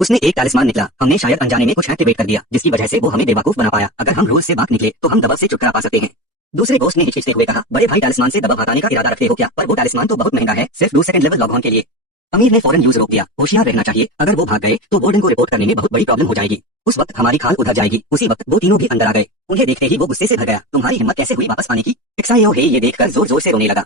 उसने एक टैलिस्मान निकला। हमने शायद अनजाने में कुछ एक्टिवेट कर दिया जिसकी वजह से वो हमें बेवकूफ बना पाया। अगर हम रूल से बाहर निकले तो हम दबाव से छुटकारा पा सकते हैं। दूसरे दोस्त ने हिचकिचाते हुए कहा, बड़े भाई टैलिस्मान से दबाव हटाने का इरादा रखते हो क्या? पर वो टैलिस्मान तो बहुत महंगा है, सिर्फ 2 सेकंड लेवल लॉग ऑन के लिए। अमीर ने फौरन यूज रोक दिया। होशियार रहना चाहिए, अगर वो भाग गए तो वार्डन को रिपोर्ट करने में बहुत बड़ी प्रॉब्लम हो जाएगी। उस वक्त हमारी खाल उधर जाएगी। उसी वक्त वो तीनों भी अंदर आ गए। उन्हें देखते ही वो गुस्से से भर गया। तुम्हारी हिम्मत कैसे हुई वापस आने की? एक्साइओ हे ये देखकर जोर जोर से रोने लगा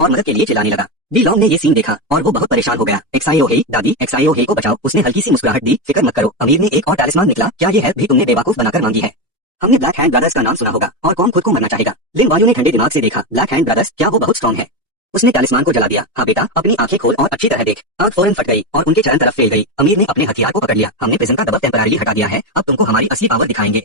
और मदद के लिए चिल्लाने लगा। डी लॉन्ग ने ये सीन देखा और वो बहुत परेशान हो गया। एक्साइओ हे दादी, एक्साइओ हे को बचाओ। उसने हल्की सी मुस्कुराहट दी। फिक्र मत करो, अमीर ने एक और टैलिस्मान निकला। क्या ये हेल्प भी तुमने बेवकूफ बनाकर मांगी है? हमने ब्लैक हैंड ब्रदर्स का नाम सुना होगा और कौन खुद को मरना चाहेगा? लिन वायु ने ठंडे दिमाग से देखा। ब्लैक हैंड ब्रदर्स, क्या वो बहुत स्ट्रॉन्ग है? उसने टैलिस्मान को जला दिया। हाँ बेटा, अपनी आंखें खोल और अच्छी तरह देख। आंख फौरन फट गई और उनके चरण तरफ फैल गई। अमीर ने अपने हथियार को पकड़ लिया। हमने प्रिजन का दबाव टेम्पररी हटा दिया है, अब तुमको हमारी असली पावर दिखाएंगे।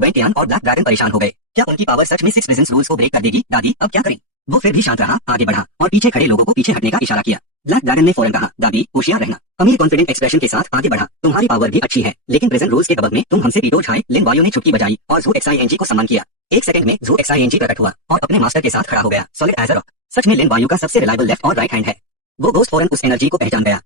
बेंटियान और ब्लैक ड्रैगन परेशान हो गए। क्या उनकी पावर सच में 6 प्रिजन रूल्स को ब्रेक कर देगी? दादी, अब क्या करें? वो फिर भी शांत रहा, आगे बढ़ा और पीछे खड़े लोगों को पीछे हटने का इशारा किया। ब्लैक ड्रैगन ने फौरन कहा, दादी होशियार रहना। अमीर कॉन्फिडेंट एक्सप्रेशन के साथ आगे बढ़ा। तुम्हारी पावर भी अच्छी है, लेकिन प्रिजन रूल्स के दबाव में तुम हमसे पीटो छाए। लिन वायु ने चुटकी बजाई और जू एक्साइएनजी को सम्मान किया। 1 सेकंड में जू एक्साइएनजी प्रकट हुआ और अपने मास्टर के साथ खड़ा हो गया, सॉलिड एज अ रॉक। सच में लिन वायु का सबसे रिलायबल लेफ्ट और राइट हैंड है। वो गोस्ट फौरन उस एनर्जी को पहचान गया।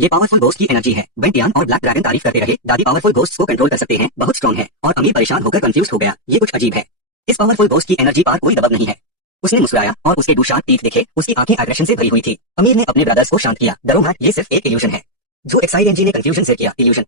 ये पावरफुल गोस्ट की एनर्जी है। बेंटियान और ब्लैक ड्रैगन तारीफ करते रहे। दादी पावरफुल गोस्ट को कंट्रोल कर सकते हैं, बहुत स्ट्रॉन्ग है। और अमीर परेशान होकर कंफ्यूज हो गया। ये कुछ अजीब है, इस पावरफुल गोस्ट की एनर्जी पर कोई दबाव नहीं है। उसने मुस्कुराया और उसके दुशार्प टीथ देखे। उसकी आंखें एग्रेशन से भरी हुई थी। अमीर ने अपने ब्रदर्स को शांत किया। डरो मत, ये सिर्फ एक इल्यूजन है। जो एक्साइएनजी ने कंफ्यूजन से किया, इल्यूजन।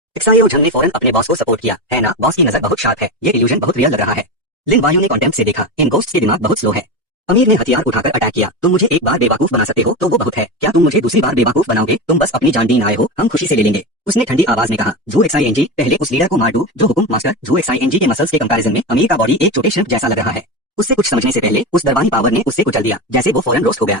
एक्साइओ झंग ने फौरन अपने बॉस को सपोर्ट किया। है ना, बॉस की नजर बहुत शार्प है, ये इल्यूजन बहुत रियल लग रहा है। लिन वायु ने कॉन्टेम्प्ट से देखा। इन गोस्ट्स के दिमाग बहुत स्लो है। अमीर ने हथियार उठाकर अटैक किया। तुम मुझे एक बार बेवकूफ बना सकते हो तो वो बहुत है, क्या तुम मुझे दूसरी बार बेवकूफ बनाओगे? तुम बस अपनी जान दीन आए हो, हम खुशी से ले लेंगे। उसने ठंडी आवाज में कहा, जू एक्साइएनजी, पहले उस लीडर को मार दो जो हुकुम मास्टर। जू एक्साइएनजी के मसल्स के कंपैरिजन में अमीर का बॉडी एक छोटे श्रिम्प जैसा लग रहा है। उससे कुछ समझने से पहले उस दरबानी पावर ने उससे कुचल दिया, जैसे वो फौरन रोस्ट हो गया।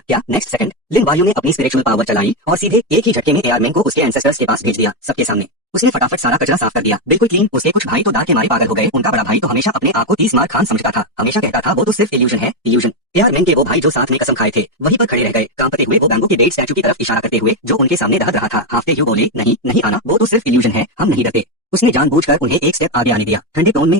क्या नेक्स्ट सेकंड लिन वायु ने अपनी स्पिरिचुअल पावर चलाई और सीधे एक ही झटके में एआरमैन को उसके एंसेस्टर्स के पास भेज दिया, सबके सामने। उसने फटाफट सारा कचरा साफ कर दिया, बिल्कुल क्लीन। उसके कुछ भाई तो दांत के मारे पागल हो गए। उनका बड़ा भाई तो हमेशा अपने आप को 30 मार खान समझता था, हमेशा कहता था वो तो सिर्फ इल्यूजन है, इल्यूजन। एआरमैन के वो भाई जो साथ में कसम खाए थे वहीं पर खड़े रह गए, कांपते हुए। वो बैंबू के डेड स्टैचू की तरफ इशारा करते हुए जो उनके सामने दहक रहा था, हाफते हुए बोले, नहीं नहीं आना, वो तो सिर्फ इल्यूजन है, हम नहीं डरते। उसने जानबूझकर उन्हें एक स्टेप आगे आने दिया। ठंडे टोन में,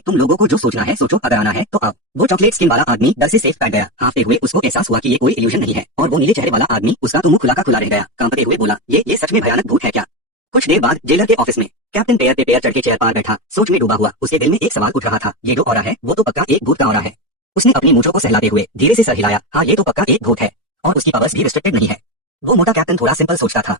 तुम लोगों को जो सोचना है सोचो, अगर आना है तो आओ। वो चॉकलेट स्किन वाला आदमी डर से सेफ बैठ गया। हाफते हुए उसको एहसास हुआ कि ये कोई इल्यूजन नहीं है। और वो नीले चेहरे वाला आदमी, उसका तो मुंह खुला का खुला रह गया, कांपते हुए बोला, ये सच में भयानक भूत है क्या? कुछ देर बाद जेलर के ऑफिस में कैप्टन पेयर पे पेयर चढ़ के चेयर पर बैठा, सोच में डूबा हुआ। उसके दिल में एक सवाल उठ रहा था, ये जो ऑरा है वो तो पक्का एक भूत का ऑरा है। उसने अपनी मूंछों को सहलाते हुए धीरे से सर हिलाया। हाँ, ये तो पक्का एक भूत है और उसकी पावर्स भी रिस्ट्रिक्टेड नहीं है। वो मोटा कैप्टन थोड़ा सिंपल सोचता था,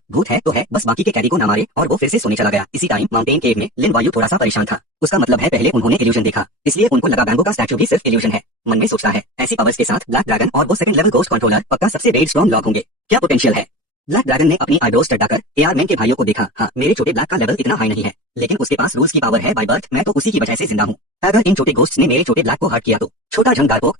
भूत है तो है, बस बाकी के कैदी को ना मारे। और वो फिर से सोने चला गया। इसी टाइम माउंटेन केव में लिन वायु थोड़ा सा परेशान था। उसका मतलब है पहले उन्होंने इल्यूजन देखा, इसलिए उनको लगा बैंबू का स्टैचू भी सिर्फ इल्यूजन है। मन में सोचता है, ऐसी पावर्स के साथ ब्लैक ड्रैगन और वो सेकंड लेवल गोस्ट कंट्रोलर पक्का सबसे बेड स्ट्रॉन्ग लॉक होंगे। क्या पोटेंशियल है? ब्लैक ड्रैगन ने अपनी आईब्रोज चढ़ाकर एआरमैन के भाइयों को देखा। हाँ, मेरे छोटे ब्लैक का लेवल इतना हाई नहीं है, लेकिन उसके पास रूल्स की पावर है बाय बर्थ। मैं तो उसी की वजह से जिंदा हूँ। अगर इन छोटे गोस्ट्स ने मेरे छोटे ब्लैक को हर्ट किया तो छोटा झंकार को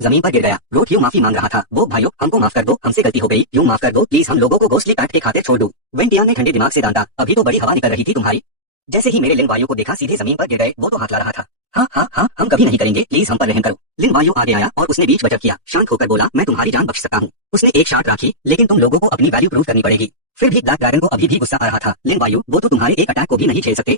जमीन पर गिर गया। रो क्यों माफी मांग रहा था वो, भाइयों हमको माफ कर दो, हमसे गलती हो गई, यूं माफ कर दो प्लीज, हम लोगों को घोंसले काट के खाते छोड़ दो। वेंटियान ने ठंडे दिमाग से डांटा, अभी तो बड़ी हवा निकल रही थी तुम्हारी। जैसे ही मेरे लिन वायु को देखा सीधे जमीन पर गिर गए। वो तो हाथ ला रहा था। हाँ, हम कभी नहीं करेंगे, प्लीज हम पर रहम करो। लिन वायु आगे आया और उसने बीच बचाव किया। शांत होकर बोला, मैं तुम्हारी जान बख्श सकता हूँ। उसने एक शॉट राखी, लेकिन तुम लोगों को अपनी वैल्यू प्रूव करनी पड़ेगी। फिर भी ब्लैक ड्रैगन को अभी भी गुस्सा आ रहा था। लिन वायु, वो तो तुम्हारे एक अटैक को भी नहीं झेल सकते,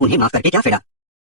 उन्हें माफ करके क्या फायदा?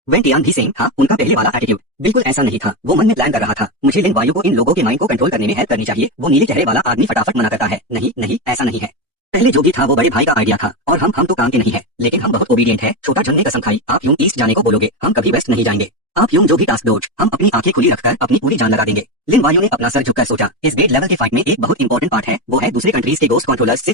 वेंटियान भी सेम, हाँ उनका पहले वाला एटीट्यूड बिल्कुल ऐसा नहीं था। वो मन में प्लान कर रहा था, मुझे लिन वायु को इन लोगों के माइंड को कंट्रोल करने में हेल्प करनी चाहिए। वो नीले चेहरे वाला आदमी फटाफट मना करता है, नहीं ऐसा नहीं है। पहले जो भी था वो बड़े भाई का आइडिया था और हम तो काम के नहीं है, लेकिन हम बहुत ओबीडियंट है। छोटा झंग ने कसम खाई, आप यूं ईस्ट जाने को बोलोगे हम कभी वेस्ट नहीं जाएंगे। आप यूं जो भी टास्क दोज, हम अपनी आंखें खुली रखकर अपनी पूरी जान लगा देंगे। लिन वायु ने अपना सर झुककर सोचा, इस ग्रेड लेवल के फाइट में एक बहुत इंपॉर्टेंट पार्ट है, वो है दूसरे कंट्रीज के गोस्ट कंट्रोलर्स से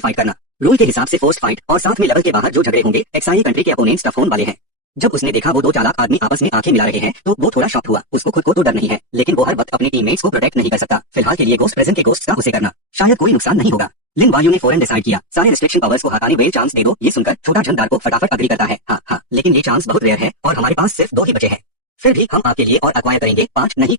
फाइट करना। रूल के हिसाब से फोर्स फाइट, और साथ में लेवल के बाहर जो झगड़े होंगे एक्साई कंट्री के अपोनेंट्स टफ होने वाले हैं। जब उसने देखा वो दो चालाक आदमी आपस में आंखें मिला रहे हैं तो वो थोड़ा शॉक हुआ। उसको खुद को तो डर नहीं है, लेकिन वो हर वक्त अपने टीममेट्स को प्रोटेक्ट नहीं कर सकता। फिलहाल के लिए गोस्ट प्रेजेंट के गोस्ट का उसे करना शायद कोई नुकसान नहीं होगा। लिन वायु ने फौरन डिसाइड किया, सारे रिस्ट्रिक्शन पावर्स को हटाने वेल चांस दे दो। ये सुनकर छोटा झंडार को फटाफट अग्री करता है, हाँ, लेकिन ये चांस बहुत रेयर है और हमारे पास सिर्फ 2 ही बचे हैं। फिर भी हम आपके लिए और अक्वायर करेंगे, 5 नहीं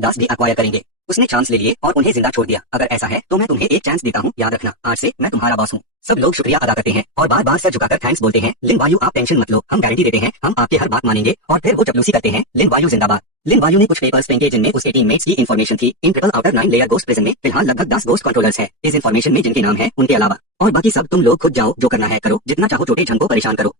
10 भी अक्वायर करेंगे। उसने चांस ले लिए और उन्हें जिंदा छोड़ दिया। अगर ऐसा है तो मैं तुम्हें एक चांस देता हूँ, याद रखना आज से मैं तुम्हारा बॉस हूँ। सब लोग शुक्रिया अदा करते हैं और बार बार सर झुकाकर थैंक्स बोलते हैं। लिन वायु, आप टेंशन मत लो, हम गारंटी देते हैं हम आपकी हर बात मानेंगे। और फिर वो चपलूसी करते हैं, लिन वायु जिंदाबाद। लिन वायु ने कुछ पेपर्स फेंके जिनमें उसके टीममेट्स की इन्फॉर्मेशन थी। In triple outer 9 layer ghost prison में फिलहाल लगभग 10 गोस्ट कंट्रोलर्स है। इस इन्फॉर्मेशन में जिनके नाम है उनके अलावा, और बाकी सब तुम लोग खुद जाओ, जो करना है करो, जितना चाहो छोटे झंग को परेशान करो,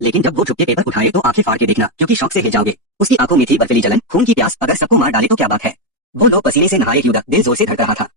लेकिन जब वो झुक के पेपर उठाए तो आंखें फाड़ के देखना, क्योंकि शौक से हिल जाओगे। उसकी आंखों में थी बर्फीली जलन, खून की प्यास, अगर सबको मार डाले तो क्या बात है। वो लोग पसीने से नहाए, दिल जोर से धड़क रहा था।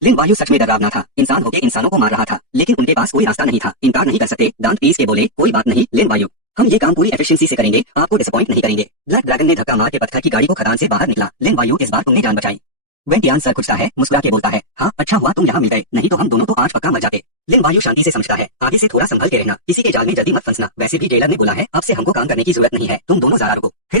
लिन वायु सच में डरावना था, इंसान होके इंसानों को मार रहा था, लेकिन उनके पास कोई रास्ता नहीं था, इनकार नहीं कर सकते। दांत पीस के बोले, कोई बात नहीं लिन वायु, हम ये काम पूरी एफिशिएंसी से करेंगे, आपको डिसअपॉइंट नहीं करेंगे। ब्लैक ड्रैगन ने धक्का मार के पत्थर की गाड़ी को खदान से बाहर निकला। लिन वायु, इस बार तुमने जान बचाई। वेंटियान सर खुजता है, मुस्कुरा के बोलता है, हाँ अच्छा हुआ तुम यहाँ मिल गए, नहीं तो हम दोनों तो आज पक्का मर जाते। लिन वायु शांति से समझता है, आगे से थोड़ा संभल के रहना, किसी के जाल में जल्दी मत फंसना, वैसे भी जेलर ने बोला है अब से हमको काम करने की जरूरत नहीं है, तुम दोनों जरा रुको, फिर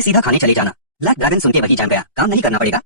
सीधा खाने चले जाना। ब्लैक ड्रैगन सुन के वही जान गया, काम नहीं करना पड़ेगा।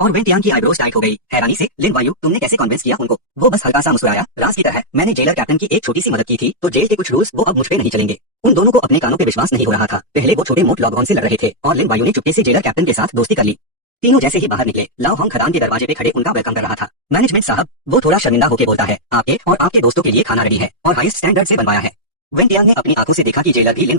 और वेंटियान की आईब्रोज टाइट हो गई, हैरानी से। लिन वायु, तुमने कैसे कन्विंस किया उनको? वो बस हल्का सा मुस्कुराया, राज की तरह, मैंने जेलर कैप्टन की एक छोटी सी मदद की थी, तो जेल के कुछ रूल्स वो अब मुझ पे नहीं चलेंगे। उन दोनों को अपने कानों पे विश्वास नहीं हो रहा था, पहले वो छोटे मोट लॉगऑन से लड़ रहे थे, और लिन वायु ने चुपके से जेलर कैप्टन के साथ दोस्ती कर ली। तीनों जैसे ही बाहर निकले, लाओ हम खदान के दरवाजे पे खड़े उनका वेलकम कर रहा था। मैनेजमेंट साहब, वो थोड़ा शर्मिंदा होकर बोलता है, आपके और आपके दोस्तों के लिए खाना रेडी है, और हाईएस्ट स्टैंडर्ड से बनवाया है। वेंटियान ने अपनी आंखों से देखा कि जेलर भी लिन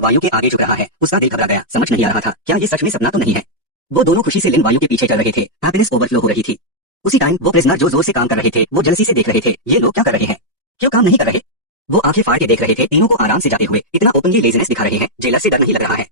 वायु के आगे झुक रहा है, उसका दिल घबरा गया, समझ नहीं आ रहा था, क्या ये सच में सपना तो नहीं है। वो दोनों खुशी से लिन वायु के पीछे चल रहे थे, हैप्पीनेस ओवरफ्लो हो रही थी। उसी टाइम वो प्रिजनर जो जोर से काम कर रहे थे, वो जलसी से देख रहे थे, ये लोग क्या कर रहे हैं, क्यों काम नहीं कर रहे। वो आंखें फाड़ के देख रहे थे, तीनों को आराम से जाते हुए, इतना ओपनली लेजीनेस दिखा रहे हैं, जेलर से डर नहीं लग रहा है।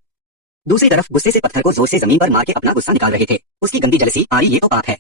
दूसरी तरफ गुस्से से पत्थर को जोर से जमीन पर मार के अपना गुस्सा निकाल रहे थे, उसकी गंदी जलसी आ रही, ये तो बात है।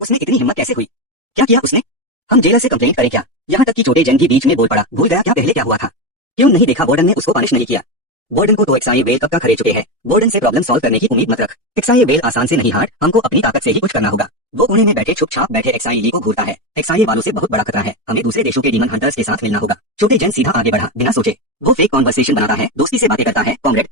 उसने इतनी हिम्मत कैसे हुई, क्या किया उसने? हम जेलर से कंप्लेंट करें क्या? यहाँ तक कि छोटे जैन भी बीच में बोल पड़ा, भूल गया क्या पहले क्या हुआ था? क्यों नहीं देखा वार्डन ने उसको पनिश नहीं किया? वार्डन को तो एक्साई वेल कब का खड़े चुके हैं, वार्डन से प्रॉब्लम सॉल्व करने की उम्मीद मत रख, एक्साई वेल आसान से नहीं हार, हमको अपनी ताकत से ही कुछ करना होगा। वो कोने में बैठे चुपचाप बैठे एक्साई ली को घूरता है, एक्साई वालों से बहुत बड़ा खतरा है, हमें दूसरे देशों के डीमन हंटर्स के साथ मिलना होगा। छोटे जैन सीधा आगे बढ़ा, बिना सोचे। वो फेक कॉन्वर्सेशन बनाता है, दोस्ती से बातें करता है, कॉमरेड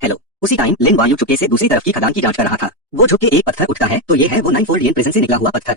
हेलो। उसी टाइम लिन वायु चुपके से दूसरी तरफ की खदान की जांच कर रहा था। वो झुक के एक पत्थर उठता है, तो ये है वो 9 फोल्ड प्रिजन से निकला हुआ पत्थर।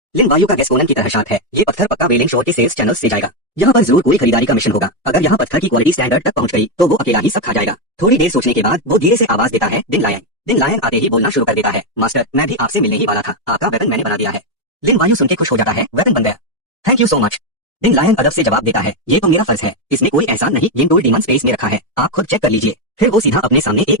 लिन वायु का गैस कोनन की तरह शार्प है, ये पत्थर पक्का वेलिंग शोर के सेल्स चैनल से जाएगा, यहाँ पर जरूर कोई खरीदारी का मिशन होगा। अगर यहाँ पत्थर की क्वालिटी स्टैंडर्ड तक पहुंच गई, तो वो अकेला ही सब खा जाएगा। थोड़ी देर सोचने के बाद वो धीरे से आवाज देता है, दिन लायन। दिन लायन आते ही बोलना शुरू कर देता है, मास्टर मैं भी आपसे मिलने ही वाला था, आपका वेपन मैंने बना दिया है। लिन वायु सुन के खुश हो जाता है, वेपन बन गया, थैंक यू सो मच। दिन लायन अदब से जवाब देता है, ये तो मेरा फर्ज है, इसमें कोई एहसान नहीं, ये टूल डीमन स्पेस में रखा है, आप खुद चेक कर लीजिए। फिर वो सीधा अपने सामने एक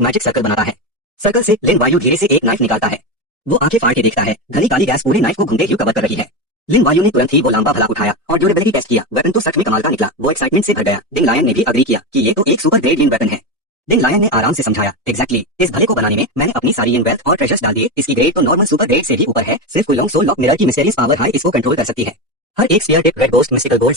मैजिक सर्कल बनाता है, सर्कल से लिन वायु धीरे से एक नाइफ निकालता है। वो आंखें फाड़ के देखता है, घनी काली गैस पूरे नाइफ को घूमते हुए कवर कर रही है। लिन वायु ने तुरंत ही वो लांबा भला उठाया और ड्यूरेबिलिटी टेस्ट किया, वेपन तो सच में कमाल का निकला। वो एक्साइटमेंट से भर गया। दिन लायन ने भी अग्री किया कि ये तो एक सुपर ग्रेड यिन वेपन है। दिन लायन ने आराम से समझाया, एग्जैक्टली, इस भले को बनाने में मैंने अपनी सारी यिन वेल्थ और ट्रेजर्स डाल दिए, इसकी ग्रेड तो नॉर्मल सुपर ग्रेड से भी ऊपर है, सिर्फ कुलोंग सोल लॉक मिरर की मिस्टीरियस पावर हाई इसको कंट्रोल कर सकती है। हर एक sphere tip red ghost mystical gold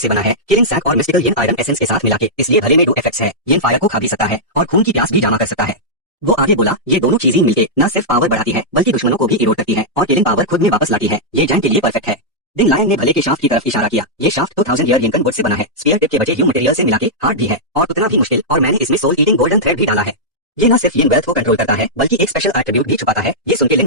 से बना है, किलिंग सैक और मिस्टिकल यिन आयरन एसेंस के साथ मिला के, इसलिए भले में 2 इफेक्ट्स है, यिन फायर को खा भी सकता है और खून की प्यास भी जमा कर सकता है। वो आगे बोला, ये दोनों चीजें मिलके न सिर्फ पावर बढ़ाती है, बल्कि दुश्मनों को भी इरोड करती है और किलिंग पावर खुद में वापस लाती है, ये जैन के लिए परफेक्ट है। दिन लायन ने भले के शाफ्ट की तरफ इशारा किया, ये शाफ्ट 2000 ईयर यिनकन वुड से बना है, स्फीयर टिप के बचे ह्यू मटेरियल से मिलाके हार्ड भी है और उतना भी मुश्किल, और मैंने इसमें सोल ईटिंग गोल्डन थ्रेड भी डाला है। ये ना सिर्फ यिन वेल्थ को कंट्रोल करता है, बल्कि एक स्पेशल एट्रिब्यूट भी छुपाता है। ये सुनकर लिन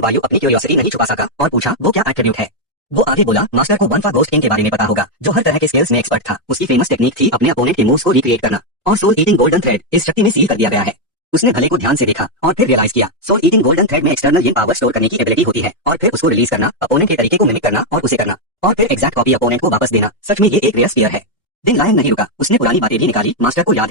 वायु अपनी क्यूरियोसिटी नहीं छुपा सका और पूछा, वो क्या एट्रिब्यूट है? वो आगे बोला, मास्टर को वनफा गोस्ट किंग के बारे में पता होगा, जो हर तरह के स्किल्स में एक्सपर्ट था। उसकी फेमस टेक्निक थी अपने अपोनेंट के मूव्स को रिक्रिएट करना, और सोल ईटिंग गोल्डन थ्रेड इस शक्ति में सील कर दिया गया है। उसने भले को ध्यान से देखा और फिर रियलाइज किया, सोल ईटिंग गोल्डन थ्रेड में एक्सटर्नल यिन पावर स्टोर करने की एबिलिटी होती है, और फिर उसको रिलीज करना, अपोनेंट के तरीके को मिमिक करना और उसे करना, और फिर एग्जैक्ट कॉपी अपोनेंट को वापस देना। सच में ये एक रेयर स्फीयर है। दिन लायन नहीं रुका, उसने पुरानी बातें भी निकाली। मास्टर को याद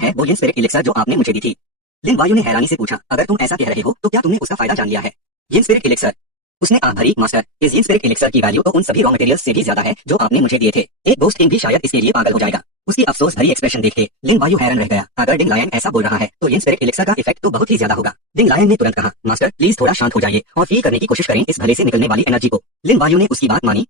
है वो यिन स्पिरिट एलिक्सर जो आपने मुझे दी थी? लिन वायु ने हैरानी से पूछा, अगर तुम ऐसा कह रहे हो तो क्या तुमने उसका फायदा जान लिया है? यिन स्पिरिट एलिक्सर? उसने आंख भरी, मास्टर इस यिन स्पिरिट एलिक्सर की वैल्यू तो उन सभी रॉ मटेरियल्स से भी ज्यादा है जो आपने मुझे दिए थे। एक गोस्ट किंग भी शायद इसके लिए पागल हो जाएगा। उसकी अफसोस भरी एक्सप्रेशन देख के लिन वायु हैरान रह गया। अगर दिन लायन ऐसा बोल रहा है तो यिन स्पिरिट एलिक्सर का इफेक्ट तो बहुत ही ज्यादा होगा। दिन लायन ने तुरंत कहा, मास्टर प्लीज थोड़ा शांत हो जाइए और फील करने की कोशिश करें इस भले से निकलने वाली एनर्जी को। लिन वायु ने उसकी बात मानी,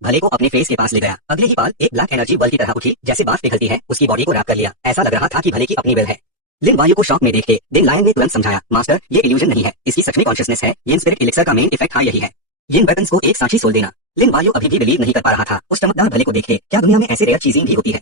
भले को अपने फेस के पास ले गया। अगले ही पल एक ब्लैक एनर्जी बल की तरह उठी, जैसे बात पिघलती है, उसकी बॉडी को रैप कर लिया। ऐसा लग रहा था कि भले की अपनी विल है। लिन वायु को शॉक में देख के दिन लायन ने तुरंत समझाया, मास्टर ये इल्यूजन नहीं है, इसकी सच में कॉन्शियसनेस है। यिन स्पिरिट एलिक्सर का मेन इफेक्ट यही है, यिन वेपन्स को एक साक्षी सोल देना। लिन वायु अभी भी बिलीव नहीं कर पा रहा था। उस चमकदार भले को देख के क्या दुनिया में ऐसे रेयर चीजें भी होती है?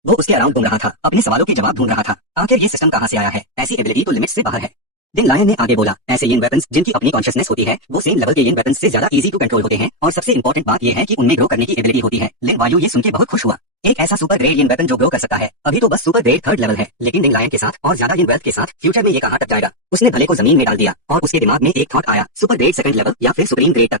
वो उसके अराउंड घूम रहा था, अपने सवालों के जवाब ढूंढ रहा था। आखिर ये सिस्टम कहाँ से आया है? ऐसी एबिलिटी तो लिमिट से बाहर है। दिन लायन ने आगे बोला, ऐसे यिन वेपन्स जिनकी अपनी कॉन्शियसनेस होती है, वो सेम लेवल के यिन वेपन्स से ज्यादा इजी टू कंट्रोल होते हैं, और सबसे इंपॉर्टेंट बात ये है कि उनमें ग्रो करने की एबिलिटी होती है। लिन वायु ये सुन के बहुत खुश हुआ। एक ऐसा सुपर ग्रेड यिन वेपन जो ग्रो कर सकता है। अभी तो बस सुपर ग्रेड 3rd लेवल है, लेकिन दिन लायन के साथ और ज्यादा यिन वेल्थ के साथ फ्यूचर में ये कहाँ तक जाएगा? उसने भले को जमीन में डाल दिया और उसके दिमाग में एक थॉट आया, सुपर ग्रेड 2nd लेवल या फिर सुप्रीम ग्रेड तक।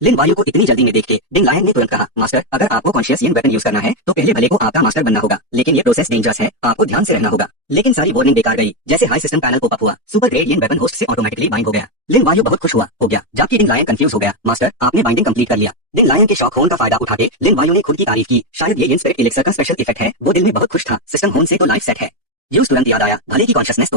लिन वायु को इतनी जल्दी में देख के दिन लायन ने तुरंत कहा, मास्टर अगर आपको कॉन्शियस यिन वेपन यूज करना है तो पहले भले को आपका मास्टर बनना होगा, लेकिन ये प्रोसेस डेंजरस है, आपको ध्यान से रहना होगा। लेकिन सारी वार्निंग बेकार गई। जैसे हाई सिस्टम पैनल पॉपअप हुआ, सुपर ग्रेड यिन वेपन होस्ट से ऑटोमेटिकली बाइंड हो गया। लिन वायु बहुत खुश हो गया, जबकि दिन लायन कंफ्यूज हो गया। मास्टर आपने बाइंडिंग कंप्लीट कर लिया। दिन लायन के शौक होने का फायदा उठा के लिन वायु ने खुद की तारीफ की। शायद ये यिन स्पिरिट एलिक्सर का स्पेशल इफेक्ट है। वो दिल में बहुत खुश था, सिस्टम होने से तो लाइफ सेट है। यूज तुरंत याद आया, भले की कॉन्शियसनेस तो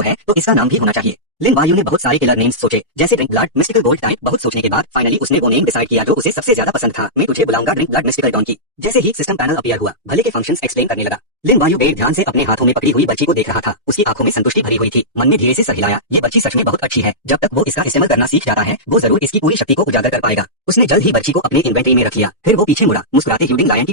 है तो इसका नाम भी होना चाहिए। लिन वायु ने बहुत सारे किलर नेम्स सोचे, जैसे drink blood, mystical gold type. बहुत सोचने के बाद फाइनली उसने वो नेम डिसाइड किया जो उसे सबसे ज्यादा पसंद था। मैं तुझे बुलाऊंगा ड्रिंक ब्लड मिस्टिकल डॉन की। जैसे ही सिस्टम पैनल अपीयर हुआ, भले के फंक्शंस एक्सप्लेन करने लगा। लिन वायु बेड ध्यान से अपने हाथों में पकड़ी हुई बच्ची को देख रहा था। उसकी आंखों में संतुष्टि भरी हुई थी। मन में धीरे से सर हिलाया, ये बच्ची सच में बहुत अच्छी है। जब तक वो इसका इस्तेमाल करना सीख जाता है, वो जरूर इसकी पूरी शक्ति को उजागर कर पाएगा। उसने जल्द ही बच्ची को अपने इन्वेंटरी में रख लिया। फिर वो पीछे मुड़ा, मुस्कुराते ह्यूडिंग लायन की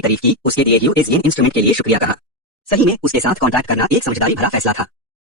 तारीफ की, उसके दिए हुए इस इंस्ट्रूमेंट के लिए शुक्रिया कहा। सही में उसके साथ कॉन्ट्रैक्ट करना एक समझदारी भरा फैसला था।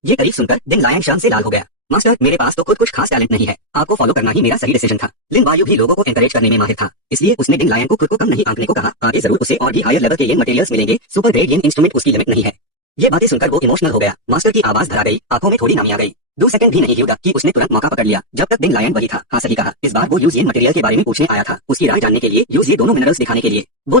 ये तारीफ सुनकर डिंग लायन शर्म से लाल हो गया। मास्टर, मेरे पास तो खुद कुछ खास टैलेंट नहीं है, आपको फॉलो करना ही मेरा सही डिसीजन था। लिन वायु भी लोगों को एनकरेज करने में माहिर था, इसलिए उसने डिंग लायन को खुद को कम नहीं आंकने को कहा। आगे जरूर उसे और भी हायर लेवल के येन मटेरियल्स मिलेंगे। सुपर ग्रेड येन इंस्ट्रूमेंट उसकी लिमिट नहीं है। ये बातें सुनकर वो इमोशनल हो गया। मास्टर की आवाज धरा गई, आंखों में थोड़ी नमी आ गई। 2 सेकंड भी नहीं हुआ कि उसने तुरंत मौका पकड़ लिया। जब तक डिंग लायन वही था। हाँ, सही कहा। इस बार वो यूज येन मटेरियल के बारे में पूछने आया था, उसकी राय जानने के लिए, यूज ये दोनों मिनरल्स दिखाने के लिए। वो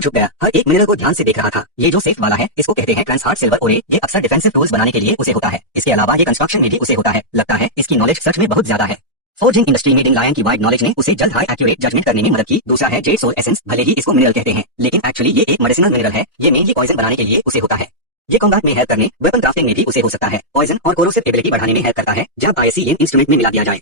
झुक गया, हर एक मिनरल को ध्यान से देख रहा था। ये जो सेफ वाला है, इसको कहते हैं ट्रांसहार्ट सिल्वर ओरे। ये अक्सर डिफेंसिव टूल्स बनाने के लिए उसे होता है। इसके अलावा ये कंस्ट्रक्शन में भी उसे होता है। लगता है इसकी नॉलेज सच में बहुत ज्यादा है। फोर्जिंग इंडस्ट्री में डिंग लायन की वाइड नॉलेज ने उसे जल्द हाई एक्यूरेट जजमेंट करने में मदद की। दूसरा है जेड सोल एसेंस। भले ही इसको मिनरल कहते हैं, लेकिन एक्चुअली ये एक मेडिसिनल मिनरल है। ये मेनली पॉइजन बनाने के लिए उसे होता है। ये कॉम्बैट में हेल्प करने, वेपन क्राफ्टिंग में भी उसे हो सकता है। पॉइजन और कोरोसिव एबिलिटी बढ़ाने में हेल्प करता है जब आईसी येन इंस्ट्रूमेंट में मिला दिया जाए।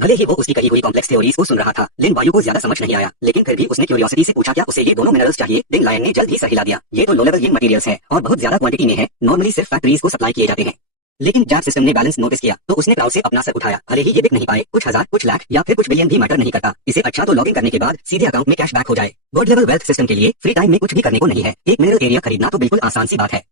भले ही वो उसकी कही हुई कॉम्प्लेक्स थ्योरीज को सुन रहा था, लिन वायु को ज्यादा समझ नहीं आया, लेकिन फिर भी उसने क्यूरियोसिटी से पूछा क्या उसे ये दोनों मिनरल्स चाहिए। डिंग लायन ने जल्द ही सर हिला दिया, ये तो लो लेवल येन मटेरियल्स है और बहुत ज्यादा क्वांटिटी में है। नॉर्मली सिर्फ फैक्ट्रीज को सप्लाई किए जाते हैं। लेकिन जब सिस्टम ने बैलेंस नोटिस किया तो उसने क्राउड से अपना सर उठाया। भले ही ये बिक नहीं पाए, कुछ हजार, कुछ लाख या फिर कुछ बिलियन भी मैटर नहीं करता। इसे अच्छा तो लॉगिन करने के बाद सीधे अकाउंट में कैश बैक हो जाए। वर्ल्ड लेवल वेल्थ सिस्टम के लिए फ्री टाइम में कुछ भी करने को नहीं है। एक मिनरल एरिया खरीदना तो बिल्कुल आसान सी बात है।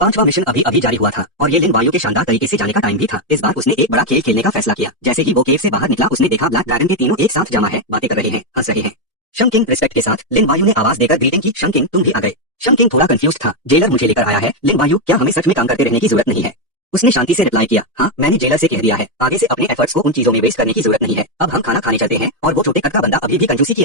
5वां मिशन अभी अभी जारी हुआ था और ये लिन वायु के शानदार तरीके से जाने का टाइम भी था। इस बार उसने एक बड़ा खेल खेलने का फैसला किया। जैसे ही वो केव से बाहर निकला, उसने देखा ब्लैक ड्रैगन के तीनों एक साथ जमा है, बातें कर रहे हैं, हंस रहे हैं। शम किंग रिस्पेक्ट के साथ लिन वायु ने आवाज देकर ग्रीटिंग की। शम किंग, तुम भी आ गए। शम किंग थोड़ा कंफ्यूज था। जेलर मुझे लेकर आया है। लिन वायु, क्या हमें सच में काम करते रहने की जरूरत नहीं है? उसने शांति से रिप्लाई किया, हाँ, मैंने जेलर से कह दिया है, आगे से अपने एफर्ट्स को उन चीजों में वेस्ट करने की जरूरत नहीं है। अब हम खाना खाने चलते हैं और वो छोटे कद का बंदा अभी भी कंजूसी की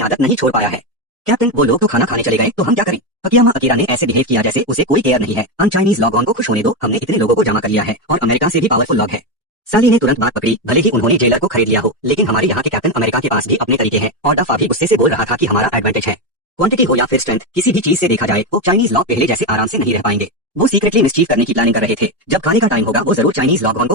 आदत नहीं छोड़ पाया है। कैप्टन, वो लोग तो खाना खाने चले गए तो हम क्या करें? अकियामा अकीरा ने ऐसे बिहेव किया जैसे उसे कोई केयर नहीं है। हम चाइनीज लॉग ऑन को खुश होने दो, हमने इतने लोगों को जमा कर लिया है और अमेरिका से भी पावरफुल लॉग है। साली ने तुरंत बात पकड़ी। भले ही उन्होंने जेलर को खरीद लिया हो, लेकिन हमारे यहाँ के कैप्टन अमेरिका के पास भी अपने तरीके हैं और डफा भी गुस्से से बोल रहा था कि हमारा एडवांटेज है। क्वांटिटी हो या फिर स्ट्रेंथ, किसी भी चीज से देखा जाए तो चाइनीज लॉग पहले जैसे आराम से नहीं रह पाएंगे। वो सीक्रेटली मिसचीफ करने की प्लानिंग कर रहे थे। जब खाने का टाइम होगा वो जरूर चाइनीज लॉग ऑन को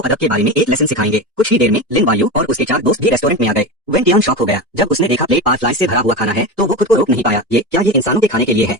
अदब के बारे में एक लेसन सिखाएंगे। कुछ ही देर में लिन वायु और उसके 4 दोस्त भी रेस्टोरेंट में आ गए। वेंटियान शॉक हो गया जब उसने देखा प्लेट 5 फ्लाइस से भरा हुआ खाना है तो वो खुद को रोक नहीं पाया। ये क्या ये इंसानों के खाने के लिए है?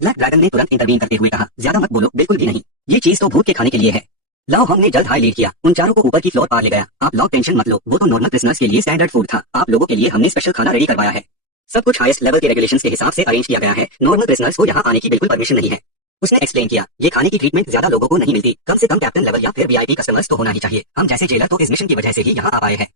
ब्लैक ड्रैगन ने तुरंत इंटरवीन करते हुए कहा, ज्यादा मत बोलो, बिल्कुल भी नहीं, ये चीज तो भूत के खाने के लिए है। लाओ होंग ने जल्द हाई लीड किया, उन चारों को ऊपर की फ्लोर पार ले गया। आप लोग टेंशन मत लो, वो तो नॉर्मल प्रिजनर्स के लिए स्टैंडर्ड फूड था। आप लोगों के लिए हमने स्पेशल खाना रेडी करवाया है। सब कुछ हाईएस्ट लेवल के रेगुलेशंस के हिसाब से अरेंज किया गया है। नॉर्मल प्रिजनर्स को यहाँ आने की बिल्कुल परमिशन नहीं है। उसने एक्सप्लेन किया, ये खाने की ट्रीटमेंट ज्यादा लोगों को नहीं मिलती, कम से कम कैप्टन लेवल या फिर वीआईपी कस्टमर्स तो होना ही चाहिए। हम जैसे जेलर तो इस मिशन की वजह से ही यहाँ आ पाए हैं।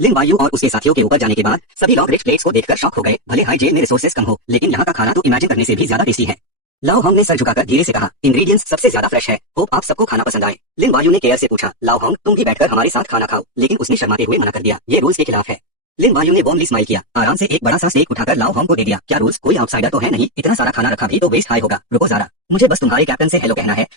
लिन वायु और उसके साथियों के ऊपर जाने के बाद सभी लोग रिच प्लेट्स को देखकर शॉक हो गए। भले हाई जेल में रिसोर्सेस कम हो, लेकिन यहाँ का खाना तो इमेजिन करने से भी ज्यादा टेस्टी है। लाओ होंग ने सर झुकाकर धीरे से कहा, इंग्रेडिएंट्स सबसे ज्यादा फ्रेश है, होप आप सबको खाना पसंद आए। लिन वायु ने केयर से पूछा, लाओ होंग, तुम भी बैठकर हमारे साथ खाना खाओ, लेकिन उसने शर्माते हुए मना कर दिया, ये रूल्स के खिलाफ है। लिन वायु ने वार्मली स्माइल किया, आराम से एक बड़ा सा स्टेक उठाकर लाओ होंग को दे दिया। क्या रूल्स? कोई आउटसाइडर तो है नहीं, इतना सारा खाना रखा भी तो वेस्ट हाई होगा। रुको जरा, मुझे बस तुम्हारे कैप्टन से हेलो कहना है।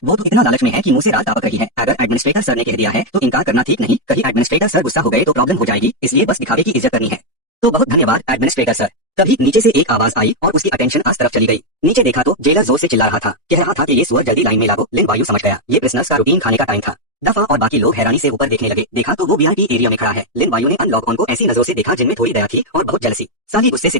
वो तो इतना लालच में है कि मुंह से रात तापक रही है। अगर एडमिनिस्ट्रेटर सर ने कह दिया है तो इनकार करना ठीक नहीं, कहीं एडमिनिस्ट्रेटर सर गुस्सा हो गए तो प्रॉब्लम हो जाएगी, इसलिए बस दिखावे की इज्जत करनी है। तो बहुत धन्यवाद एडमिनिस्ट्रेटर सर। तभी नीचे से एक आवाज आई और उसकी अटेंशन आस तरफ चली गई। नीचे देखा तो जेलर जोर से चिल्ला रहा था, कह रहा था कि ये सुअर जल्दी लाइन में लागो। लिन वायु समझ गया, ये प्रिजनर्स का रूटीन खाने का टाइम था। दफा और बाकी लोग हैरानी से ऊपर देखने लगे। देखा तो वो वीआईपी एरिया में खड़ा है। लिन वायु ने अनलॉक ऑन को ऐसी नजरों से देखा जिनमें थोड़ी दया थी और बहुत जलसी। साली गुस्से से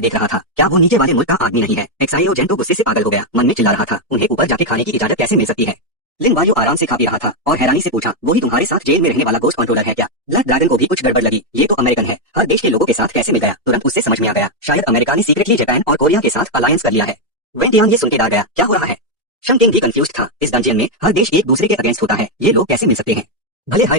देख रहा था, क्या वो नीचे वाले मुल्क का आदमी नहीं है? एक्साइलो जेन तो गुस्से से पागल हो गया, मन में चिल्ला रहा था, उन्हें ऊपर जाके खाने की इजाजत कैसे मिल सकती है? लिन वायु आराम से खा पी रहा था और हैरानी से पूछा, वो ही तुम्हारे साथ जेल में रहने वाला गोस्ट कंट्रोलर है क्या? ब्लैक ड्रैगन को भी कुछ गड़बड़ लगी, ये तो अमेरिकन है, हर देश के लोगों के साथ कैसे मिल गया? तुरंत उससे समझ में आ गया, शायद अमेरिका ने सीक्रेटली जापान और कोरिया के साथ अलायंस कर लिया है। वेंटियान ये सुन के डर गया, क्या हो रहा है? शम किंग भी कंफ्यूज था। इस डंजियन में हर देश एक दूसरे के अगेंस्ट होता है, ये लोग कैसे मिल सकते हैं? भले हाई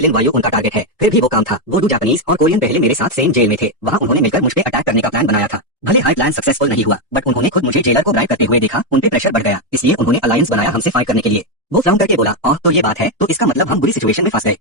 लिन वायु उनका टारगेट है, फिर भी वो काम था। वो 2 जापानीज और कोरियन पहले मेरे साथ सेम जेल में थे, वहाँ उन्होंने मिलकर मुझ पे अटैक करने का प्लान बनाया था। भले हाई प्लान सक्सेसफुल नहीं हुआ, बट उन्होंने खुद मुझे जेलर को ब्राइब करते हुए देखा, उन पे प्रेशर बढ़ गया, इसलिए उन्होंने अलायंस बनाया हमसे फाइट करने के लिए। वो फ्राउन करके बोला, ओह तो ये बात है, तो इसका मतलब हम बुरी सिचुएशन में फंस गए।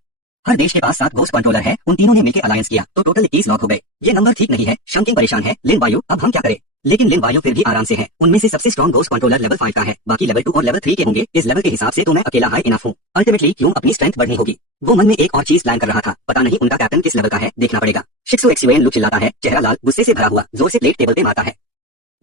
हर देश के पास 7 गोस्ट कंट्रोलर है, उन तीनों ने मिलकर अलायंस किया तो टोटल 21 लॉक हो गए। ये नंबर ठीक नहीं है। शम किंग परेशान है, लिन वायु अब हम क्या करें? लेकिन लिन वायु फिर भी आराम से है। उनमें से सबसे स्ट्रॉन्ग गोस्ट कंट्रोलर लेवल 5 का है, बाकी लेवल 2 और लेवल 3 के होंगे। इस लेवल के हिसाब से तो मैं अकेला हाई इनफ हूँ। अल्टीमेटली क्यों अपनी स्ट्रेंथ बढ़नी होगी? वो मन में एक और चीज प्लान कर रहा था, पता नहीं उनका कैप्टन किस लेवल का है, देखना पड़ेगा। शिक्सु एक्सुएन लुक चिल्लाता है, चेहरा लाल, गुस्से से भरा हुआ, जोर से प्लेट टेबल पे मारता है।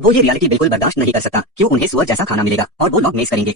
वो ये रियलिटी बिल्कुल बर्दाश्त नहीं कर सकता, क्यों उन्हें सुअर जैसा खाना मिलेगा और वो लॉक मेज करेंगे।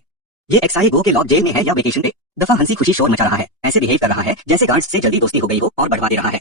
ये एक्सआई गो के लॉक जेल में है या वेकेशन पे? दफा हंसी खुशी शोर मचा रहा है, ऐसे बिहेव कर रहा है जैसे गार्ड्स से जल्दी दोस्ती हो गई हो और बढ़वा दे रहा है।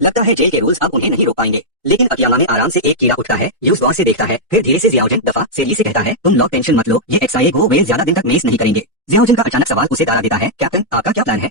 लगता है जेल के रूल्स अब उन्हें नहीं रोक पाएंगे। लेकिन अकियामा में आराम से एक कीड़ा उठता है, ये उस गौर से देखता है, फिर धीरे से जियाओजन दफा सेली से कहता है, तुम लोग टेंशन मत लो, ये एक्सआई गो वे ज्यादा दिन तक मेस नहीं करेंगे। जियाओजन का अचानक सवाल उसे तारा देता है, कैप्टन आपका क्या प्लान है?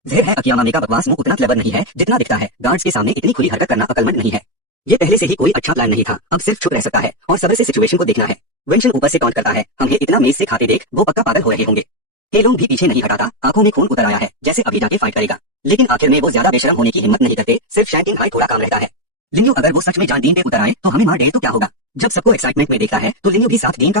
जाहिर है अकियामा में का बकवास मुंह उतना क्लेवर नहीं है जितना दिखता है। गार्ड्स के सामने इतनी खुली हरकत करना अकलमंद नहीं है। ये पहले से ही कोई अच्छा प्लान नहीं था, अब सिर्फ चुप रह सकता है और सब्र से सिचुएशन को देखना है। वेंशन ऊपर से टॉन्ट करता है, हमें इतना मेज से खाते देख वो पक्का पागल हो रहे होंगे। हेलोंग भी पीछे नहीं हटाता, आंखों में खून उतर आया है जैसे अभी जाके फाइट करेगा। लेकिन आखिर में वो ज्यादा बेशरम होने की हिम्मत नहीं करते, सिर्फ शैंकिंग हाई थोड़ा काम रहता है। लिन्यू अगर वो सच में जान दीन पे उतर आए तो हमें मार दे तो क्या होगा? जब सबको एक्साइटमेंट में देखता है तो लिन्यू भी साथ दीन का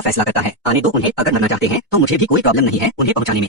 फैसला करता है, आने दो उन्हें, अगर मरना चाहते हैं तो मुझे भी कोई प्रॉब्लम नहीं है उन्हें पहुंचाने में।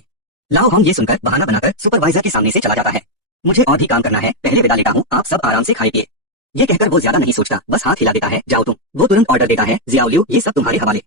लाओ हम ये सुनकर बहाना बनाकर सुपरवाइजर के सामने से चला जाता है। मुझे और भी काम करना है, पहले विदा लेता हूँ, आप सब आराम से खाए पिए। ये कहकर वो ज्यादा नहीं सोचता, बस हाथ हिला देता है, जाओ तुम। वो तुरंत ऑर्डर देता है, जियाओलियो ये सब तुम्हारे हवाले।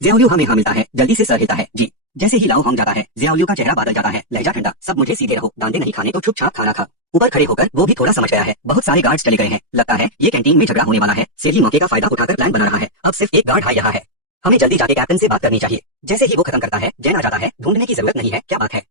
जियाओलियो हमें यहाँ मिलता है, जल्दी से सर हिलता है, जी। जैसे ही लाओ हम जाता है, जियाओलियो का चेहरा बादल जाता है, लहजा ठंडा, सब मुझे सीधे रहो, दांदे नहीं खाने तो चुपचाप खाना खा। ऊपर खड़े होकर वो भी थोड़ा समझ गया है, बहुत सारे गार्ड्स चले गए हैं, लगता है ये कैंटीन में झगड़ा होने वाला है। सेली मौके का फायदा उठाकर प्लान बना रहा है, अब सिर्फ एक गार्ड हाई यहाँ है, हमें जल्दी जाके कैप्टन से बात करनी चाहिए। जैसे ही वो खत्म करता है, जैन आ जाता है, ढूंढने की जरूरत नहीं है, क्या बात है?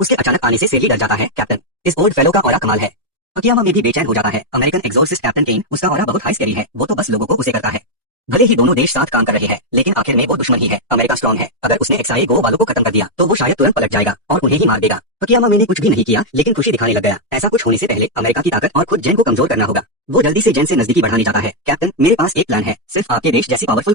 उसके अचानक आने से सेली डर जाता है, कैप्टन इस ओल्ड फेलो का ऑरा कमाल है। अकियामा में भी बेचैन हो जाता है, अमेरिकन एक्सोर्सिस्ट कैप्टन केन, उसका ऑरा बहुत हाई स्कैरी है, वो तो बस लोगों को उसे करता है। भले ही दोनों देश साथ काम कर रहे हैं, लेकिन आखिर में वो दुश्मन ही है। अमेरिका स्ट्रांग है, अगर उसने एक्सआई गो वालों को खत्म कर दिया तो वो शायद तुरंत पलट जाएगा और उन्हें ही मार देगा। अकियामा ने कुछ भी नहीं किया, लेकिन खुशी दिखाने लग गया। ऐसा कुछ होने से पहले अमेरिका की ताकत और खुद जेन को कमजोर करना होगा। वो जल्दी से जेन से नजदीकी बढ़ाने जाता है, कैप्टन मेरे पास एक प्लान है, सिर्फ आपके देश जैसी पावरफुल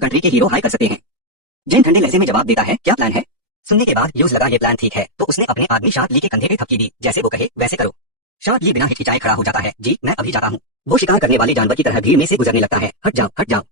कंट्री के हीरो हाई कर सकते हैं। जेन ठंडे लहजे में जवाब देता है, क्या प्लान है? सुनने के बाद यूज लगा ये प्लान ठीक है, तो उसने अपने आदमी शार्ट ली के कंधे पे थपकी दी, जैसे वो कहे वैसे करो। शार्ट ली बिना हिचकिचाए खड़ा हो जाता है, जी मैं अभी जाता हूँ। वो शिकार करने वाले जानवर की तरह भीड़ में से गुजरने लगता है, हट जाओ हट जाओ।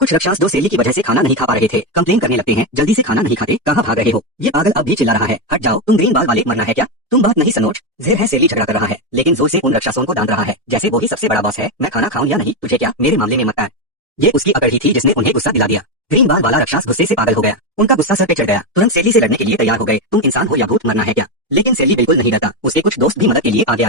कुछ रक्षास जो सेली की वजह से खाना नहीं खा पा रहे थे, कंप्लेन करने लगते हैं, जल्दी से खाना नहीं खाते, कहाँ भाग रहे हो? ये पागल अब भी चिल्ला रहा है, हट जाओ, तुम ग्रीन बाल वाले, मरना है क्या? तुम बात नहीं सनोच। ज़ेर है सेली झगड़ा कर रहा है, लेकिन जोर से उन रक्षासों को डांट रहा है, जैसे वो ही सबसे बड़ा बॉस है। मैं खाना खाऊं या नहीं, तुझे क्या, मेरे मामले में मत आए। ये उसकी अकड़ ही थी जिसने उन्हें गुस्सा दिला दिया। ग्रीन बाल वाला रक्षास गुस्से से पागल हो गया, उनका गुस्सा सर पे चढ़ गया, तुरंत सेली से लड़ने के लिए तैयार हो गए। तुम इंसान हो या भूत, मरना है क्या? लेकिन सेली बिल्कुल नहीं डरता, उसके कुछ दोस्त भी मदद के लिए आगे आ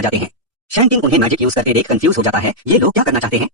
जाते हैं। शैंकिंग उन्हें मैजिक यूज करते देख कंफ्यूज हो जाता है, ये लोग क्या करना चाहते हैं?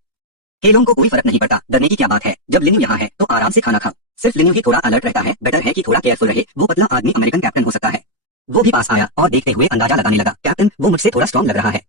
हेलोंग को कोई फर्क नहीं पड़ता, डरने की क्या बात है, जब लिन्यू यहाँ है तो आराम से खाना खाओ। सिर्फ लिन्यू ही थोड़ा अलर्ट रहता है, बेटर है कि थोड़ा केयरफुल रहे, वो पतला आदमी अमेरिकन कैप्टन हो सकता है। वो भी पास आया और देखते हुए अंदाजा लगाने लगा, कैप्टन वो मुझसे थोड़ा स्ट्रॉन्ग लग रहा है।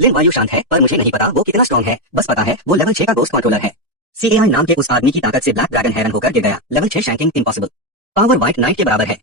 लिन वायु शांत है, पर मुझे नहीं पता वो कितना स्ट्रॉन्ग है, बस पता है वो लेवल 6 का गोस्ट कंट्रोलर है। सीएआई नाम के उस आदमी की ताकत से ब्लैक ड्रैगन हैरान होकर गिर गया, लेवल 6 शैंकिंग इम्पॉसिबल, पावर व्हाइट नाइट के बराबर है।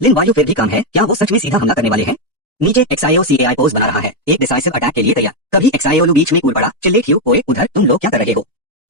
लिन वायु फिर भी कम है, क्या वो सच में सीधा हमला करने वाले हैं? नीचे एक्सआईओ सीएआई पोज बना रहा है, एक डिसाइसिव अटैक के लिए तैयार। तभी एक्सआईओ बीच में कूद पड़ा, चिल्ले क्यों, ओए उधर तुम लोग क्या कर रहे हो?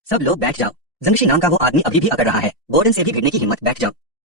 सब लोग बैठ जाओ। जंगशी नाम का वो आदमी अभी भी अकड़ रहा है, बोर्डन से भी भिड़ने की हिम्मत, बैठ जाओ।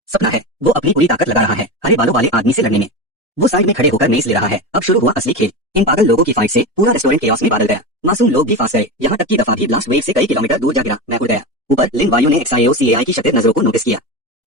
सपना है, वो अपनी पूरी ताकत लगा रहा है हरे बालों वाले आदमी से लड़ने में। वो साइड में खड़े होकर मेज ले रहा है, अब शुरू हुआ असली खेल। इन पागल लोगों की फाइट से पूरा रेस्टोरेंट केओस में बदल गया, मासूम लोग भी फंस गए, यहाँ तक की दफा भी ब्लास्ट वेव से कई किलोमीटर दूर जा गिरा, मैं उड़ गया। ऊपर लिन वायु ने एक्सआईओ सीएआई की शतिर नजरों को नोटिस किया,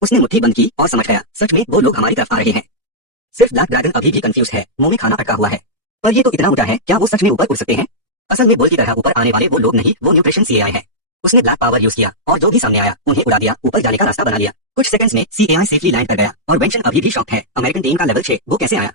उसने मुट्ठी बंद की और समझ गया, सच में वो लोग हमारी तरफ आ रहे हैं। सिर्फ ब्लैक ड्रैगन अभी भी कंफ्यूज है, मुंह में खाना अटका हुआ है, पर ये तो इतना ऊंचा है, क्या वो सच में ऊपर उड़ सकते हैं? असल में बुल की तरह ऊपर आने वाले वो लोग नहीं, वो न्यूट्रिशन सीएआई है। उसने ब्लैक पावर यूज किया और जो भी सामने आया उन्हें उड़ा दिया, ऊपर जाने का रास्ता बना लिया। कुछ सेकंड्स में सीएआई सेफली लैंड कर गया और वेंशन अभी भी शॉक है, अमेरिकन टीम का लेवल 6 वो कैसे आया?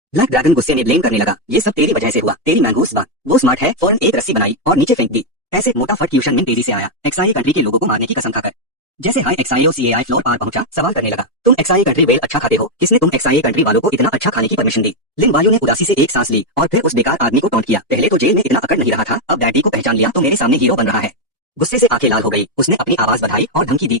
ब्लैक ड्रैगन गुस्से में ब्लेम करने लगा, ये सब तेरी वजह से हुआ, तेरी मैंगूस बात। वो स्मार्ट है, फौरन एक रस्सी बनाई और नीचे फेंक दी, ऐसे मोटा फट ट्यूशन में तेजी से आया, एक्सआई कंट्री के लोगों को मारने की कसम खाकर। जैसे हाई एक्सआईओ सीएआई फ्लोर पार पहुंचा, सवाल करने लगा, तुम एक्सआई कंट्री वेल अच्छा खाते हो, किसने तुम एक्सआई कंट्री वालों को इतना अच्छा खाने की परमिशन दी? लिन वायु ने उदासी से एक सांस ली और फिर उस बेकार आदमी को टॉन्ट किया, पहले तो जेल में इतना अकड़ नहीं रहा था, अब डैडी को पहचान लिया तो मेरे सामने हीरो बन रहा है। गुस्से से आंखें लाल हो गई, उसने अपनी आवाज बढ़ाई और धमकी दी,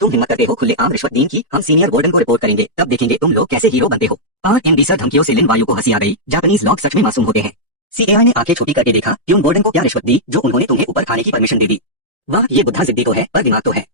तुम हिम्मत करते हो खुलेआम रिश्वत दीन की, हम सीनियर वार्डन को रिपोर्ट करेंगे, तब देखेंगे तुम लोग कैसे हीरो बनते हो। आरएमडी धमकियों से लिन वायु को हंसी आ गई, जापानीज लोग सच में मासूम होते हैं। सीएआई ने आंखें छोटी करके देखा, क्यों वार्डन को क्या रिश्वत दी जो उन्होंने तुम्हें ऊपर खाने की परमिशन दे दी? वाह, ये बुद्धा जिद्दी तो है, पर दिमाग तो है।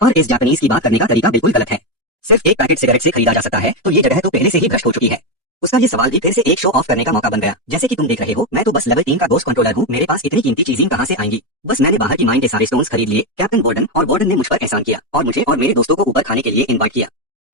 और इस जापानीज की बात करने का तरीका बिल्कुल गलत है, सिर्फ एक पैकेट सिगरेट से खरीदा जा सकता है, तो ये जगह तो पहले से ही भ्रष्ट हो चुकी है। उसका ये सवाल भी फिर से एक शो ऑफ करने का मौका बन गया, जैसे कि तुम देख रहे हो, मैं तो बस लेवल 3 का गोस्ट कंट्रोलर हूँ, मेरे पास इतनी कीमती चीजें कहाँ से आएंगी? बस मैंने बाहर की माइन के सारे स्टोन्स खरीद लिए, कैप्टन वार्डन, और वार्डन ने मुझ पर एहसान किया और मुझे और मेरे दोस्तों को ऊपर खाने के लिए इनवाइट किया।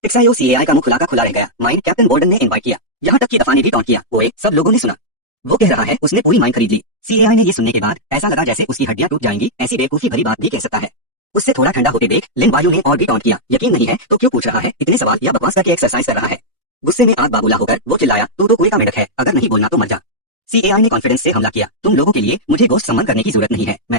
एक्सआईओ सीएआई का मुंह खुला का खुला रह गया, माइन कैप्टन वार्डन ने इनवाइट किया, यहाँ तक कि दफा ने भी टॉन्ट किया, ओए सब लोगों ने सुना। वो कह रहा है उसने पूरी माइन खरीद ली। सीएआई ने ये सुनने के बाद ऐसा लगा जैसे उसकी हड्डियां टूट जाएंगी, ऐसी बेवकूफी भरी बात भी कह सकता है। उससे थोड़ा ठंडा होते देख लिन वायु ने और भी टॉन्ट किया, यकीन नहीं है तो क्यों पूछ रहा है, इतने सवाल या बकवास करके एक्सरसाइज कर रहा है? गुस्से में आग बाबूला होकर वो चिल्लाया, तू तो कुएं का मेंढक है, अगर नहीं बोलना तो मर जा। सीएआई ने कॉन्फिडेंस से हमला किया। तुम लोगों के लिए मुझे गोश्त सम्मान करने की जरूरत नहीं है, मैं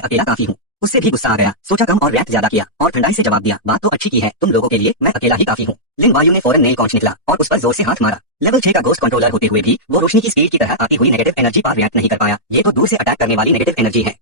अकेला काफी हूँ। उससे भी गुस्सा आ गया, सोचा कम और रिएक्ट ज्यादा किया और ठंडाई से जवाब दिया, बात तो अच्छी की है, तुम लोगों के लिए मैं अकेला ही काफी हूँ। लिन वायु ने फौरन नेल कॉन्च निकला और उस पर जोर से हाथ मारा। लेवल 6 का गोश्त कंट्रोलर होते हुए भी वो रोशनी की स्पीड की तरह आती हुई नेगेटिव एनर्जी पर रिएक्ट नहीं कर पाया। ये तो दूर से अटैक करने वाली नेगेटिव एनर्जी है।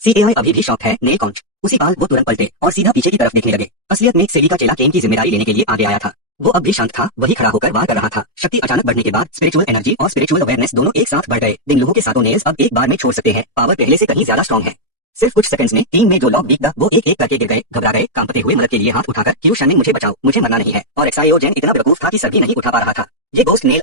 सीएआई अभी भी शॉक है। Nail conch. उसी पाल वो तुरंत पलटे और सीधा पीछे की तरफ देखने लगे। असलियत में सेली का चेला केन की जिम्मेदारी लेने के लिए आगे आया था। वो अब भी शांत था, वही खड़ा होकर वार कर रहा था। शक्ति अचानक बढ़ने के बाद स्पिरिचुअल एनर्जी और स्पिरिचुअल अवेयरनेस दोनों एक साथ बढ़ गए। इन लोगों के सातों नेल्स अब एक बार में छोड़ सकते हैं। पावर पहले से कहीं ज्यादा स्ट्रॉन्ग है। सिर्फ कुछ सेकंड्स में टीम में जो लोग वीक था वो एक एक करके गिर गए, घबरा गए, कांपते हुए मदद के लिए हाथ उठाकर क्यू शैनिंग मुझे बचाओ, मुझे मरना नहीं है। और एक्साइओ जेन इतना बेवकूफ था कि सर भी नहीं उठा पा रहा था। ये गोस्ट नेल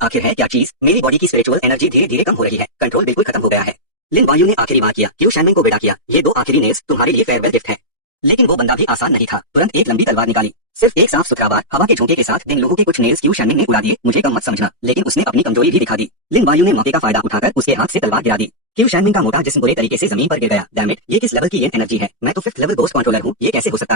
आखिर है क्या चीज? मेरी बॉडी की स्पिरिचुअल एनर्जी धीरे धीरे कम हो रही है, कंट्रोल बिल्कुल खत्म हो गया है। लिन वायु ने आखिरी वार किया, क्यू शैनिंग को विदा किया। ये 2 आखिरी नेल्स तुम्हारे लिए फेयरवेल गिफ्ट है। लेकिन वो बंदा भी आसान नहीं था। तुरंत एक लंबी तलवार निकाली, सिर्फ एक साफ सुथरा वार, हवा के झोंके के साथ इन लोगों के कुछ नेल्स क्यू शैनिंग ने उड़ा दिए। मुझे कम मत समझना, लेकिन उसने अपनी कमजोरी भी दिखा दी। लिन वायु ने मौके का फायदा उठाकर उसके हाथ से तलवार गिरा दी। क्यू शैनिंग का मोटा जिस्म बुरे तरीके से जमीन पर गिर गया। डैम इट, ये किस लेवल की ये एनर्जी है? मैं तो 5th लेवल गोस्ट कंट्रोलर हूँ, ये कैसे हो सकता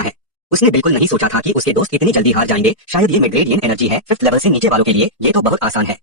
है? उसने बिल्कुल नहीं सोचा था कि उसके दोस्त इतनी जल्दी हार जाएंगे। शायद ये मिड-ग्रेडियन एनर्जी है। 5th लेवल से नीचे वालों के लिए ये तो बहुत आसान है,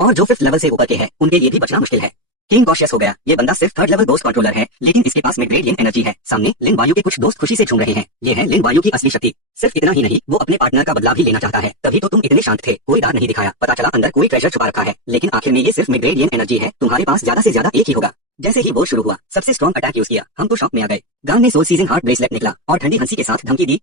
और जो 5th लेवल से ऊपर के हैं उनके लिए भी बचना मुश्किल है। किंग कॉशियस हो गया। ये बंदा सिर्फ 3rd लेवल गोस्ट कंट्रोलर है, लेकिन इसके पास मिड-ग्रेडियन एनर्जी है। सामने लिन वायु के कुछ दोस्त खुशी से झूम रहे हैं। ये है लिन वायु की असली शक्ति। सिर्फ इतना ही नहीं, वो अपने पार्टनर का बदला भी लेना चाहता है। तभी तो तुम इतने शांत थे, कोई डर नहीं दिखाया। पता चला अंदर कोई ट्रेजर छुपा रखा है। लेकिन आखिर में ये सिर्फ मिड-ग्रेडियन एनर्जी है। तुम्हारे पास ज्यादा से ज्यादा एक ही होगा। जैसे ही वो शुरू हुआ, सबसे स्ट्रॉन्ग अटैक यूज किया। हम तो शॉक में आ गए। गान में सोल सीजन हार्ट ब्रेसलेट निकला और ठंडी हंसी के साथ धमकी दी,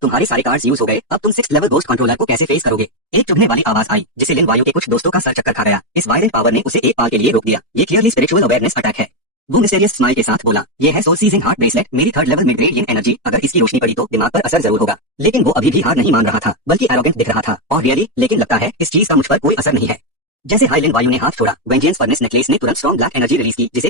तुम्हारे सारे कार्ड्स यूज हो गए, अब तुम 6th लेवल गोस्ट कंट्रोलर को कैसे फेस करोगे? एक चुभने वाली आवाज आई, जिसे लिन वायु के कुछ दोस्तों का सर चक्कर खा गया। इस वायलेंट पावर ने उसे एक पाल के लिए रोक दिया। ये क्लियरली स्पिरिचुअल अवेयरनेस अटैक है। वो मिस्टीरियस स्माइल के साथ बोला, ये है सोल सीजन हार्ट ब्रेसलेट, मेरी 3rd लेवल मिड-ग्रेडियन एनर्जी। अगर इसकी रोशनी पड़ी तो दिमाग पर असर जरूर होगा। लेकिन वो अभी भी हार नहीं मान रहा था, बल्कि एरोगेंट दिख रहा था। और रियली, लेकिन लगता है इस चीज का मुझ पर कोई असर नहीं है। जैसे हाई लिन वायु ने हाथ छोड़ा, वेंजियंस फर्नेस नेकलेस ने तुरंत स्ट्रॉन्ग ब्लैक एनर्जी रिलीज की, जिसे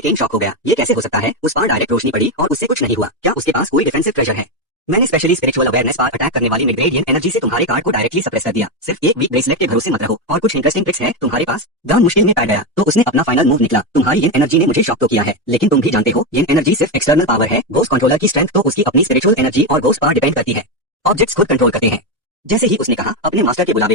केन शॉक हो गया। ये कैसे हो सकता है? उस पर डायरेक्ट रोशनी पड़ी और उससे कुछ नहीं हुआ। क्या उसके पास कोई डिफेंसिव ट्रेजर है? मैंने स्पेशली स्पिरिचुअल अवेयरनेस पर अटैक करने वाली मिड-ग्रेडियन एनर्जी से तुम्हारे कार्ड को डायरेक्टली सप्रेस कर दिया। सिर्फ एक वीक ब्रेसलेट के भरोसे मत रहो। और कुछ इंटरेस्टिंग ट्रिक्स है तुम्हारे पास? गान मुश्किल में पड़ गया तो उसने अपना फाइनल मूव निकला। तुम्हारी इन एनर्जी ने मुझे शॉक तो किया है, लेकिन तुम भी जानते हो ये एनर्जी सिर्फ एक्सटर्नल पावर है। गोस्ट कंट्रोलर की स्ट्रेंथ तो उसकी अपनी स्पिरिचुअल एनर्जी और गोस्ट पर डिपेंड करती है। ऑब्जेक्ट्स खुद कंट्रोल करते हैं। जैसे ही उसने कहा, अपने मास्टर के बुलावे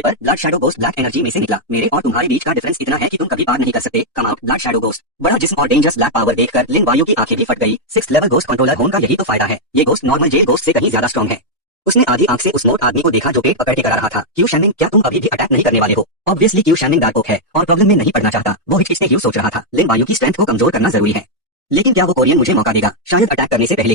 पर blood shadow ghost black energy में से निकला। मेरे और तुम्हारे बीच का डिफरेंस इतना है कि तुम कभी पार नहीं कर सकते। Come out blood shadow ghost. बड़ा जिस्म और डेंजरस ब्लैक पावर देखकर लिन वायु की आंखें भी फट गई। 6th लेवल गोस्ट कंट्रोलर होने का यही तो फायदा है। ये गोस्ट नॉर्मल जेल गोस्ट से कहीं ज्यादा स्ट्रॉन्ग है। उसने आधी आंख से उस मोट आदमी को देखा जो पेट पकड़ के करा रहा था। क्यू शैनिंग, क्या तुम अभी भी अटैक नहीं करने वाले हो? ऑब्वियसली क्यू शैनिंग डार्कोक है और प्रॉब्लम में नहीं पड़ना चाहता। वो हिचकिचते हुए सोच रहा था, लिन वायु की स्ट्रेंथ को कमजोर करना जरूरी है। लेकिन क्या वो कोरियन मुझे मौका देगा? शायद अटैक करने से पहले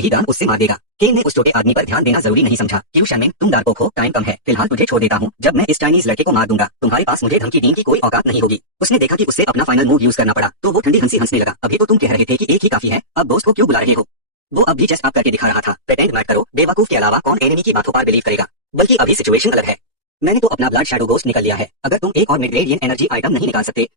ही गान उससे मार देगा। केन ने उस छोटे आदमी पर ध्यान देना जरूरी नहीं समझा। क्यू शैनिंग, तुम डार्कोक हो, टाइम कम है, फिलहाल तुझे छोड़ देता हूँ। जब मैं इस चाइनीज लड़के को मार दूंगा, तुम्हारे पास मुझे धमकी देने की कोई औकात नहीं होगी। उसने देखा कि उससे अपना फाइनल मूव यूज करना पड़ा, तो वो ठंडी हंसी हंसने लगा। अभी तो तुम कह रहे थे कि एक ही काफी है, अब दोस्त को क्यों बुला रहे हो? वो अब भी चेस्ट अप करके दिखा रहा था। प्रिटेंड मत करो, बेवकूफ के अलावा कौन एनिमी की बातों पर बिलीव करेगा? बल्कि अभी सिचुएशन अलग है। मैंने तो अपना ब्लड शैडो गोस्ट निकल लिया है। अगर तुम एक और मिड-ग्रेडियन एनर्जी आइटम नहीं निकाल सकते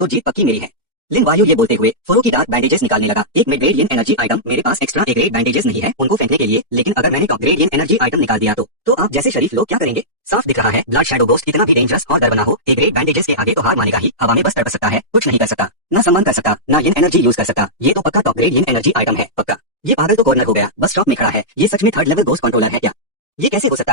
तो जीत पक्की मेरी है। लिन वायु ये बोलते हुए फोरो की डार्क बैंडेजेस निकालने लगा। एक मिड-ग्रेडियन एनर्जी आइटम, मेरे पास एक्स्ट्रा ए ग्रेड बैंडेजेस नहीं है उनको फेंकने के लिए, लेकिन अगर मैंने टॉप ग्रेडियन एनर्जी आइटम निकाल दिया तो आप जैसे शरीफ लोग क्या करेंगे? साफ दिख रहा है, ब्लड शैडो गोस्ट कितना भी डेंजरस और डर बना हो, ए ग्रेड बैंडेजेस के आगे तो हार मानेगा ही। हवा में बस तड़प सकता है, कुछ नहीं कर सकता, ना सम्मान कर सकता, ना ये एनर्जी यूज कर सकता। ये तो पक्का टॉप ग्रेडियन एनर्जी आइटम है, पक्का। ये पागल तो कॉर्नर हो गया, बस स्टॉप में खड़ा है। ये सच में 3rd लेवल गोस्ट कंट्रोलर है क्या? ये कैसे हो सकता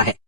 है?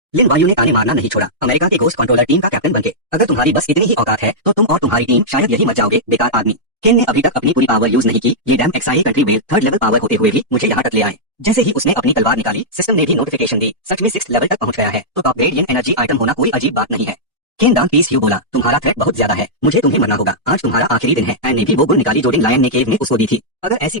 लिन वायु ने ताने मारना नहीं छोड़ा। अमेरिका के गोस्ट कंट्रोलर टीम का कैप्टन बनके अगर तुम्हारी बस इतनी ही औकात है तो तुम और तुम्हारी टीम शायद यही मत जाओगे, बेकार आदमी। केन ने अभी तक अपनी पूरी पावर यूज नहीं की। ये dam एक्साई country well 3rd level power होते हुए भी मुझे यहाँ तक ले आए। जैसे ही उसने अपनी तलवार निकाली, सिस्टम ने भी नोटिफिकेशन दी, सच में 6th लेवल तक पहुंच गया है। तो टॉप ग्रेडियन एनर्जी आइटम होना कोई अजीब बात नहीं है। केन डांग पीस यू बोला, तुम्हारा थ्रेट बहुत ज्यादा है, मुझे तुम्हें मरना होगा। आज तुम्हारा आखिरी दिन है। एंड ने भी वो गुण निकाली जो डिंग लायन ने केव में उसको दी थी। अगर ऐसी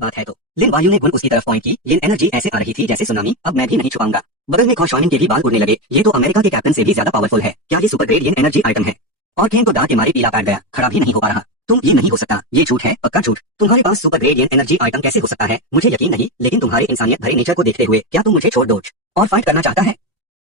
बात है तो लिन वायु ने गुण उसकी तरफ पॉइंट की। ये एनर्जी ऐसे आ रही थी जैसे सुनामी, अब मैं भी नहीं छुपाऊंगा। बगल में खौशॉनिंग के भी बाल उड़ने लगे। ये तो अमेरिका के कैप्टन से भी ज्यादा पावरफुल है। क्या ये सुपर ग्रेडियन एनर्जी आइटम है? और केन तो डर के मारे पीला पड़ गया, खड़ा भी नहीं हो पा रहा। तुम, ये नहीं हो सकता, ये झूठ है, पक्का झूठ। तुम्हारे पास सुपर ग्रेडियन एनर्जी आइटम कैसे हो सकता है? मुझे यकीन नहीं, लेकिन तुम्हारे इंसानियत भरे नेचर को देखते हुए क्या तुम मुझे छोड़ दो और फाइट करना चाहता है?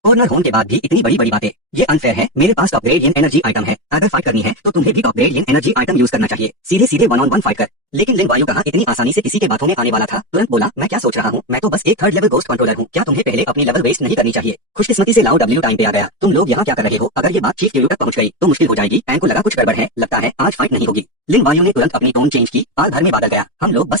कॉर्नर होने के बाद भी इतनी बड़ी बड़ी बातें, ये अनफेयर है। मेरे पास टॉप ग्रेडियन एनर्जी आइटम है, अगर फाइट करनी है तो तुम्हें भी top gradient energy item use करना चाहिए। सीधे सीधे 1-on-1 फाइट कर। लेकिन लिन वायु कहाँ इतनी आसानी से किसी के बातों में आने वाला था। तुरंत बोला, मैं क्या सोच रहा हूँ, मैं तो बस एक 3rd लेवल गोस्ट कंट्रोलर हूँ। क्या तुम्हें पहले अपनी लेवल वेस्ट नहीं करनी चाहिए? खुशकिस्मती से लाओ डब्ल्यू टाइम पे आ गया। तुम लोग यहाँ क्या कर रहे हो? अगर ये बात चीफ केयू तक पहुंच गई तो मुश्किल हो जाएगी। पैन को लगा कुछ गड़बड़ है, लगता है आज फाइट नहीं होगी। लिन वायु ने तुरंत अपनी टोन चेंज की, पाल भर में बादल गया। हम लोग बस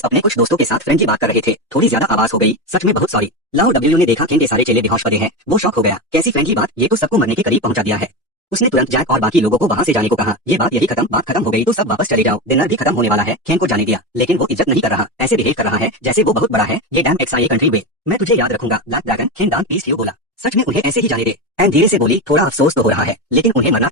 अपने कुछ दोस्तों के साथ फ्रेंडली बात कर रहे थे, थोड़ी ज्यादा आवाज हो गई, सच में बहुत सॉरी। लाओ डब्ल्यू ने देखा केन के सारे चेले बेहोश पड़े हैं, वो शॉक हो गया। कैसी फ्रेंडली बात, ये तो सबको मरने के करीब पहुंचा दिया है। उसने तुरंत जैक और बाकी लोगों को वहां से जाने को कहा। ये बात खत्म हो गई तो सब वापस चले जाओ, डिनर भी खत्म होने वाला है। खेन को जाने दिया, लेकिन वो इज्जत नहीं कर रहा, ऐसे बिहेव कर रहा है जैसे वो बहुत बड़ा है। ये डैम एक्साई कंट्री वे, मैं तुझे याद रखूंगा ब्लैक ड्रैगन। खेन दांत पीस बोला, सच में उन्हें ऐसे ही जाने दे। एन धीरे से बोली, थोड़ा अफसोस तो हो रहा है, लेकिन उन्हें मरना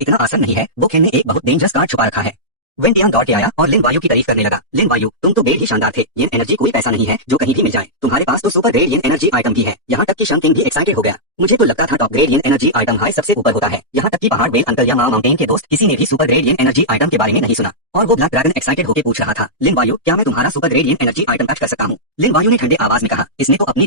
इतना आसान नहीं है। वो खेन ने एक बहुत डेंजरस कार्ड छुपा रखा है। वेंटियान दौड़ के आया और लिन वायु की तारीफ करने लगा। लिन वायु, तुम तो बेहद ही शानदार थे। ये एनर्जी कोई पैसा नहीं है जो कहीं भी मिल जाए। तुम्हारे पास तो सुपर ग्रेड एनर्जी आइटम भी है। यहाँ तक कि शन किंग भी एक्साइटेड हो गया। मुझे तो लगता था top grade energy item high सबसे ऊपर होता है। यहाँ तक कि पहाड़ बेल अंकल या माउंटेन के दोस्त किसी ने भी सुपर ग्रेड एनर्जी आइटम के बारे में नहीं सुना। और वो ब्लैक ड्रैगन एक्साइटेड होकर पूछ रहा था, लिन वायु, क्या मैं तुम्हारा super grade energy item touch कर सकता हूँ? लिन वायु ने ठंडे आवाज में कहा, इसने तो अपनी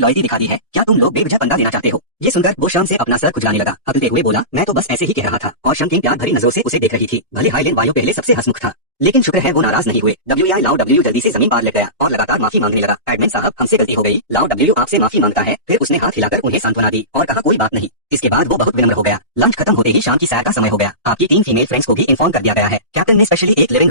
लॉयल्टी दिखा दी है। क्या तुम लोग बेवजह पंगा देना चाहते हो? ये सुनकर वो शाम से अपना सर खुजलाने लगा। अगले हुए बोला, मैं तो बस ऐसे ही कह रहा था। और शन किंग प्यार भरी नजरों से उसे देख रही थी। भले हाय लिन वायु पहले सबसे हंसमुख था, लेकिन शुक्र है वो नाराज नहीं हुए। डब्ल्यू जल्दी से जमीन पार लग गया और लगातार माफी मांगने लगा। एडमिन साहब, हमसे गलती हो गई। लाओ डब्ल्यू आपसे माफी मांगता है। फिर उसने हाथ हिलाकर उन्हें सांत्वना दी और कहा, कोई बात नहीं। इसके बाद वो बहुत विनम्र हो गया। लंच खत्म होते ही शाम की सैर का समय हो गया। आपकी 3 फीमेल फ्रेंड्स को भी इन्फॉर्म कर दिया गया है। कैप्टन ने स्पेशली एक लिविंग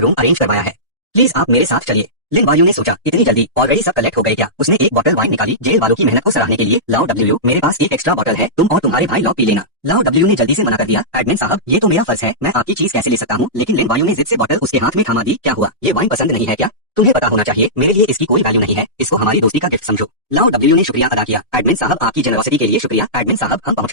रूम अरेंज करवाया है। प्लीज आप मेरे साथ चलिए। लिन वायु ने सोचा, इतनी जल्दी ऑलरेडी सब कलेक्ट हो गए क्या? उसने एक बॉटल वाइन निकाली जेल वालों की मेहनत को सराहने के लिए। लाओ डब्ल्यू, मेरे पास एक एक्स्ट्रा बॉटल है, तुम और तुम्हारे भाई लोग पी लेना। लाओ डब्ल्यू ने जल्दी से मना कर दिया। एडमिन साहब, ये तो मेरा फर्ज है, मैं आपकी चीज कैसे ले सकता हूँ? लेकिन लिन वायु ने जिद से बॉटल उसके हाथ में थमा दी। क्या हुआ, ये वाइन पसंद नहीं है क्या? तुम्हें पता होना चाहिए, मेरे लिए इसकी कोई वैल्यू नहीं है। इसको हमारी दोस्ती का गिफ्ट समझो। लाओ डब्ल्यू ने शुक्रिया अदा किया। एडमिन साहब, आपकी जेनरोसिटी के लिए शुक्रिया। एडमिन साहब, हम पहुंच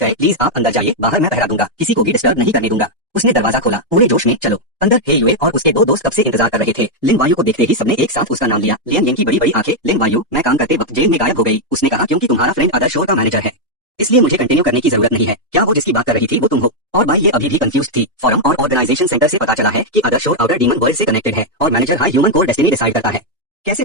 गए, प्लीज आप अंदर जाइए, बाहर मैं पहरा दूंगा, किसी को भी डिस्टर्ब नहीं करने दूंगा। उसने दरवाजा खोला, पूरे जोश में चलो अंदर। हे युए और उसके 2 दोस्त कब से इंतजार कर रहे थे। लिन वायु को देखते ही सबने एक साथ उसका नाम लिया। लियन यंग की बड़ी बड़ी आंखें। लिन वायु, मैं काम करते वक्त जेल में गायब हो गई। उसने कहा, क्योंकि तुम्हारा फ्रेंड अदर शोर का मैनेजर है, इसलिए मुझे कंटिन्यू करने की जरूरत नहीं है। क्या वो जिसकी बात कर रही थी वो तुम हो? और भाई ये अभी भी कंफ्यूज थी। फॉरम और ऑर्गेनाइजेशन सेंटर से पता चला है कि अदर शोर आउटर डीमन वर्ल्ड से कनेक्टेड है और manager high human core destiny decide करता है कैसे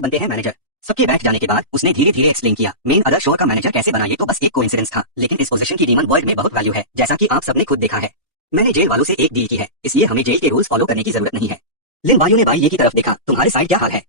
बनते हैं मैनेजर। सबके बैठ जाने के बाद उसने धीरे धीरे एक्सप्लेन किया, मेन अदर शोर का मैनेजर कैसे बना ये तो बस एक कोइंसिडेंस था, लेकिन इस पोजीशन की डीमन वर्ल्ड में बहुत वैल्यू है, जैसा कि आप सबने खुद देखा है। मैंने जेल वालों से एक डील की है, इसलिए हमें जेल के रूल्स फॉलो करने की जरूरत नहीं है। लिन वायु ने भाई ये की तरफ देखा, तुम्हारे साइड क्या हाल है?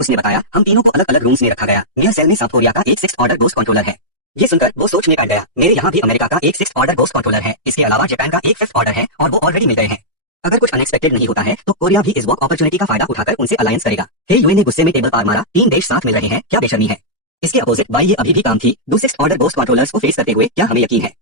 उसने बताया, हम तीनों को अलग अलग रूम्स में रखा गया। मेरा सेल में साउथ कोरिया का एक 6th ऑर्डर गोस्ट कंट्रोलर है। ये सुनकर वो सोच में बैठ गया, मेरे यहाँ भी अमेरिका का एक 6th ऑर्डर गोस्ट कंट्रोलर है। इसके अलावा जापान का एक 5th ऑर्डर है और वो ऑलरेडी मिल गए हैं। अगर कुछ अनएक्सपेक्टेड नहीं होता है तो कोरिया भी इस वॉक अपॉर्चुनिटी का फायदा उठाकर उनसे अलायंस करेगा। हे युए ने गुस्से में टेबल पार मारा, 3 देश साथ मिल रहे हैं, क्या बेशर्मी है। इसके अपोजिट भाई ये अभी भी काम थी। 6th ऑर्डर गोस्ट कंट्रोलर्स को फेस करते हुए क्या हमें यकीन है?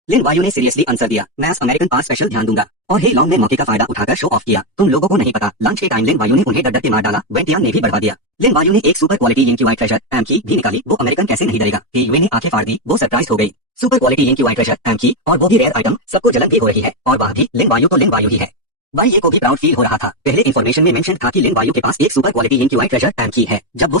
लिन वायु ने सीरियसली आंसर दिया, मैं अमेरिकन पास स्पेशल ध्यान दूंगा। और हे लॉन्ग ने मौके का फायदा उठाकर शो ऑफ किया। तुम लोगों को नहीं पता, लंच के टाइम लिन वायु ने उन्हें डर डर के मार डाला। वेंटियान ने भी बढ़ा दिया। लिन वायु ने एक सुपर क्वालिटी यिंग की व्हाइट ट्रेजर एम की भी निकाली। वो अमेरिकन कैसे नहीं डरेगा। हे युए ने आंखें फाड़ दी, वो सरप्राइज हो गई। सुपर क्वालिटी यिंग की व्हाइट ट्रेजर एम की और वो भी रेयर आइटम, सबको जलन भी हो रही है। और वह भी लिन वायु तो लिन वायु ही है। भाई ये को भी प्राउड फील हो रहा था। पहले इन्फॉर्मेशन में मेंशन था कि लिन वायु के पास एक सुपर क्वालिटी यिंग की व्हाइट ट्रेजर एम की है। जब वो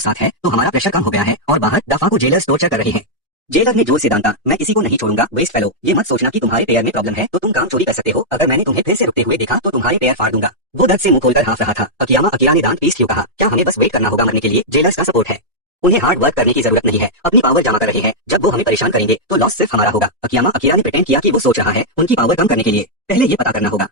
साथ है तो हमारा प्रेशर कम हो गया है और बाहर दफा को जेलर्स टॉर्चर कर रहे हैं। जेलर ने जोर से डांटा, मैं किसी को नहीं छोड़ूंगा वेस्ट फेलो। ये मत सोचना कि तुम्हारे पैर में प्रॉब्लम है तो तुम काम चोरी कर सकते हो। अगर मैंने तुम्हें फिर से रुकते हुए देखा तो तुम्हारे पैर फाड़ दूंगा। वो दर्द से मुंह खोलकर हाँफ रहा था। अकियामा अकिया ने दांत पीस क्यों कहा, क्या हमें बस वेट करना होगा मरने के लिए? जेलर्स का सपोर्ट है, उन्हें हार्ड वर्क करने की जरूरत नहीं है, अपनी पावर जमा कर रहे हैं। जब वो हमें परेशान करेंगे तो लॉस सिर्फ हमारा होगा। अकियामा अकिया ने प्रिटेंड किया कि वो सोच रहा है उनकी पावर कम करने के लिए। पहले ये पता करना होगा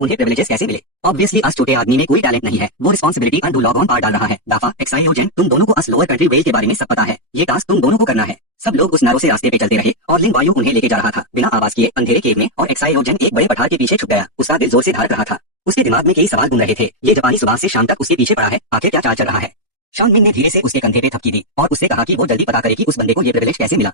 उन्हें प्रिविलेजेस कैसे मिले। ऑब्वियसली अस छोटे आदमी में कोई टैलेंट नहीं है, वो रिस्पॉन्सिबिलिटी अंडू लॉग ऑन पार डाल रहा है। दाफा एक्साइलोजेन, तुम दोनों को अस लोअर कंट्री वेल के बारे में सब पता है। ये टास्क तुम दोनों को करना है। सब लोग उस नारों से रास्ते पे चलते रहे और लिन वायु उन्हें लेके जा रहा था बिना आवाज किए अंधेरे केव में। और एक्साइलोजेन एक बड़े पठार के पीछे छुप गया। उसका दिल जोर से धड़क रहा था। उसके दिमाग में कई सवाल घूम रहे थे। ये जापानी सुबह से शाम तक उसके पीछे पड़ा है, आखिर क्या चाल चल रहा है? शान मिंग ने धीरे से उसके कंधे पे थपकी दी और उससे कहा कि वो जल्दी पता करे कि उस बंदे को ये प्रिविलेज कैसे मिला।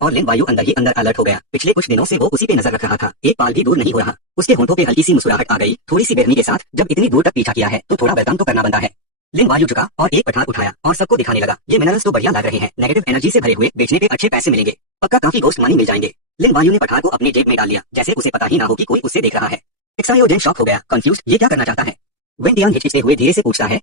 और लिन वायु अंदर ही अंदर अलर्ट हो गया। पिछले कुछ दिनों से वो उसी पे नजर रख रहा था, एक पाल भी दूर नहीं हो रहा। उसके होंठों पे हल्की सी मुस्कुराहट आ गई, थोड़ी सी बेरहमी के साथ। जब इतनी दूर तक पीछा किया है तो थोड़ा वेलकम तो करना बनता है। लिन वायु झुका और एक पठार उठाया और सबको दिखाने लगा, ये मिनरल्स तो बढ़िया लग रहे हैं, नेगेटिव एनर्जी से भरे हुए, बेचने पे अच्छे पैसे मिलेंगे, पक्का काफी गोस्ट मनी मिल जाएंगे। लिन वायु ने पठार को अपने जेब में डाल लिया, जैसे उसे पता ही ना हो कि कोई उससे देख रहा है। एक्साइलोजेन शॉक हो गया, कंफ्यूज, ये क्या करना चाहता है? वेंटियान हिचकिचाते हुए धीरे से पूछता है,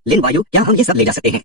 लिन वायु, क्या हम ये सब ले जा सकते हैं?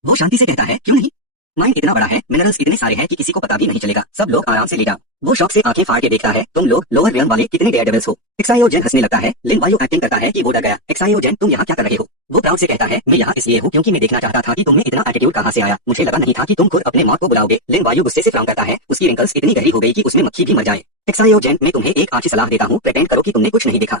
वो शांति से कहता है, क्यों नहीं, माइंड इतना बड़ा है, मिनरल्स इतने सारे हैं कि किसी को पता भी नहीं चलेगा, सब लोग आराम से ले जाओ। वो शौक से आंखें फाड़ के देखता है, तुम लोग लोअर रियम वाले कितने डेयरडेविल्स हो। एक्साइलोजेन हंसने लगता है। लिन वायु एक्टिंग करता है कि वो डर गया। एक्साइलोजेन, तुम यहाँ क्या कर रहे हो? वो प्राउड से कहता है, मैं यहाँ इसलिए हूँ क्योंकि मैं देखना चाहता था कि तुम में इतना एटीट्यूड कहाँ से आया। मुझे लगा नहीं था कि तुम खुद अपने मौत को बुलाओगे। लिन वायु गुस्से से फ्राउन करता है, उसकी रिंकल्स इतनी गहरी हो गई कि उसमें मक्खी भी मर जाए। एक्साइलोजेन, मैं तुम्हें एक अच्छी सलाह देता हूँ, प्रिटेंड करो कि तुमने कुछ नहीं देखा।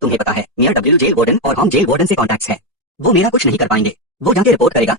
तुम्हें पता है मेयर डब्ल्यू जेल वार्डन और हम जेल वार्डन से कॉन्टैक्ट्स है, वो मेरा कुछ नहीं कर पाएंगे। वो जाके रिपोर्ट करेगा।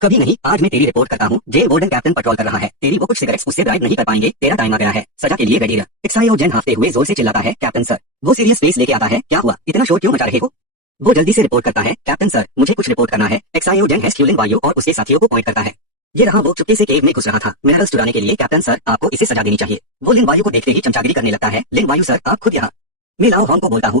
कभी नहीं, आज मैं तेरी रिपोर्ट करता हूँ। जेल वार्डन कैप्टन पेट्रोल कर रहा है, तेरी वो कुछ सिगरेट्स उससे ब्राइब नहीं कर पाएंगे, तेरा टाइम आ गया है, सजा के लिए रेडी रह। एक्साइलोजेन हाफते हुए जोर से चिल्लाता है, कैप्टन सर। वो सीरियस फेस लेके आता है, क्या हुआ, इतना शोर क्यों मचा रहे हो? वो जल्दी से रिपोर्ट करता है, कैप्टन सर मुझे कुछ रिपोर्ट करना है। एक्साइलोजेन हेस्क्यू लिन वायु और उसके साथियों को पॉइंट करता है। ये रहा, वो चुपके से केव में घुस रहा था मिनरल्स चुराने के लिए। कैप्टन सर, आपको इसे सजा देनी चाहिए। वो लिन वायु को देखते ही चमचागिरी करने लगता है। लिन वायु सर, आप खुद यहाँ मैं लाओ हॉन को बोलता हूँ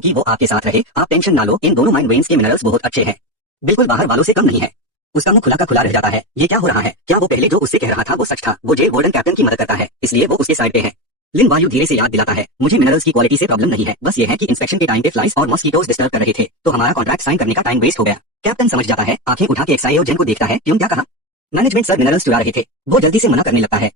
कि वो आपके साथ रहे, आप टेंशन ना लो, इन दोनों माइंड वेन्स के मिनरल्स बहुत अच्छे हैं, बिल्कुल बाहर वालों से कम नहीं है। उसका मुंह खुला का खुला रह जाता है। ये क्या हो रहा है? क्या वो पहले जो उससे कह रहा था वो सच था? वो जेल वार्डन कैप्टन की मदद करता है, इसलिए वो उसके साइड पे है। लिन वायु धीरे से याद दिलाता है, मुझे मिनरल्स की क्वालिटी से प्रॉब्लम नहीं है, बस ये है कि इंस्पेक्शन के टाइम पे फ्लाइज और मॉस्किटोज डिस्टर्ब कर रहे थे, तो हमारा कॉन्ट्रैक्ट साइन करने का टाइम वेस्ट हो गया। कैप्टन समझ जाता है, आंखें उठा के एक्साइओ जेन को देखता है, क्यों, क्या कहा? मैनेजमेंट सर मिनरल्स चुरा रहे थे। वो जल्दी से मना करने लगता है,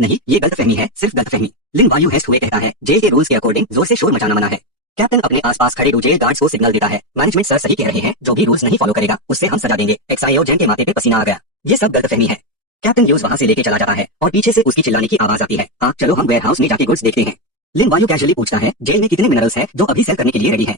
नहीं ये गलतफहमी है, सिर्फ गलतफहमी। लिन वायु हेस्ट हुए कहता है, जेल के रूल्स के अकॉर्डिंग जोर से शोर मचाना मना है। कैप्टन अपने आसपास खड़े जेल गार्ड्स को सिग्नल देता है, मैनेजमेंट सर सही कह रहे हैं, जो भी रूल्स नहीं फॉलो करेगा उससे हम सजा देंगे। एक्साइओ जेन के माथे पे पसीना आ गया, ये सब गलतफहमी है। कैप्टन यूज वहां से लेके चला जाता है और पीछे से उसकी चिल्लाने की आवाज आती है, हाँ चलो हम वेयर हाउस में जाके गुड्स देखते हैं। लिन वायु कैजुअली पूछता है, जेल में कितने मिनरल्स हैं जो अभी सेल करने के लिए रेडी हैं?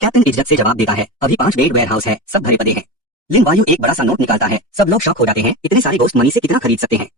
कैप्टन इज्जत से जवाब देता है, अभी 5 बेड वेयर हाउस है, सब भरे पड़े हैं। लिन वायु एक बड़ा सा नोट निकालता है, सब लोग शॉक हो जाते हैं, इतने सारे गोस्ट मनी से कितना खरीद सकते हैं?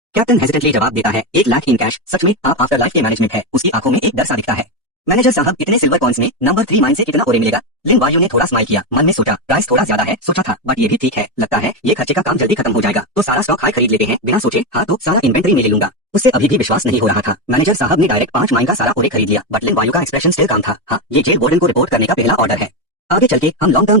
कैप्टन हेजिटेंटली जवाब देता है, 1 लाख इन कैश। सच में आप आफ्टर लाइफ के मैनेजमेंट है। उसकी आंखों में एक डर सा दिखता है। मैनेजर साहब इतने सिल्वर कॉइन्स में नंबर 3 माइन से कितना ओरे मिलेगा? लिन वायु ने थोड़ा स्माइल किया, मन में सोचा प्राइस थोड़ा ज्यादा है, सोचा था बट ये भी ठीक है, लगता है ये खर्चे का काम जल्दी खत्म हो जाएगा, तो सारा स्टॉक हाई खरीद लेते हैं। बिना सोचे हाँ तो सारा इन्वेंटरी में ले लूंगा। उससे अभी भी विश्वास नहीं हो रहा था। मैनेजर साहब ने डायरेक्ट 5 माइन का सारा ओरे खरीद लिया, बट लिन वायु का एक्सप्रेशन स्टिल काम था। हाँ ये जेल वार्डन को रिपोर्ट करने का पहला ऑर्डर है, आगे चल के हम long term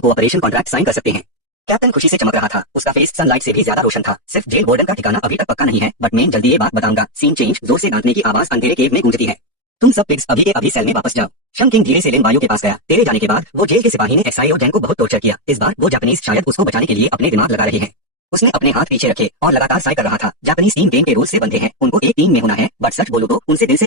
cooperation contract sign कर सकते हैं। कैप्टन खुशी से चमक रहा था, उसका फेस सनलाइट से भी ज्यादा रोशन था। सिर्फ जेल वार्डन का ठिकाना अभी तक पक्का नहीं है, बट मैं जल्दी ये बात बताऊंगा। सीन चेंज, जोर से डांटने की आवाज अंधेरे केव में गूंजती है, तुम सब पिग्स अभी के अभी सेल में वापस जाओ। शम किंग धीरे से लिन वायु के पास गया, तेरे जाने के बाद वो जेल के सिपाही ने एक्साइओ जेन को बहुत टॉर्चर किया। इस बार वो जापानीज शायद उसको बचाने के लिए अपने दिमाग लगा रहे हैं। उसने अपने हाथ पीछे रखे और लगातार साइ कर रहा था। जापानीज टीम गेम के रूल से बनते हैं, उनको एक टीम में होना है, बट सच बोलो तो उनसे दिल से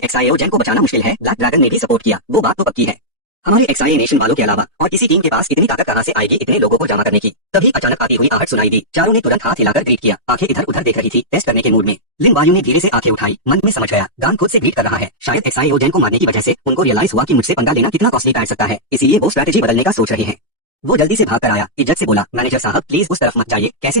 एक्साइओ जेन को बचाना मुश्किल है। ब्लैक ड्रैगन ने भी सपोर्ट किया, वो बात तो पक्की है। हमारे एक्साई नेशन वालों के अलावा और किसी टीम के पास इतनी ताकत कहां से आएगी इतने लोगों को जमा करने की? तभी अचानक आती हुई आहट सुनाई दी। चारों ने तुरंत हाथ हिलाकर ग्रीट किया, आंखें इधर उधर देख रही थी, टेस्ट करने के मूड में। लिन वायु ने धीरे से आंखें उठाई, मन में समझ गया गान खुद से ग्रीट कर रहा है। शायद एक्साइओ जेन को मारने की वजह से उनको रियलाइज हुआ कि मुझसे पंगा लेना कितना कॉस्टली पड़ सकता है, इसीलिए वो स्ट्रैटेजी बदलने का सोच रहे हैं। वो जल्दी से भाग कर आया, इज्जत से बोला, मैनेजर साहब प्लीज उस तरफ मत जाइए, कैसे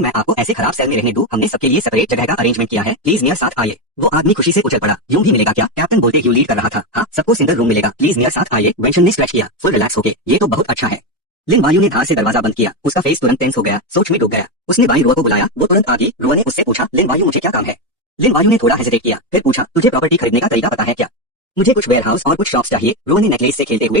मैं आपको ऐसे खराब सेल में रहने दूं? हमने सबके लिए सेपरेट जगह का अरेंजमेंट किया है, प्लीज मेरे साथ आइए। वो आदमी खुशी से उछल पड़ा, यूं भी मिलेगा क्या? कैप्टन बोलते ह्यू लीड कर रहा था, हाँ सबको सिंगल रूम मिलेगा, प्लीज मेरे साथ आइए। वेंशन ने स्ट्रेच किया, फुल रिलैक्स होके, ये तो बहुत अच्छा है। लिन वायु ने धार से दरवाजा बंद किया, उसका फेस तुरंत टेंस हो गया, सोच में डूब गया। उसने बाई रुआ को बुलाया, वो तुरंत आ गई। रुआ ने उससे पूछा, लिन वायु मुझे क्या काम है? लिन वायु ने थोड़ा हेजिटेट किया, फिर पूछा, तुझे प्रॉपर्टी खरीदने का तरीका पता है क्या? मुझे कुछ वेयरहाउस और कुछ शॉप्स चाहिए। रुआ ने नेकलेस से खेलते हुए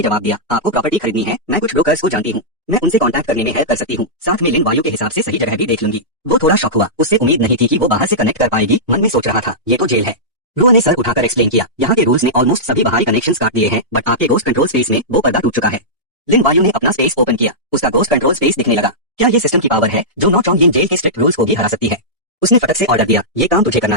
जवाब दिया, आपको प्रॉपर्टी खरीदनी है? मैं कुछ ब्रोकर्स को जानती हूँ, मैं उनसे कांटेक्ट करने में हेल्प कर सकती हूँ, साथ में लिन वायु के हिसाब से सही जगह भी देख लूंगी। वो थोड़ा शॉक हुआ, उससे उम्मीद नहीं थी कि वो बाहर से कनेक्ट कर पाएगी। मन में सोच रहा था, ये तो जेल है। रुआ ने सर उठाकर एक्सप्लेन किया, यहाँ के रूल्स ने ऑलमोस्ट सभी बाहरी कनेक्शंस काट दिए हैं, बट आपके गोस्ट कंट्रोल स्पेस में वो पर्दा टूट चुका है। लिन वायु ने अपना स्पेस ओपन किया, उसका गोस्ट कंट्रोल स्पेस दिखने लगा। क्या ये सिस्टम की पावर है जो नॉट चोंग यिन जेल के स्ट्रिक्ट रूल्स को भी हरा सकती है? उसने फटक से ऑर्डर दिया, ये काम तुझे करना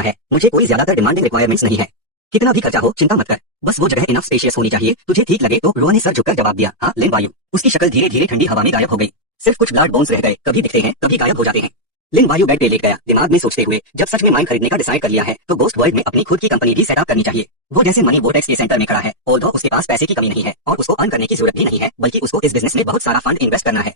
है, मुझे कोई ज्यादातर डिमांडिंग रिक्वायरमेंट्स नहीं है, कितना भी खर्चा हो चिंता मत कर, बस वो जगह इनफ स्पेशियस होनी चाहिए, तुझे ठीक लगे तो। रुआ ने सर झुककर जवाब दिया, हाँ। लिन वायु, उसकी शक्ल धीरे धीरे ठंडी हवा में गायब हो गई, सिर्फ कुछ ब्लड बोन्स रह गए, कभी दिखते हैं कभी गायब हो जाते हैं। लिन वायु बेड पे लेट गया, दिमाग में सोचते हुए, जब सच में माइन खरीदने का डिसाइड कर लिया है तो गोस्ट वर्ल्ड में अपनी खुद की कंपनी भी सेटअप करनी चाहिए। वो जैसे मनी वोर्टेक्स के सेंटर में खड़ा है, ऑल्दो उसके पास पैसे की कमी नहीं है और उसको अर्न करने की जरूरत भी नहीं है, बल्कि उसको इस बिजनेस में बहुत सारा फंड इन्वेस्ट करना है।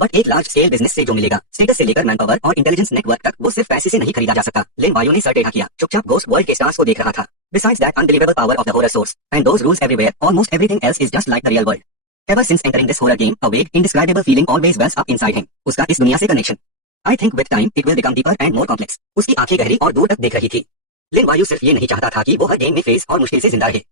बट एक लार्ज स्केल बिजनेस से जो मिलेगा, स्टेटस से लेकर मैन पावर और इंटेलिजेंस नेटवर्क तक, वो सिर्फ पैसे से नहीं खरीदा जा सकता। लिन वायु ने सर टेढ़ा किया, चुपचाप गोस्ट वर्ल्ड के स्टार्स को देख रहा था। Besides that unbelievable power of the horror source and those rules everywhere, almost everything else is just like the real world. Ever since entering this horror game, a vague, indescribable feeling always wells up inside him. उसका इस दुनिया से connection, I think with time it will become deeper and more complex. उसकी आंखें गहरी और दूर तक देख रही थी। लिन वायु सिर्फ ये नहीं चाहता था कि वो हर गेम में फेस और मुश्किल से जिंदा रहे।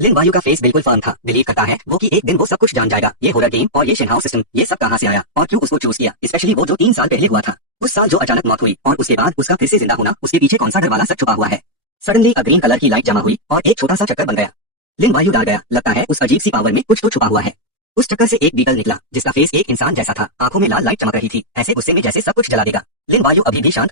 लिन वायु का फेस बिल्कुल फर्म था, बिलीव करता है वो कि एक दिन वो सब कुछ जान जाएगा। ये हॉरर गेम और ये शेनहाउ सिस्टम, ये सब कहां से आया और क्यों उसको चूज किया, स्पेशली वो जो 3 साल पहले हुआ था। उस साल जो अचानक मौत हुई और उसके बाद उसका फिर से जिंदा होना, उसके पीछे कौन सा डर वाला सच छुपा हुआ है? सडनली अ ग्रीन कलर की लाइट जमा हुई और एक छोटा सा चक्कर बन गया। लिन वायु डर गया, लगता है उस अजीब सी पावर में कुछ तो छुपा हुआ है। उस चक्कर से एक बीटल निकला जिसका फेस एक इंसान जैसा था, आंखों में लाल लाइट चमक रही थी, ऐसे गुस्से में जैसे सब कुछ जला देगा। लिन वायु अभी भी शांत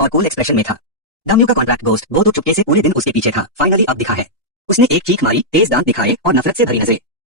और कूल एक्सप्रेशन में था। दाम्यू का कॉन्ट्रैक्ट गोस्ट, वो तो चुपके से पूरे दिन उसके पीछे था, फाइनली अब दिखा है। उसने एक चीख मारी, तेज दांत दिखाए और नफरत से भरी नजरें।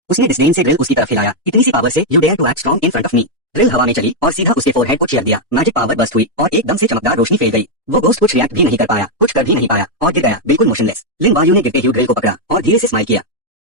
उसने डिस्डेन से ड्रिल उसकी तरफ हिलाया, इतनी सी पावर से you dare to act strong in front of me. Drill हवा में चली और सीधा उसके फोरहेड को चीर दिया। मैजिक पावर बस्ट हुई और एकदम से चमकदार रोशनी फैल गई। वो गोस्ट कुछ रिएक्ट भी नहीं कर पाया, कुछ कर भी नहीं पाया और गिर गया बिल्कुल मोशनलेस। लिन वायु ने गिरते हुए ड्रिल को पकड़ा और धीरे से स्माइल किया।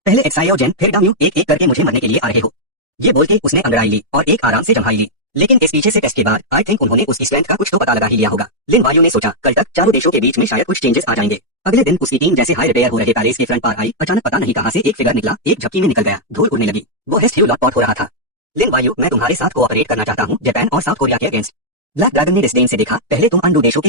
पहले एक्साइओ जेन, फिर दाम्यू, एक एक करके मुझे मरने के लिए आ रहे हो, ये बोल के उसने अंगड़ाई ली और एक आराम से जम्हाई ली। लेकिन इस पीछे से टेस्ट के बाद आई थिंक उन्होंने उसकी स्ट्रेंथ का कुछ तो पता लगा ही लिया होगा। लिन वायु ने सोचा, कल तक चारों देशों के बीच में शायद कुछ चेंजेस आ जाएंगे। अगले दिन उसकी टीम जैसे हाई रिपेयर हो रहे पैलेस के फ्रंट पर आई, अचानक पता नहीं कहां से एक फिगर निकला, एक झपकी में निकल गया, धूल उड़ने लगी। वो हेस्ट ह्यू लॉटपॉट हो रहा था। लिन वायु, मैं तुम्हारे साथ कोऑपरेट करना चाहता हूँ जापान और साउथ कोरिया के अगेंस्ट। ब्लैक ड्रैगन ने डिस्डेन से देखा, पहले तुम अंडू देशों के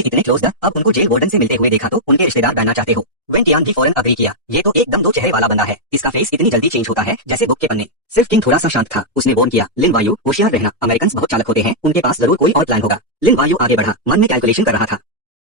इतने क्लोज द, अब उनको जेल वार्डन से मिलते हुए देखा तो उनके रिश्तेदार बनना चाहते हो। वेन टियान भी फौरन अग्री किया, ये तो एकदम दो चेहरे वाला बंदा है, इसका फेस इतनी जल्दी चेंज होता है जैसे बुक के पन्ने। सिर्फ किंग थोड़ा सा शांत था, उसने वार्न किया, लिन वायु होशियार रहना, अमेरिकन बहुत चालक होते हैं, उनके पास जरूर कोई और प्लान होगा। लिन वायु आगे बढ़ा, मन में कैलकुलेशन कर रहा था,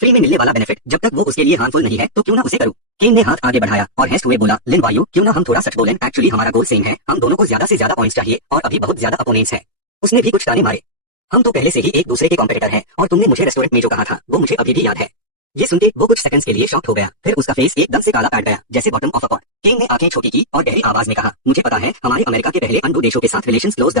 फ्री में मिलने वाला बेनिफिट जब तक वो उसके लिए हार्मफुल नहीं है तो क्यों ना उसे करूं। केन ने हाथ आगे बढ़ाया और हेस्ट हुए बोला, लिन वायु क्यों ना हम थोड़ा सच बोलें, एक्चुअली हमारा गोल सेम है, हम दोनों को ज्यादा से ज्यादा पॉइंट्स चाहिए और अभी बहुत ज्यादा अपोनेंट्स हैं। उसने भी कुछ ताने मारे, हम तो पहले से ही एक दूसरे के कॉम्पिटिटर हैं और तुमने मुझे रेस्टोरेंट में जो कहा था वो मुझे अभी भी याद है। ये सुनते वो कुछ सेकंड्स के लिए शॉक्ड हो गया, फिर उसका फेस एकदम से काला पड़ गया जैसे bottom of a pot. King ने आंखें छोटी की और गहरी आवाज में कहा, मुझे पता है हमारे अमेरिका के पहले अंडू देशों के साथ रिलेशंस क्लोज्ड,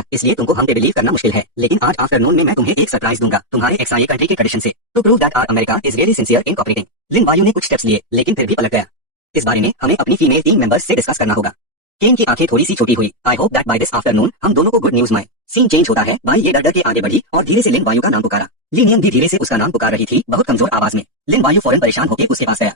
इसलिए तुमको हम पे बिलीव करना मुश्किल है, लेकिन आज आफ्टरनून में मैं तुम्हें एक सरप्राइज दूंगा तुम्हारे एक्साई कंट्री के ट्रेडिशन से, to prove that our America is really sincere in cooperating. लिन वायु ने कुछ स्टेप्स लिए लेकिन फिर भी पलट गया, इस बारे में हमें अपनी फीमेल टीम मेंबर्स से डिस्कस करना होगा। केन की आंखें थोड़ी सी छोटी हुई, I hope that by this afternoon हम दोनों को गुड न्यूज माए। सीन चेंज होता है, बाई ये डर डर के आगे बढ़ी और धीरे से लिन वायु का नाम पुकारा। लिनियम भी धीरे से उसका नाम पुकार रही थी, बहुत कमजोर आवाज में। लिन वायु फौरन परेशान होकर उसके पास गया,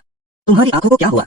तुम्हारी आंखों को क्या हुआ?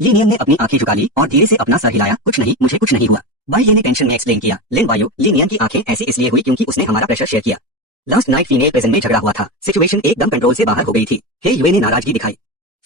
लिनियम ने अपनी आंखें झुका ली और धीरे से अपना सर हिलाया, कुछ नहीं, मुझे कुछ नहीं हुआ। बाई ये ने टेंशन में एक्सप्लेन किया, लिन वायु लिनियम की आंखें ऐसी इसलिए हुई क्योंकि उसने हमारा प्रेशर शेयर किया। लास्ट नाइट फीमेल प्रिजन में झगड़ा हुआ था, सिचुएशन एकदम कंट्रोल से बाहर हो गई थी। हे यूए ने नाराजगी दिखाई,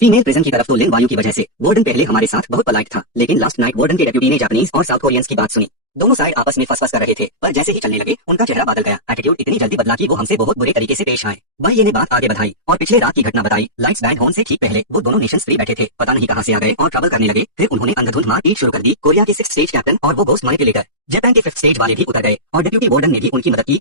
फीमेल प्रिजन की तरफ तो लिन वायु की वजह से। वार्डन पहले हमारे साथ बहुत पोलाइट था, लेकिन लास्ट नाइट वार्डन के डेप्यूटी ने जापानीज और साउथ कोरियंस की बात सुनी। दोनों साइड आपस में फसफस कर रहे थे, पर जैसे ही चलने लगे उनका चेहरा बदल गया, एटीट्यूड इतनी जल्दी बदला कि वो हमसे बहुत बुरे तरीके से पेश आए। भाई ने बात आगे बढ़ाई और पिछले रात की घटना बताई। लाइट्स बैंड होने से ठीक पहले वो दोनों नेशंस फ्री बैठे थे, पता नहीं कहां से आ गए और ट्रबल करने लगे। फिर उन्होंने अंधाधुंध मारपीट शुरू कर दी। कोरिया के 6th स्टेज कैप्टन और वो गोस्ट मैनिपुलेटर, जापान के 5th स्टेज वाले भी उतर गए और डेप्यूटी वार्डन ने भी उनकी मदद की।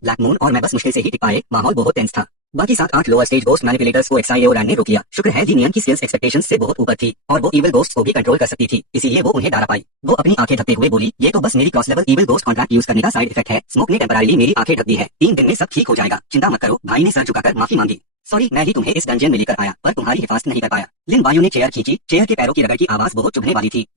ब्लैक मून और मैं बस मुश्किल से ही टिक पाए, माहौल बहुत टेंस था। बाकी 7-8 लोअर स्टेज गोस्ट मैनिपुलेटर्स को एक्साईओ रैन ने रोक लिया। शुक्र है लिनियम की स्किल्स एक्सपेक्टेशंस से बहुत ऊपर थी और वो इविल गोस्ट्स को भी कंट्रोल कर सकती थी, इसीलिए वो उन्हें डरा पाई। वो अपनी आंखें ढकते हुए बोली, ये तो बस मेरी cross level evil ghost contract use करने का साइड इफेक्ट है। स्मोक ने टेम्पररीली मेरी आंखें ढक दी है, 3 दिन में सब ठीक हो जाएगा, चिंता मत करो। भाई ने सर झुकाकर माफी मांगी, सॉरी मैं ही तुम्हें इस डंजन में लेकर आया पर तुम्हारी हिफाजत नहीं कर पाया। लिन वायु ने चेयर खींची, चेयर के पैरों की रगड़ की आवाज बहुत चुभने वाली थी।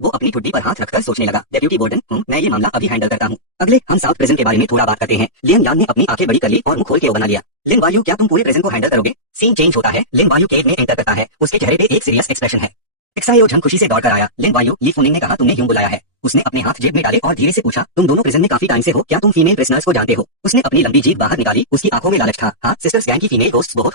वो अपनी ठुड्डी पर हाथ रखकर सोचने लगा, डेप्यूटी वार्डन मैं ये मामला अभी हैंडल करता हूँ, अगले हम साउथ प्रिजन के बारे में थोड़ा बात करते हैं। लिन यान ने अपनी आंखें बड़ी कर ली और मुंह खोल के वो बना लिया। लिन वायु क्या तुम पूरे प्रिजन को हैंडल करोगे? सीन चेंज होता है, लिन वायु केव में एंटर करता है, उसके चेहरे पे एक सीरियस एक्सप्रेशन है। एक्साईओ झन खुशी से दौड़कर आया, लिन वायु ली फुनिंग ने कहा तुमने क्यों बुलाया है? उसने अपने हाथ जेब में डाले और धीरे से पूछा, तुम दोनों प्रिजन में काफी टाइम से हो, क्या तुम फीमेल प्रिजनर्स को जानते हो? उसने अपनी लंबी जीभ बाहर निकाली, उसकी आंखों में लालच था। हाँ, सिस्टर्स गैंग की फीमेल गोस्ट्स बहुत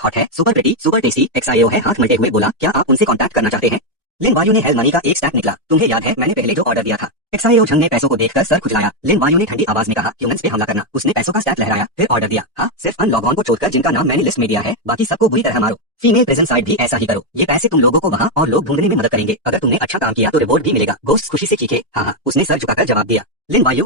हॉट है, सुपर प्रिटी, सुपर टेस्टी। एक्साईओ है हाथ मलते हुए बोला, क्या आप उनसे कांटेक्ट करना चाहते हैं? लिन वायु ने हेल मनी का एक स्टैक निकला, तुम्हें याद है मैंने पहले जो ऑर्डर दिया था? एक्साईओ झन ने पैसों को देखकर सर खुजलाया। लिन वायु ने ठंडी आवाज में कहा, ह्यूमंस पे हमला करना। उसने पैसों का स्टैक लहराया, फिर ऑर्डर दिया, हाँ सिर्फ अनलॉगऑन को छोड़कर जिनका नाम मैंने लिस्ट में दिया है, बाकी सबको बुरी तरह मारो। फीमेल प्रेजेंट साइड भी ऐसा ही करो, ये पैसे तुम लोगों को वहाँ और लोग ढूंढने में मदद करेंगे, अगर तुमने अच्छा काम किया तो रिवॉर्ड भी मिलेगा। गोस्ट खुशी से चीखे, हाँ हाँ, उसने सर झुकाकर जवाब दिया। लिन वायु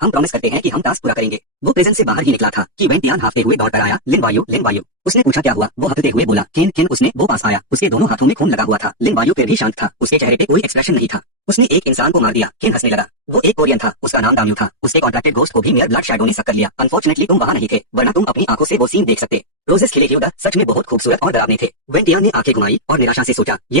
हम प्रॉमिस करते हैं कि हम टास्क पूरा करेंगे। वो प्रेजेंट से बाहर ही निकला था कि वेन टियान हाफते हुए दौड़ कर आया, लिन वायु। उसने पूछा क्या हुआ? वो हंसते हुए बोला, किन। उसने वो पास आया, उसके दोनों हाथों में खून लगा हुआ था। लिन वायु फिर भी शांत था, उसके चेहरे पे कोई एक्सप्रेशन नहीं था। उसने एक इंसान को मार दिया। किन हंसने लगा, वो एक कोरियन था, उसका नाम दाम्यू था। उसके कॉन्ट्रैक्टेड गोस्ट को भी मेयर ब्लड शैडो ने सक्कर लिया। अनफॉर्चुनेटली तुम वहाँ नहीं थे, वरना तुम अपनी आंखों से वो सीन देख सकते। रोजेस खिले हुए सच में बहुत खूबसूरत और डरावने थे। वेन टियान ने आंखें घुमाई और निराशा से सोचा, ये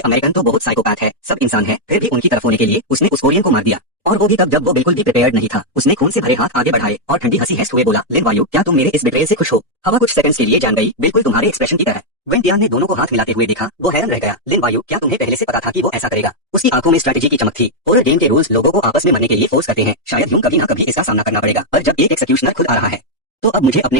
अमेरिकन तो बहुत साइकोपैथ है, सब इंसान है, फिर भी उनकी तरफ होने के लिए उसने उस कोरियन को मार दिया, और वो भी तब जब वो बिल्कुल भी प्रिपेयर्ड नहीं था। उसने खून से भरे हाथ आगे बढ़ाए और ठंडी हंसी हेस्ट हुए बोला, लिन वायु क्या तुम मेरे इस बिट्रेयल से खुश हो? हवा कुछ सेकंड्स के लिए जान गई, बिल्कुल तुम्हारे एक्सप्रेशन की तरह। वेन टियान ने दोनों को हाथ मिलाते हुए देखा, वो हैरान रह गया। लिन वायु क्या तुम्हें पहले से पता था कि वो ऐसा करेगा? उसकी आंखों में स्ट्रेटेजी की चमक थी। और गेम के रूल्स लोगों को आपस में मरने के लिए फोर्स करते हैं, शायद यूं कभी ना कभी इसका सामना करना पड़ेगा, पर जब एक एक्सिक्यूशनर खुद आ रहा है तो अब मुझे अपने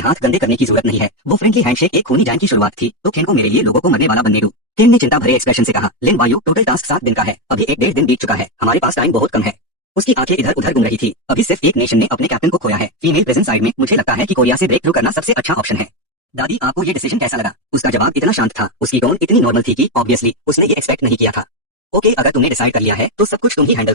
हाथ गंदे करने की जरूरत नहीं है। वो फ्रेंडली हैंडशेक एक खूनी जंग की शुरुआत थी, तो खेल को मेरे लिए लोगों को मरने वाला बनने दो। किन ने चिंता भरे एक्सप्रेशन से कहा, लिन वायु टोटल टास्क 7 दिन का है, अभी 1-1.5 दिन बीत चुका है, हमारे पास टाइम बहुत कम है। उसकी आंखें इधर उधर घूम रही थी, अभी सिर्फ एक नेशन ने अपने कैप्टन को खोया है। फीमेल प्रेजेंट साइड में मुझे लगता है कि कोरिया से ब्रेक थ्रू करना सबसे अच्छा ऑप्शन है। दादी आपको ये डिसीजन कैसा लगा? उसका जवाब इतना शांत था, उसकी टोन इतनी नॉर्मल थी कि ऑब्वियसली उसने ये एक्सपेक्ट नहीं किया था। ओके, अगर तुमने डिसाइड कर लिया है तो सब कुछ तुम ही हैंडल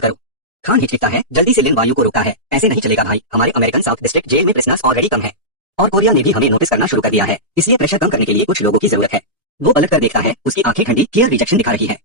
करो। खान हिचकिता है, जल्दी से लिन वायु को रोकता है, ऐसे नहीं चलेगा भाई, हमारे अमेरिकन साउथ डिस्ट्रिक्ट जेल में प्रिजनर्स ऑलरेडी कम है और कोरिया ने भी हमें नोटिस करना शुरू कर दिया है, इसलिए प्रेशर कम करने के लिए कुछ लोगों की जरूरत है। वो पलट कर देखता है, उसकी आंखें ठंडी क्लियर रिजेक्शन दिखा रही है।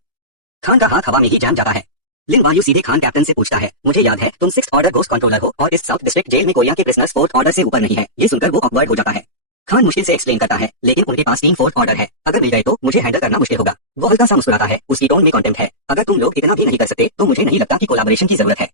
खान का हाथ हवा में ही जम जाता है। लिन वायु सीधे खान कैप्टन से पूछता है, मुझे याद है तुम 6th ऑर्डर गोस्ट कंट्रोलर हो और इस साउथ डिस्ट्रिक्ट जेल में कोरिया के प्रिजनर्स 4th ऑर्डर से ऊपर नहीं है। ये सुनकर वो ऑकवर्ड हो जाता है। खान मुश्किल से एक्सप्लेन करता है, लेकिन उनके पास टीम 4th ऑर्डर है, अगर मिल गए तो मुझे हैंडल करना मुश्किल होगा। वो हल्का सा मुस्कुराता है, उसकी टोन में कंटेम्प्ट है, अगर तुम लोग इतना भी नहीं कर सकते तो मुझे नहीं लगता कि कोलैबोरेशन की जरूरत है,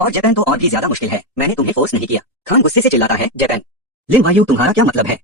और जापान तो और भी ज्यादा मुश्किल है, मैंने तुम्हें फोर्स नहीं किया। खान गुस्से से चिल्लाता है, जापान। लिन वायु तुम्हारा क्या मतलब है?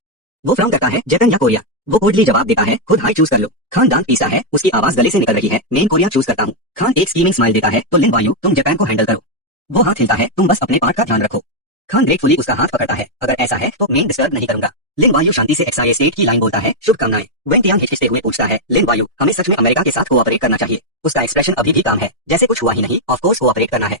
वो फ्राउन करता है, जापान या कोरिया? वो कोडली जवाब देता है, खुद हाई चूज कर लो। खान दांत पीसता है, उसकी आवाज गले से निकल रही है, मैं कोरिया चूज करता हूँ। खान एक स्कीमिंग स्माइल देता है, तो लिन वायु तुम जापान को हैंडल करो। वो हाथ हिलता है, तुम बस अपने पार्ट का ध्यान रखो। खान ग्रेटफुली उसका हाथ पकड़ता है। अगर ऐसा है तो मैं डिस्टर्ब नहीं करूंगा। लिन वायु शांति से एक्साई स्टेट की लाइन बोलता है, शुभकामनाएं। वेंटियान हिचकिचाते हुए पूछता है, लिन वायु हमें सच में अमेरिका के साथ कोऑपरेट करना चाहिए? उसका एक्सप्रेशन अभी भी काम है, जैसे कुछ हुआ ही नहीं। ऑफ कोर्स कोऑपरेट करना है।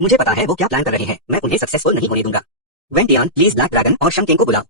मुझे पता है वो क्या प्लान कर रहे हैं, मैं उन्हें सक्सेसफुल नहीं होने दूंगा। वेंटियान प्लीज ब्लैक ड्रैगन और शंकेन को बुलाओ।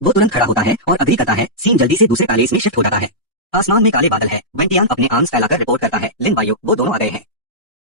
वो तुरंत खड़ा होता है और अग्री करता है। सीन जल्दी से दूसरे पैलेस में शिफ्ट हो जाता है। आसमान में काले बादल है। वेंटियान अपने आर्म्स फैलाकर रिपोर्ट करता है, लिन वायु वो दोनों आ गए हैं।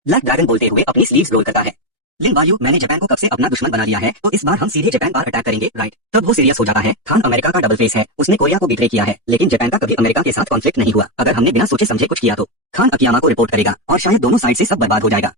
ब्लैक ड्रैगन बोलते हुए अपनी स्लीव्स रोल करता है। लिन वायु मैंने जापान को कब से अपना दुश्मन बना लिया है, तो इस बार हम सीधे जापान पर अटैक करेंगे, राइट? तब वो सीरियस हो जाता है। खान अमेरिका का डबल फेस है, उसने कोरिया को बिट्रे किया है, लेकिन जापान का कभी अमेरिका के साथ कॉन्फ्लिक्ट नहीं हुआ। अगर हमने बिना सोचे समझे कुछ किया तो खान अकियामा को रिपोर्ट करेगा और शायद दोनों साइड से सब बर्बाद हो जाएगा।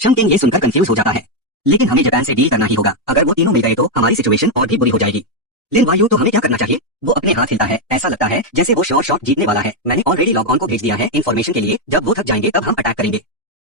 शंकिंग ये सुनकर कंफ्यूज हो जाता है, लेकिन हमें जापान से डील करना ही होगा। अगर वो तीनों मिल गए तो हमारी सिचुएशन और भी बुरी हो जाएगी। लिन वायु तो हमें क्या करना चाहिए? वो अपने हाथ हिलता है, ऐसा लगता है जैसे वो श्योर शॉट जीतने वाला है। मैंने ऑलरेडी लॉग ऑन को भेज दिया है इन्फॉर्मेशन के लिए, जब वो थक जाएंगे तब हम अटैक करेंगे।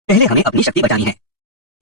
पहले हमें अपनी शक्ति बचानी है।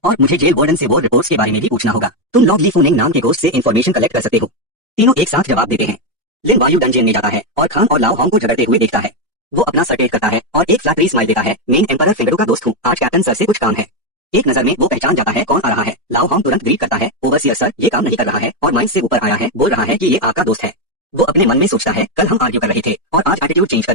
और मुझे जेल वार्डन से वो रिपोर्ट्स के बारे में भी पूछना होगा। तुम लॉग ली फुनिंग नाम के गोस्ट से इन्फॉर्मेशन कलेक्ट कर सकते हो। तीनों एक साथ जवाब देते हैं। लिन वायु डंजन में जाता है और खान और लाओ होंग को झगड़ते हुए देखता है। वो अपना सर टेढ़ करता है और एक फ्लैटरी स्माइल देता है। मेन एम्परर फिंगरो का दोस्त हूँ, आज कैप्टन सर से कुछ काम है। एक नजर में वो पहचान जाता है कौन आ रहा है। लाओ होंग तुरंत ग्रीट करता है, ओवरसियर सर ये काम नहीं कर रहा है और माइंड से ऊपर आया है, बोल रहा है कि ये आपका दोस्त है। वो अपने मन में सोचता है, कल हम आर्ग्यू कर रहे थे और आज एटीट्यूड चेंज कर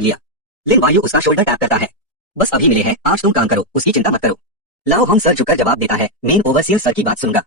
लिया। लिन वायु उसका शोल्डर टैप करता है, बस अभी मिले हैं, आज तुम काम करो, उसकी चिंता मत करो। लाओ होंग सर झुककर जवाब देता है, मेन ओवरसियर सर की बात सुनूंगा।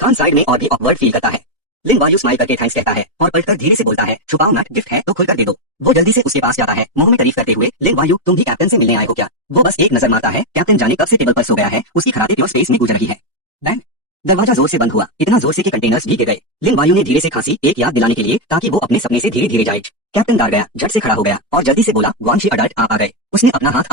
खान साइड में और भी ऑकवर्ड फील करता है। लिन वायु स्माइल करके थैंक्स कहता है और पलटकर धीरे से बोलता है, छुपाओ मत, गिफ्ट है तो खुलकर दे दो। वो जल्दी से उसके पास जाता है, मुंह में तारीफ करते हुए, लिन वायु तुम भी कैप्टन से मिलने आए हो क्या? वो बस एक नजर मारता है, कैप्टन जाने कब से टेबल पर सो गया है, उसकी खराटे प्योर स्पेस में गुजर रही है। बैंग! दरवाजा जोर से बंद हुआ, इतना जोर से कि कंटेनर्स भी गिर गए। लिन वायु ने धीरे से खांसी, एक याद दिलाने के लिए, ताकि वो अपने सपने से धीरे धीरे जाए। कैप्टन डर गया, झट से खड़ा हो गया और जल्दी से बोला, ग्वांशी अडल्ट आप आ गए। उसने अपना हाथ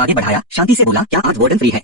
आगे बढ़ाया, शांति से बोला, क्या आज वार्डन फ्री है?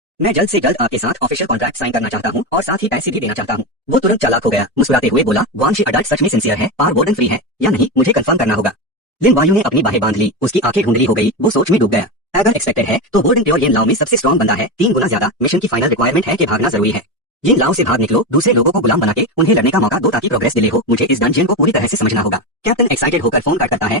मैं जल्द से जल्द आपके साथ ऑफिशियल कॉन्ट्रैक्ट साइन करना चाहता हूँ और साथ ही पैसे भी देना चाहता हूँ। वो तुरंत चालाक हो गया, मुस्कुराते हुए बोला, ग्वांशी अडल्ट सच में सिंसियर है, पार वार्डन फ्री है या नहीं मुझे कंफर्म करना होगा। लिन वायु ने अपनी बाहें बांध ली, उसकी आंखें धुंधली हो गई, वो सोच में डूब गया। अगर एक्सपेक्टेड है तो वार्डन प्योर येन लाओ में सबसे स्ट्रॉन्ग बंदा है, 3 गुना ज्यादा। मिशन की फाइनल रिक्वायरमेंट है कि भागना जरूरी है। येन लाओ से भाग निकलो, दूसरे लोगों को गुलाम बना के उन्हें लड़ने का मौका दो ताकि प्रोग्रेस डिले हो। मुझे इस डंजियन को पूरी तरह से समझना होगा। कैप्टन एक्साइटेड होकर फोन कट करता है,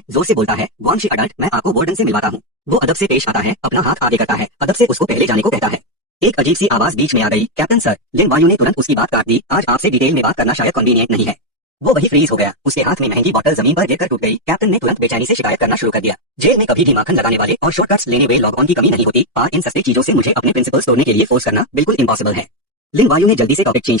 जोर से बोलता है, ग्वांशी अडल्ट मैं आपको वार्डन से मिलवाता हूँ। वो अदब से पेश आता है, अपना हाथ आगे करता है, अदब से उसको पहले जाने को कहता है। एक अजीब सी आवाज बीच में आ गई, कैप्टन सर। लिन वायु ने तुरंत उसकी बात काट दी, आज आपसे डिटेल में बात करना शायद कन्वीनियंट नहीं है। वो वही फ्रीज हो गया, उसके हाथ में महंगी बोतल जमीन पर गिरकर टूट गई। कैप्टन ने तुरंत बेचैनी से शिकायत करना शुरू कर दिया। जेल में कभी भी माखन लगाने वाले और शॉर्टकट्स लेने वाले लॉग ऑन की कमी नहीं होती, पर इन सस्ते चीजों से मुझे अपने प्रिंसिपल्स तोड़ने के लिए फोर्स करना बिल्कुल इम्पॉसिबल है। लिन वायु ने जल्दी से टॉपिक चेंज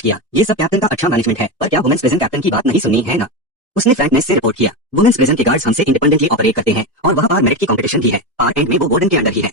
किया, ये सब कैप्टन का अच्छा मैनेजमेंट है, पर क्या वुमेन्स प्रिजन कैप्टन की बात नहीं सुननी है ना? उसने फ्रैंकनेस से रिपोर्ट किया, वुमेन्स प्रिजन के गार्ड्स हमसे इंडिपेंडेंटली ऑपरेट करते हैं और वहाँ पर मेरिट की कंपटीशन भी है, पर एंड में वो वार्डन के अंडर ही है।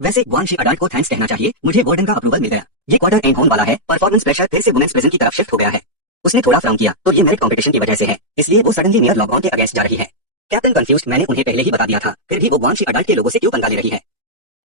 वैसे ग्वांशी अडल्ट को थैंक्स कहना चाहिए, मुझे वार्डन का अप्रूवल मिल गया। ये क्वार्टर एंड होने वाला है, परफॉर्मेंस प्रेशर फिर से वुमेन्स प्रिजन की तरफ शिफ्ट हो गया है। उसने थोड़ा फ्राउन किया, तो ये मेरिट कंपटीशन की वजह से है, इसलिए वो सडनली मेयर लॉग ऑन के अगेंस्ट जा रही है। कैप्टन कंफ्यूज्ड, मैंने उन्हें पहले ही बता दिया था, फिर भी वो ग्वांशी अडल्ट के लोगों से क्यों पंगा ले रही है?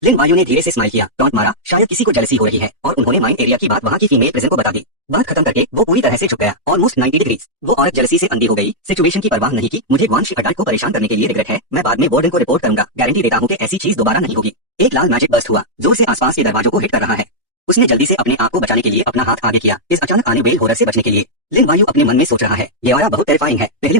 लिन वायु ने धीरे से स्माइल किया, टॉन्ट मारा, शायद किसी को जेलसी हो रही है, और उन्होंने माइंड एरिया की बात वहाँ की फीमेल प्रिजन को बता दी। बात खत्म करके वो पूरी तरह से झुक गया, ऑलमोस्ट 90 डिग्रीज। वो औरत जेलसी से अंधी हो गई, सिचुएशन की परवाह नहीं की। मुझे ग्वांशी अडल्ट को परेशान करने के लिए रिग्रेट है, मैं बाद में वार्डन को रिपोर्ट करूंगा, गारंटी देता हूँ कि ऐसी चीज दोबारा नहीं होगी। एक लाल मैजिक बर्स्ट हुआ, जोर से आसपास के दरवाजों को हिट कर रहा है। उसने जल्दी से अपने आप को बचाने के लिए अपना हाथ आगे किया, इस अचानक आने वाले हॉरर से बचने के लिए। लिन वायु अपने मन में सोच रहा है, ये ऑरा बहुत टेरिफाइंग है, पहले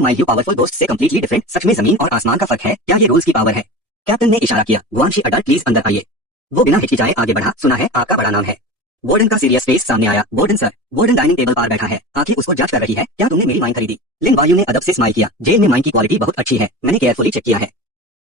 माइल्ड पावरफुल दोस्त से कंप्लीटली डिफरेंट, सच में जमीन और आसमान का फर्क है, क्या ये रूल्स की पावर है? कैप्टन ने इशारा किया, ग्वांशी अडल्ट प्लीज अंदर आइए। वो बिना हिचकिचाए आगे बढ़ा, सुना है आपका बड़ा नाम है। वार्डन का सीरियस फेस सामने आया, warden sir. Warden dining table पर बैठा है, आंखें उसको जज कर रही है, क्या तुमने मेरी वाइन खरीदी? लिन वायु ने अदब से स्माइल किया, जेल में वाइन की क्वालिटी बहुत अच्छी है, मैंने केयरफुली चेक किया है।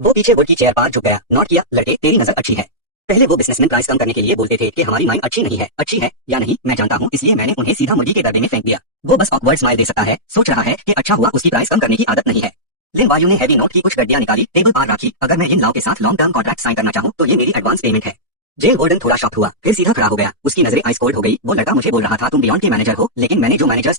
वो पीछे वुड की चेयर पर झुक गया, नॉट किया, लड़के तेरी नजर अच्छी है। पहले वो बिजनेसमैन प्राइस कम करने के लिए बोलते थे कि हमारी वाइन अच्छी नहीं है, अच्छी है या नहीं मैं जानता हूँ, इसलिए मैंने उन्हें सीधा मुर्गी के डब्बे में फेंक दिया। वो बस ऑकवर्ड स्माइल दे सकता है, सोच रहा है कि अच्छा हुआ उसकी प्राइस कम करने की आदत नहीं है। लिन वायु ने हैवी नोट की कुछ गड्डियां निकाली, टेबल पर रखी, अगर मैं इन लाओ के साथ लॉन्ग टर्म कॉन्ट्रैक्ट साइन करना चाहूँ तो ये मेरी एडवांस पेमेंट है। जेल वार्डन थोड़ा शॉक हुआ, फिर सीधा खड़ा हो गया, उसकी नजरें आइस कोल्ड हो गई। वो लड़का मुझे बोल रहा था तुम बियॉन्ड के मैनेजर हो, लेकिन मैंने जो मैनेजर्स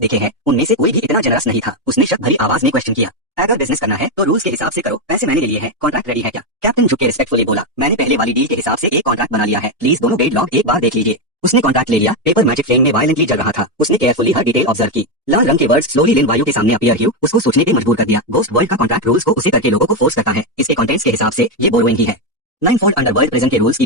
देखे हैं उनमें से कोई भी इतना जनरस नहीं था। उसने शक भरी आवाज में क्वेश्चन किया, अगर बिजनेस करना है तो रूल्स के हिसाब से करो, पैसे मैंने ले लिए हैं, कॉन्ट्रैक्ट रेडी है क्या? कैप्टन झुक के रिस्पेक्टफुली बोला, मैंने पहले वाली डील के हिसाब से एक कॉन्ट्रैक्ट बना लिया है, प्लीज दोनों डेट लॉग एक बार देख लीजिए। उसने कॉन्ट्रैक्ट ले लिया, पेपर मैजिक फ्लेम में वायलेंटली जल रहा था। उसने केयरफुली हर डिटेल ऑब्जर्व की। लाल रंग के वर्ड्स स्लोली लिन वायु के सामने अपीयर हुए, उसको सोचने पे मजबूर कर दिया। गोस्ट वर्ल्ड का कॉन्ट्रैक्ट रूल्स को उसे करके लोगों को फोर्स करता है, इसके कंटेंट्स के हिसाब से ये बोरोइंग ही है। 9 अंडरवर्ल्ड प्रिजन के रूल्स की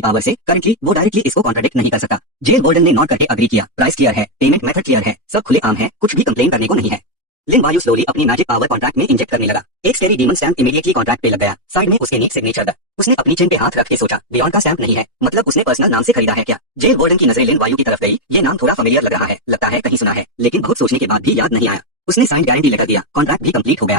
पावर से करंटली वो डायरेक्टली इसको कॉन्ट्रडिक्ट नहीं कर सकता। जेल वार्डन ने नॉट करके अग्री किया, प्राइस क्लियर है, पेमेंट मेथड क्लियर है, सब खुले आम है, कुछ भी कंप्लेन करने को नहीं है। लिन वायु स्लोली अपनी मैजिक पावर कॉन्ट्रैक्ट में इंजेक्ट करने लगा। एक scary demon stamp immediately contract पे लग गया, साइड में उसके नीक सिग्नेचर था। उसने अपनी चेन पे हाथ रख के सोचा, बियॉन्ड का स्टैम्प नहीं है, मतलब उसने पर्सनल नाम से खरीदा है क्या? जेल वार्डन की नजरें लिन वायु की तरफ गई, ये नाम थोड़ा फेमिलियर लग रहा है, लगता है कहीं सुना है, लेकिन बहुत सोचने के बाद भी याद नहीं आया। उसने साइंड गारंटी लेटर दिया, कॉन्ट्रैक्ट भी कंप्लीट हो गया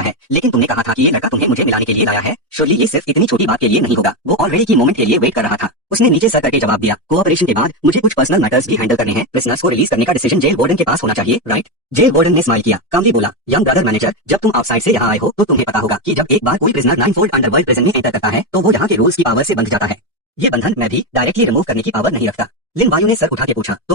है, लेकिन तुमने कहा था कि ये लड़का तुम्हें मुझे मिलाने के लिए लाया है। श्योरली ये सिर्फ इतनी छोटी बात के लिए नहीं होगा। वो ऑलरेडी की मोमेंट के लिए वेट कर रहा था। उसने नीचे सर करके जवाब दिया, कोऑपरेशन के बाद मुझे कुछ पर्सनल मैटर्स भी हैंडल करने हैं। प्रिजनर्स को रिलीज करने का डिसीजन जेल वार्डन के पास होना चाहिए, राइट? जेल वार्डन ने स्माइल किया, कामली बोला, यंग ब्रदर मैनेजर, जब तुम आउटसाइड से यहाँ आए हो तो तुम्हें पता होगा कि जब एक बार कोई प्रिजनर नाइनफोल्ड अंडरवर्ल्ड प्रिजन में एंटर करता है तो वो यहाँ के रूल्स की पावर से बंध जाता है। ये बंधन मैं भी डायरेक्टली रिमूव करने की पावर नहीं रखता। लिन वायु ने सर उठा के पूछा, तो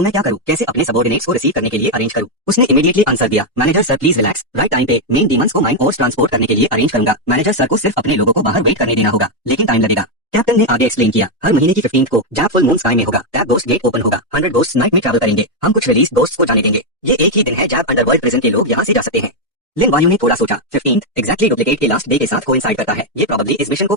मैं क्या करूं? कैसे अपने सबऑर्डिनेट्स को रिसीव करने के लिए अरेंज करूं? उसने इमीडिएटली आंसर दिया, manager sir please relax, right time पे मेन डीमंस को माइन ओर्स ट्रांसपोर्ट करने के लिए अरेंज करूंगा। मैनेजर सर को सिर्फ अपने लोगों को बाहर वेट करने देना होगा, लेकिन टाइम लगेगा। कैप्टन ने आगे एक्सप्लेन किया, हर महीने की 15 को जब फुल मून स्काई में होगा तब गोस्ट गेट ओपन होगा। 100 गोस्ट नाइट में ट्रैवल करेंगे। हम कुछ रिलीज गोस्ट्स को जाने देंगे। ये एक ही दिन है जब अंडरवर्ल्ड प्रिजन के लोग यहाँ से जा सकते हैं। लिन वायु ने थोड़ा सोचा, 15th एग्जैक्टली डुप्लीकेट के लास्ट डे के साथ कोइंसाइड करता है। ये प्रोबेबली इस मिशन को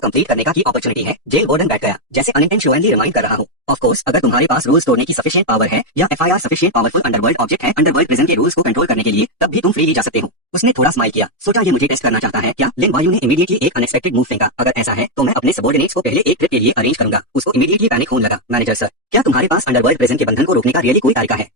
कंप्लीट करने का की अपॉर्चुनिटी है। जेल वार्डन बैठ गया, जैसे अनइंटेंशनली रिमाइंड कर रहा हूं। ऑफ कोर्स अगर तुम्हारे पास रूल्स तोड़ने की सफिशिएंट पावर है या FIR sufficient powerful underworld object है अंडरवर्ल्ड प्रिजन के रूल्स को कंट्रोल करने के लिए, तब भी तुम फ्रीली जा सकते हो। उसने थोड़ा स्माइल किया, सोचा ये मुझे टेस्ट करना चाहता है क्या? लिन वायु ने इमीडिएटली एक अनएक्सपेक्टेड मूव फेंका, अगर ऐसा है तो मैं अपने सबऑर्डिनेट्स को पहले एक ट्रिप के लिए अरेंज करूंगा। उसको इमीडिएटली पैनिक होने लगा, मैनेजर सर, क्या तुम्हारे पास अंडरवर्ल्ड प्रिजन के बंधन को रोकने का रियली कोई तरीका है?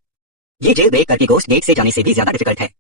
ये जेल ब्रेक करके गोस्ट गेट से जाने से भी ज्यादा डिफिकल्ट है।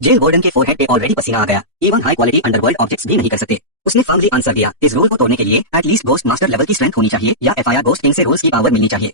जेल वार्डन के फोरहेड पे ऑलरेडी पसीना आ गया, even high quality underworld objects भी नहीं कर सकते। उसने फर्मली आंसर दिया, इस रूल को तोड़ने के लिए एटलीस्ट गोस्ट मास्टर लेवल की स्ट्रेंथ होनी चाहिए या एफआईआर गोस्ट किंग से रूल्स की पावर मिलनी चाहिए।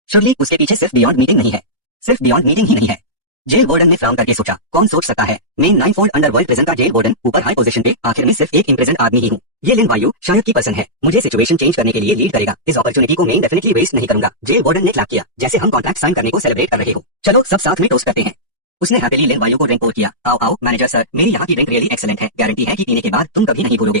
श्योरली उसके पीछे सिर्फ बियॉन्ड मीटिंग नहीं है, सिर्फ बियॉन्ड मीटिंग ही नहीं है। जेल वार्डन ने फ्राउन करके सोचा, कौन सोच सकता है मेन नाइनफोल्ड अंडरवर्ल्ड प्रिजन का जेल वार्डन ऊपर हाई पोजीशन पे, आखिर में सिर्फ एक इम्प्रेजेंट आदमी ही हूँ। ये लिन वायु शायद की पर्सन है, मुझे सिचुएशन चेंज करने के लिए लीड करेगा। इस अपॉर्चुनिटी को मैं डेफिनेटली वेस्ट नहीं करूंगा। जेल वार्डन ने क्लैप किया, जैसे हम कॉन्ट्रैक्ट साइन करने को सेलिब्रेट कर रहे हो। चलो सब साथ में टोस्ट करते हैं। उसने हैप्पीली लिन वायु को ड्रिंक पोर किया। आओ आओ मैनेजर सर, मेरी यहाँ की ड्रिंक रियली एक्सीलेंट है, गारंटी है कि पीने के बाद तुम कभी नहीं भूलोगे।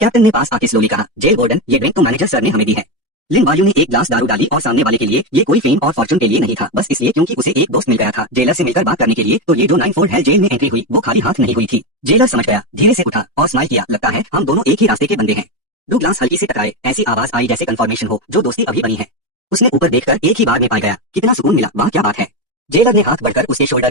कैप्टन ने पास आके स्लोली कहा, जेल वार्डन ये ड्रिंक तो मैनेजर सर ने हमें दी है। लिन वायु ने एक ग्लास दारू डाली और सामने वाले के लिए ये कोई फेम और फॉर्चून के लिए नहीं था, बस इसलिए क्योंकि उसे एक दोस्त मिल गया था जेलर से मिलकर बात करने के लिए। तो ये जो नाइनफोल्ड हेल जेल में एंट्री हुई वो खाली हाथ नहीं हुई थी। जेलर समझ गया, धीरे से उठा और स्माइल किया, लगता है हम दोनों एक ही रास्ते के बंदे हैं। दो ग्लास हल्की से टकराए, ऐसी आवाज आई जैसे कंफर्मेशन हो जो दोस्ती अभी बनी है। उसने ऊपर देखकर एक ही बार में पाया गया, कितना सुकून मिला, वाह क्या बात है। जेलर ने हाथ बढ़कर उसके शोल्डर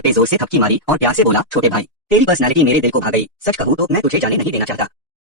पे जोर से थपकी मारी और प्यार से बोला, छोटे भाई तेरी पर्सनालिटी मेरे दिल को भा गई, सच कहूँ तो मैं तुझे जाने नहीं देना चाहता।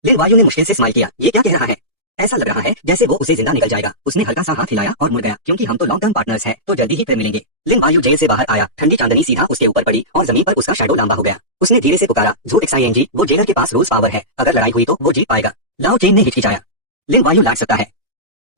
लिन वायु ने मुश्किल से स्माइल किया, ये क्या कह रहा है? ऐसा लग रहा है जैसे वो उसे जिंदा निकल जाएगा। उसने हल्का सा हाथ हिलाया और मुड़ गया, क्योंकि हम तो लॉन्ग टर्म पार्टनर्स हैं, तो जल्दी ही फिर मिलेंगे। लिन वायु जेल से बाहर आया, ठंडी चांदनी सीधा उसके ऊपर पड़ी और जमीन पर उसका शैडो लंबा हो गया। उसने धीरे से पुकारा, जो एक्सआईएनजी, वो जेलर के पास रूल्स पावर है, अगर लड़ाई हुई तो वो जीत पाएगा। लाओ चेन ने हिचकिचाया, लिन वायु लड़ सकता है।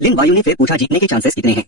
लिन वायु ने फिर पूछा, जीतने के चांसेस कितने हैं?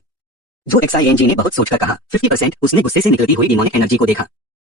जो एक्सआईएनजी ने बहुत सोचकर कहा, 50%। उसने गुस्से से निकलती हुई डिमोनिक एनर्जी को देखा।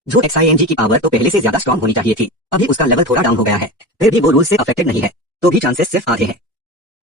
जो एक्सआईएनजी की पावर तो पहले से ज्यादा स्ट्रॉन्ग होनी चाहिए थी, अभी उसका लेवल थोड़ा डाउन हो गया है, फिर भी वो रूल से अफेक्टेड नहीं है, तो भी चांसेस सिर्फ आधे हैं।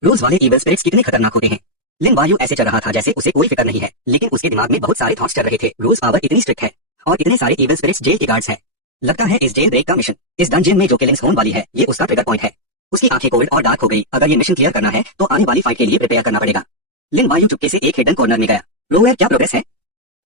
रूल्स वाले इविल स्पिरिट्स कितने खतरनाक होते हैं। लिन वायु ऐसे चल रहा था जैसे उसे कोई फिक्र नहीं है, लेकिन उसके दिमाग में बहुत सारे थॉट्स चल रहे थे। रूल्स पावर इतनी स्ट्रिक्ट है और इतने सारे इविल स्पिरिट्स जेल के गार्ड्स हैं। लगता है इस जेल ब्रेक का मिशन, इस डंजन में जो किलिंग्स होने वाली है, ये उसका ट्रिगर पॉइंट है। उसकी आंखें कोल्ड और डार्क हो गई। अगर ये मिशन क्लियर करना है तो आने वाली फाइट के लिए प्रिपेयर करना पड़ेगा। लिन वायु चुपके से एक हिडन कॉर्नर में गया। रोयर क्या प्रोग्रेस है?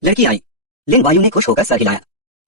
लड़की आई। लिन वायु ने खुश होकर सर हिलाया।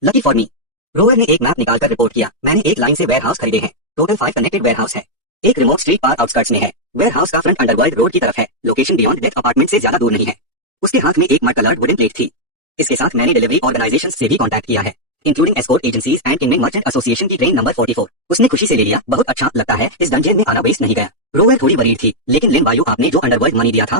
Lucky for me. रोयर ने एक मैप निकालकर रिपोर्ट किया, मैंने एक लाइन से वेयर हाउस खरीदे हैं, टोटल 5 कनेक्टेड वेयर हाउस है। एक रिमोट स्ट्रीट पार्क आउटस्कर्ट्स में है। वेयर हाउस का फ्रंट अंडरवर्ल्ड रोड की तरफ है, लोकेशन बियॉन्ड डेथ अपार्टमेंट से ज्यादा दूर नहीं है। उसके हाथ में एक मड कलर्ड वुडन प्लेट थी। इसके साथ मैंने डिलीवरी ऑर्गेनाइजेशन से भी कॉन्टैक्ट किया है, इंक्लूडिंग एस्कॉर्ट एजेंसीज एंड इनमेन मर्चेंट एसोसिएशन की ट्रेन नंबर 44। उसने खुशी से ले लिया, बहुत अच्छा लगता है, इस डंजन में आना वेस्ट नहीं गया। रोयर थोड़ी वरीड थी, लेकिन लिन वायु आपने जो अंडरवर्ल्ड मनी दिया था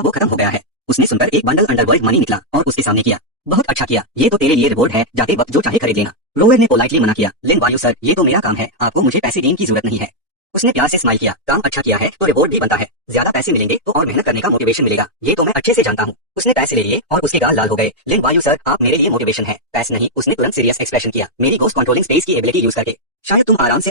वो खत्म हो गया है। उसने सुनकर एक बंडल अंडरवर्ल्ड मनी निकला और उसके सामने किया। बहुत अच्छा किया, ये तो तेरे लिए रिवॉर्ड है, जाते वक्त जो चाहे खरीद लेना। रोयर ने पोलाइटली मना किया, लिन वायु सर ये तो मेरा काम है, आपको मुझे पैसे देने की जरूरत नहीं है। उसने प्यार से स्माइल किया, काम अच्छा किया है तो रिवॉर्ड भी बनता है, ज्यादा पैसे मिलेंगे तो और मेहनत करने का मोटिवेशन मिलेगा, ये तो मैं अच्छे से जानता हूँ। उसने पैसे ले लिए और उसके गाल लाल हो गए। लिन वायु सर आप मेरे लिए मोटिवेशन है, पैसे नहीं। उसने तुरंत सीरियस एक्सप्रेशन किया, मेरी गोस्ट कंट्रोलिंग स्पेस की एबिलिटी यूज करके शायद तुम आराम से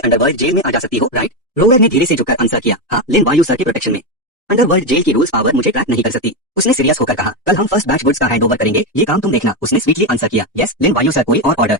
अंडरवर्ल्ड जेल में आ जा सकती हो, राइट? रोयर ने धीरे से झुककर आंसर किया, हाँ लिन वायु सर की प्रोटेक्शन में। अंडरवर्ल्ड जेल की रूल्स पावर मुझे ट्रैक नहीं कर सकती। उसने सीरियस होकर कहा, कल हम फर्स्ट बैच गुड्स का हैंडओवर करेंगे, ये काम तुम देखना। उसने स्वीटली आंसर किया, यस लिन वायु सर कोई और ऑर्डर?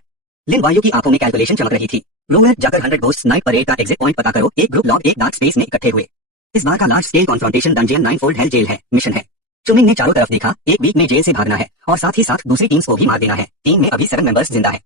लिन वायु की आंखों में कैलकुलेशन चमक रही थी। रोयर जाकर 100 गोस्ट्स नाइट परेड का एग्जिट पॉइंट पता करो। एक ग्रुप लॉग एक डार्क स्पेस में इकट्ठे हुए। इस बार का large scale confrontation dungeon ninefold hell jail है, मिशन है। चुमिंग ने चारों तरफ देखा, एक वीक में जेल से भागना है और साथ ही साथ दूसरी टीम्स को भी मार देना है। टीम में अभी 7 मेंबर्स जिंदा है।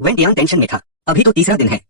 वेंटियान टेंशन में था, अभी तो तीसरा दिन है।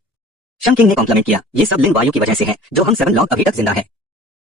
शंकिंग ने कॉम्प्लीमेंट किया, ये सब लिन वायु की वजह से है, जो हम 7 लॉग अभी तक जिंदा है।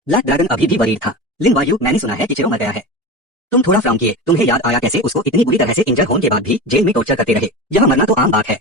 ब्लैक ड्रैगन अभी भी वरीड था, लिन वायु मैंने सुना है कि चिरो मर गया है। तुम थोड़ा फ्राउन किए, तुम्हें याद आया कैसे उसको इतनी बुरी तरह से इंजर होने के बाद भी जेल में टॉर्चर करते रहे। यह मरना तो आम बात है।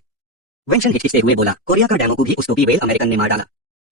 वेंशन हिचकिचते हुए बोला, कोरिया का डेमो को भी उस टोपी वेल अमेरिकन ने मार डाला।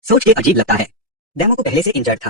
सोच के अजीब लगता है, डेमो को पहले से इंजर्ड था,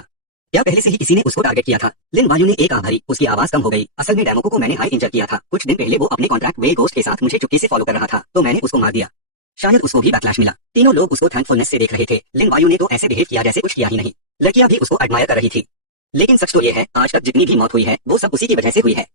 क्या पहले से ही किसी ने उसको टारगेट किया था? लिन वायु ने एक आह भरी, उसकी आवाज कम हो गई। असल में डेमो को मैंने हाई इंजर किया था, कुछ दिन पहले वो अपने कॉन्ट्रैक्ट वे गोस्ट के साथ मुझे चुपके से फॉलो कर रहा था, तो मैंने उसको मार दिया। शायद उसको भी बैकलैश मिला। तीनों लोग उसको थैंकफुलनेस से देख रहे थे। लिन वायु ने तो ऐसे बिहेव किया जैसे कुछ किया ही नहीं। लड़कियां भी उसको एडमायर कर रही थी। लेकिन सच तो ये है, आज तक जितनी भी मौत हुई है वो सब उसी की वजह से हुई है।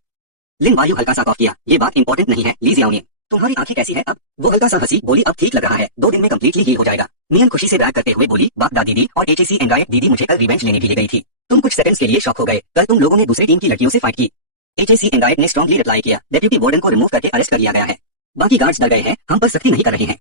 लिन वायु हल्का सा कॉफ किया। ये बात इंपॉर्टेंट नहीं है ली जियाओ ने। तुम्हारी आंखें कैसी है अब? वो हल्का सा हंसी, बोली अब ठीक लग रहा है, 2 दिन में कंप्लीटली हील हो जाएगा। मियन खुशी से ब्रैग करते हुए बोली, बागदा दीदी और एचएसी एंड्राइड दीदी मुझे कल रिवेंज लेने भी ले गई थी। तुम कुछ सेकंड्स के लिए शॉक हो गए। कल तुम लोगों ने दूसरी टीम की लड़कियों से फाइट की। एचएसी एंड्राइड ने स्ट्रांगली रिप्लाई किया, डेप्यूटी वार्डन को रिमूव करके अरेस्ट कर लिया गया है। बाकी गार्ड्स डर गए हैं, हम पर सख्ती नहीं कर रहे हैं।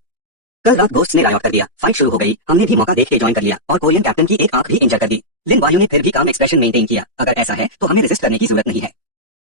कल रात घोस्ट ने रायॉट कर दिया, फाइट शुरू हो गई। हमने भी मौका देख के ज्वाइन कर लिया और कोरियन कैप्टन की एक आंख भी इंजर कर दी। लिन वायु ने फिर भी काम एक्सप्रेशन मेंटेन किया, अगर ऐसा है तो हमें रेजिस्ट करने की जरूरत नहीं है,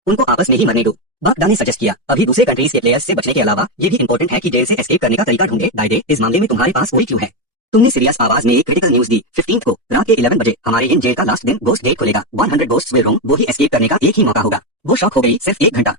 उनको आपस में ही मरने दो। बागदा ने सजेस्ट किया, अभी दूसरे कंट्रीज के प्लेयर्स से बचने के अलावा ये भी इंपॉर्टेंट है कि जेल से एस्केप करने का तरीका ढूंढे। दाइदे, इस मामले में तुम्हारे पास वही क्यों है? तुमने सीरियस आवाज में एक क्रिटिकल न्यूज दी। 15 को रात के 11 बजे हमारे इन जेल का लास्ट दिन घोस्ट गेट खुलेगा। 100 घोस्ट्स विल रोम, वो ही एस्केप करने का एक ही मौका होगा। वो शॉक हो गई, सिर्फ 1 घंटा।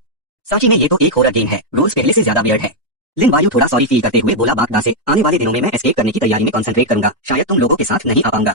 साची में ये तो एक हॉरर गेम है, रूल्स पहले से ज्यादा वियर्ड है। लिन वायु थोड़ा सॉरी फील करते हुए बोला, बागदा से आने वाले दिनों में मैं एस्केप करने की तैयारी में कंसंट्रेट करूंगा। शायद तुम लोगों के साथ नहीं आ पाऊंगा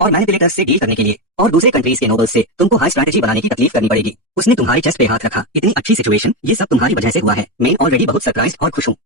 और मैनिपुलेटर्स से डील करने के लिए और दूसरे कंट्रीज के नोबल्स से तुमको हाई स्ट्रैटेजी बनाने की तकलीफ करनी पड़ेगी। उसने तुम्हारी चेस्ट पे हाथ रखा, इतनी अच्छी सिचुएशन, ये सब तुम्हारी वजह से हुआ है। मैं ऑलरेडी बहुत सरप्राइज्ड और खुश हूँ।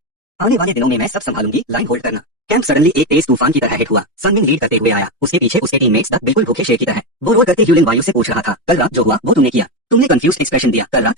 आने वाले दिनों में मैं सब संभालूंगी, लाइन होल्ड करना। कैंप सडनली एक तेज तूफान की तरह हिट हुआ। सनमिन लीड करते हुए आया, उसके पीछे उसके टीममेट्स तक बिल्कुल भूखे शेर की तरह। वो रोल करते हुए लिन वायु से पूछ रहा था, कल रात जो हुआ वो तुमने किया? तुमने कंफ्यूज्ड एक्सप्रेशन दिया। कल रात?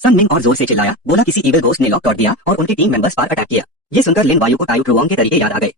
सनमिन और जोर से चिल्लाया, बोला किसी इविल घोस्ट ने लॉक तोड़ दिया और उनके टीम मेंबर्स पर अटैक किया। ये सुनकर लिन वायु को तायु ट्रुओंग के तरीके याद आ गए।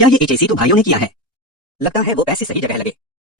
क्या ये एचएसी तो भाइयों ने किया है? लगता है वो पैसे सही जगह लगे।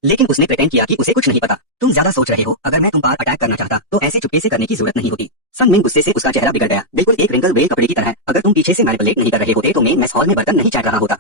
लेकिन उसने प्रिटेंड किया कि उसे कुछ नहीं पता। तुम ज्यादा सोच रहे हो, अगर मैं तुम पर अटैक करना चाहता तो ऐसे चुपके से करने की जरूरत नहीं होती। सनमिन गुस्से से उसका चेहरा बिगड़ गया, बिल्कुल एक रिंकल वेल कपड़े की तरह। अगर तुम पीछे से मैनिपुलेट नहीं कर रहे होते तो मेन मैस हॉल में बर्तन नहीं चाट रहा होता।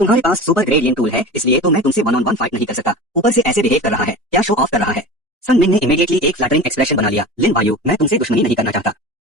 तुम्हारे पास सुपर ग्रेडियंट टूल है, इसलिए तो मैं तुमसे 1-on-1 फाइट नहीं कर सकता। ऊपर से ऐसे बिहेव कर रहा है, क्या शो ऑफ कर रहा है? सनमिन ने इमीडिएटली एक फ्लैटरिंग एक्सप्रेशन बना लिया। लिन वायु, मैं तुमसे दुश्मनी नहीं करना चाहता,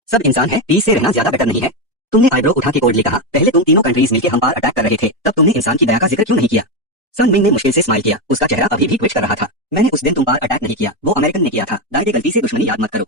सब इंसान है, पीस से रहना ज्यादा बेटर नहीं है। तुमने आईब्रो उठा के कोल्डली कहा, पहले तुम तीनों कंट्रीज मिलकर हम पर अटैक कर रहे थे, तब तुमने इंसान की दया का जिक्र क्यों नहीं किया? सनमिन ने मुश्किल से स्माइल किया, उसका चेहरा अभी भी ट्विच कर रहा था। मैंने उस दिन तुम पर अटैक नहीं किया, वो अमेरिकन ने किया था। दाइदे, गलती से दुश्मनी याद मत करो।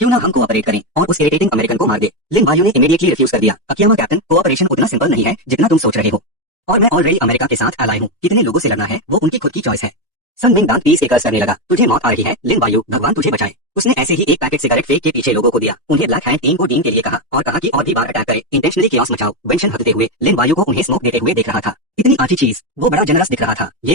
क्यों ना हम कोऑपरेट करें और उस इरिटेटिंग अमेरिकन को मार दे। लिन वायु ने इमीडिएटली रिफ्यूज कर दिया, अकियामा कैप्टन, कोऑपरेशन उतना सिंपल नहीं है जितना तुम सोच रहे हो, और मैं ऑलरेडी अमेरिका के साथ एलाय हूँ। कितने लोगों से लड़ना है वो उनकी खुद की चॉइस है। सनमिन दांत पीस के कर्ज करने लगा, तुझे मौत आ रही है लिन वायु, भगवान तुझे बचाए। उसने ऐसे ही एक पैकेट सिगरेट फेंक के पीछे लोगों को दिया, उन्हें ब्लैक हैंड टीम को टीम के लिए कहा और कहा कि और भी बार अटैक करे, इंटेंशनली chaos मचाओ। वेंशन हंसते हुए लिन वायु को उन्हें स्मोक देते हुए देख रहा था। इतनी आधी चीज, वो बड़ा जनरस दिख रहा था। ये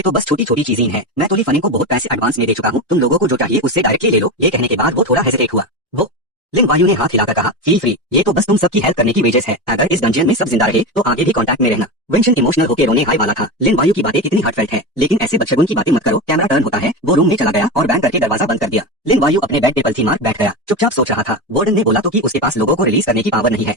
तो बस छोटी छोटी चीजें हैं, मैं तो ली फनिंग को बहुत पैसे एडवांस में दे चुका हूँ, तुम लोगों को जो चाहिए उससे डायरेक्टली ले लो। ये कहने के बाद वो थोड़ा हेजिटेट हुआ। वो लिन वायु ने हाथ हिलाकर कहा, फील फ्री, ये तो बस तुम सबकी हेल्प करने की वेजेस है। अगर इस डंजियन में सब जिंदा रहे तो आगे भी कांटेक्ट में रहना। वेंशन इमोशनल होकर रोने हाई वाला था। लिन वायु की बातें कितनी हार्टफेल्ट है, लेकिन ऐसे बदशगुन की बातें मत करो। कैमरा टर्न होता है, वो रूम में चला गया और बैंग करके दरवाजा बंद कर दिया। लिन वायु अपने बेड पे पलथी मार बैठ गया, चुपचाप सोच रहा था। वार्डन ने बोला तो कि उसके पास लोगों को रिलीज करने की पावर नहीं है,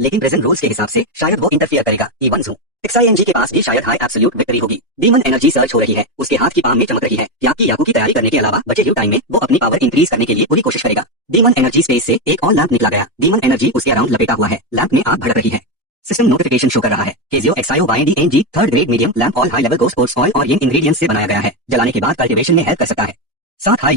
लेकिन प्रेजेंट रूल्स के हिसाब से शायद वो इंटरफियर करेगा। इवन XING के पास भी शायद हाई एब्सोल्यूट विक्ट्री होगी। डीमन एनर्जी सर्च हो रही है, उसके हाथ की पाम में चमक रही है। याकू की तैयारी करने के अलावा बचे हुए टाइम में वो अपनी पावर इंक्रीज करने के लिए पूरी कोशिश करेगा। डीमन एनर्जी स्पेस से एक और लैंप निकला गया। डीमन एनर्जी उसके अराउंड लपेटा हुआ है, लैंप में आग भड़क रही है। सिस्टम नोटिफिकेशन शो कर रहा है, केजियो XIOYNDNG 3rd grade medium lamp all high level ghost sports oil और येन इंग्रेडिएंट्स से बनाया गया है। जलाने के बाद कल्टीवेशन में हेल्प कर सकता है, साथ हाई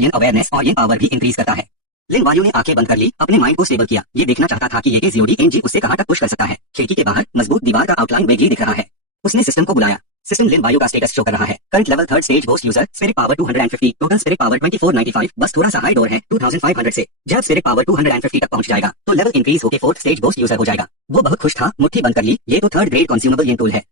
येन अवेयरनेस और येन पावर भी इंक्रीज करता है। लिन वायु ने आंखें बंद कर ली, अपने माइंड को स्टेबल किया। ये देखना चाहता था कि ये KZODNG उससे कहां तक पुश कर सकता है। खिड़की के बाहर मजबूत दीवार का आउटलाइन वेगली दिख रहा है। उसने सिस्टम को बुलाया। सिस्टम लिन वायु का स्टेटस शो कर रहा है, current level 3rd stage host user, spirit power 250, total spirit power 2495। बस थोड़ा सा हाई डोर है, 2500 से। जब स्पिरिट पावर 250 तक पहुंच जाएगा तो लेवल इंक्रीज होकर 4th स्टेज होस्ट यूजर हो जाएगा। वो बहुत खुश था, मुट्ठी बंद कर ली। ये तो 3rd ग्रेड कंज्यूमेबल येन टूल है,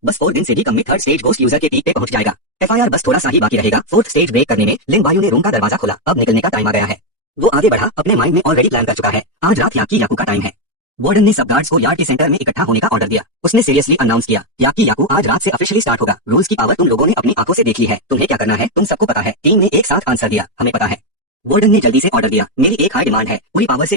बस 4 दिन से भी कम में 3rd स्टेज होस्ट यूजर के पीक पे पहुंच जाएगा। FIR बस थोड़ा सा ही बाकी रहेगा 4th स्टेज ब्रेक करने में। लिन वायु ने रूम का दरवाजा खोला, अब निकलने का टाइम आ गया है। वो आगे बढ़ा, अपने माइंड में ऑलरेडी प्लान कर चुका है। आज रात याकू का टाइम है। वार्डन ने सब गार्ड्स को यार्ड के सेंटर में इकट्ठा होने का ऑर्डर दिया। उसने सीरियसली अनाउंस किया, याकू आज रात से ऑफिशियली स्टार्ट होगा। रूल्स की पावर तुम लोगों ने अपनी आंखों से देख ली है, तुम्हें क्या करना है तुम सबको पता है। टीम ने एक साथ आंसर दिया, हमें पता है। वार्डन ने जल्दी से ऑर्डर दिया, मेरी एक हाई डिमांड है, पूरी पावर से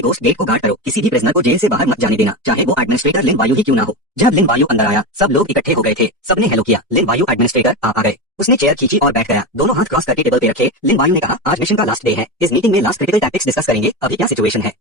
गोस्ट गेट को गार्ड करो, किसी भी प्रिजनर को जेल से बाहर मत जाने देना, चाहे वो एडमिनिस्ट्रेटर लिन वायु ही क्यों ना हो। जब लिन वायु अंदर आया, सब लोग इकट्ठे हो गए थे, सबने हेलो किया। लिन वायु एडमिनिस्ट्रेटर आ गए। उसने चेयर खींची और बैठ गया, दोनों हाथ क्रॉस करके टेबल पे रखे। लिन वायु ने कहा, आज मिशन का लास्ट डे है, इस मीटिंग में लास्ट क्रिटिकल टैक्टिक्स डिस्कस करेंगे। अभी क्या सिचुएशन है?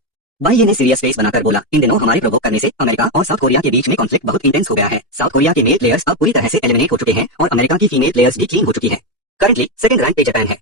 भाई ये ने सीरियस फेस बनाकर बोला, इन दिनों हमारे प्रोवोक करने से अमेरिका और साउथ कोरिया के बीच में कॉन्फ्लिक्ट बहुत इंटेंस हो गया है। साउथ कोरिया के मेल प्लेयर्स अब पूरी तरह से एलिमिनेट हो चुके हैं और अमेरिका की फीमेल प्लेयर्स भी क्लीन हो चुकी है। करंटली 2nd रैंक पे जापान है।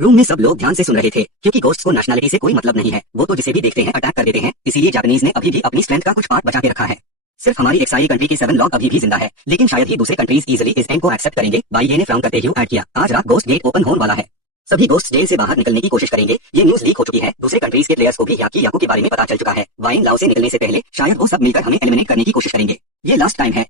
रूम में सब लोग ध्यान से सुन रहे थे, क्योंकि गोस्ट्स को नेशनलिटी से कोई मतलब नहीं है, वो तो जिसे भी देखते हैं अटैक कर देते हैं। इसीलिए जापानीज ने अभी भी अपनी स्ट्रेंथ का कुछ पार्ट बचा के रखा है। सिर्फ हमारी XI कंट्री के 7 लॉग अभी भी जिंदा है, लेकिन शायद ही दूसरे कंट्रीज इजीली इस एंड को एक्सेप्ट करेंगे। भाई ये ने फ्राउन करते हुए ऐड किया, आज रात गोस्ट गेट ओपन होने वाला है। सभी गोस्ट जेल से बाहर निकलने की कोशिश करेंगे। ये न्यूज लीक हो चुकी है। दूसरे कंट्रीज के प्लेयर्स को भी याकू के बारे में पता चल चुका है। वाइन लाओ से निकलने से पहले शायद वो सब मिलकर हमें एलिमिनेट करने की कोशिश करेंगे। ये लास्ट टाइम है,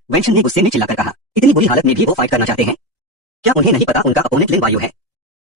वेंशन ने गुस्से में चिल्लाकर कहा। इतनी बुरी हालत में भी वो फाइट करना चाहते हैं। क्या उन्हें नहीं पता उनका अपोनेंट लिन वायु है?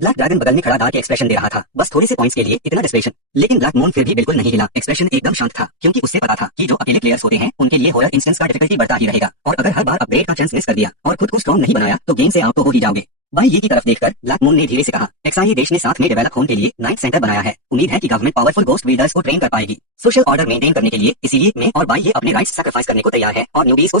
ब्लैक ड्रैगन बगल में खड़ा डार्क एक्सप्रेशन दे रहा था, बस थोड़े से पॉइंट्स के लिए इतना डिस्प्रेशन। लेकिन ब्लैक मून फिर भी बिल्कुल नहीं हिला। एक्सप्रेशन एकदम शांत था, क्योंकि उससे पता था कि जो अकेले प्लेयर्स होते हैं उनके लिए हॉरर इंस्टेंस का डिफिकल्टी बढ़ता ही रहेगा। और अगर हर बार अपग्रेड का चांस मिस कर दिया और खुद को स्ट्रॉन्ग नहीं बनाया तो गेम से आउट तो हो ही जाओगे। भाई ये की तरफ देखकर ब्लैक मून ने धीरे से कहा, एक्सआईए देश ने साथ में डेवलप होने के लिए नाइट सेंटर बनाया है। उम्मीद है कि गवर्नमेंट पावरफुल गोस्ट बिल्डर्स को ट्रेन कर पाएगी सोशल ऑर्डर मेंटेन करने के लिए। इसीलिए मैं और भाई ये अपने राइट्स सैक्रिफाइस करने को तैयार है और न्यूबीज को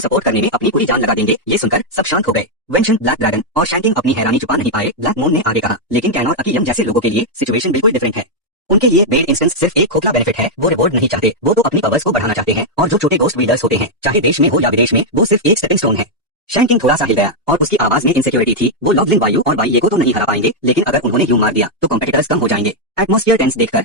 सपोर्ट करने में अपनी पूरी जान लगा देंगे। ये सुनकर सब शांत हो गए। वेंशन, ब्लैक ड्रैगन और शैंकिंग अपनी हैरानी छुपा नहीं पाए। ब्लैक मून ने आगे कहा, लेकिन कैन और अकीयम जैसे लोगों के लिए सिचुएशन बिल्कुल डिफरेंट है। उनके लिए बेड इंस्टेंस सिर्फ एक खोखला बेनिफिट है। वो रिवॉर्ड नहीं चाहते, वो तो अपनी पावर्स को बढ़ाना चाहते हैं। और जो छोटे गोस्ट बिल्डर्स होते हैं, चाहे देश में हो या विदेश में, वो सिर्फ एक स्टेपिंग स्टोन है। शैंकिंग थोड़ा सा हिल गया और उसकी आवाज में इनसिक्योरिटी थी। वो लव लिन वायु और बाई को तो नहीं हरा पाएंगे, लेकिन अगर उन्होंने ह्यू मार दिया तो कॉम्पिटिटर्स कम हो जाएंगे। एटमॉस्फेयर टेंस देखकर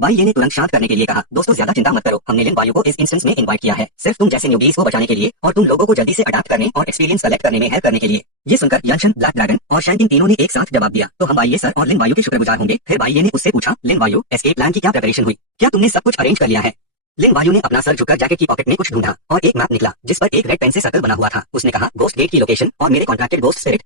बाई ने तुरंत शांत करने के लिए कहा, दोस्तों ज्यादा चिंता मत करो, हमने लिन वायु को इस इंस्टेंस में इनवाइट किया है सिर्फ तुम जैसे न्यूबीज को बचाने के लिए और तुम लोगों को जल्दी से अडैप्ट करने और एक्सपीरियंस कलेक्ट करने में हेल्प करने के लिए। ये सुनकर यंशन, ब्लैक ड्रैगन और शैंकिंग तीनों ने एक साथ जवाब दिया, तो हम बाई सर और लिन वायु के शुक्रगुजार होंगे। फिर बाई ने उससे पूछा, लिन वायु, एस्केप प्लान की क्या प्रिपरेशन हुई? क्या तुमने सब कुछ अरेंज कर लिया है? लिन वायु ने अपना सर झुककर जैकेट की पॉकेट में कुछ ढूंढा और एक मैप निकला जिस पर एक रेड पेन से सर्कल बना हुआ था। उसने कहा, गोस्ट गेट की लोकेशन और मेरे कॉन्ट्रैक्टेड गोस्ट स्पिरिट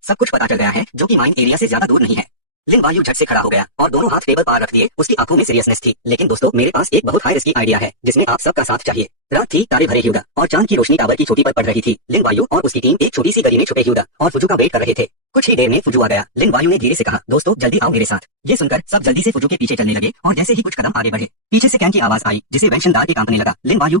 सब कुछ पता चल गया है, जो कि माइन एरिया से ज्यादा दूर नहीं है। लिन वायु झट से खड़ा हो गया और दोनों हाथ टेबल पार रख दिए। उसकी आंखों में सीरियसनेस थी। लेकिन दोस्तों, मेरे पास एक बहुत हाई रिस्की आइडिया है जिसमें आप सबका साथ चाहिए। रात थी, तारे भरे ह्यूगा और चांद की रोशनी टावर की चोटी पर पड़ रही थी। लिन वायु और उसकी टीम एक छोटी सी गली में छुपे ह्यूगा और फुजू का वेट कर रहे थे। कुछ ही देर में फुजू आ गया। लिन वायु ने धीरे से कहा, दोस्तों जल्दी आओ मेरे साथ। ये सुनकर सब जल्दी से फुजू के पीछे चलने लगे और जैसे ही कुछ कदम आगे बढ़े, पीछे से कैन की आवाज आई जिसे वेंशनदार के कांपने लगा। लिन वायु,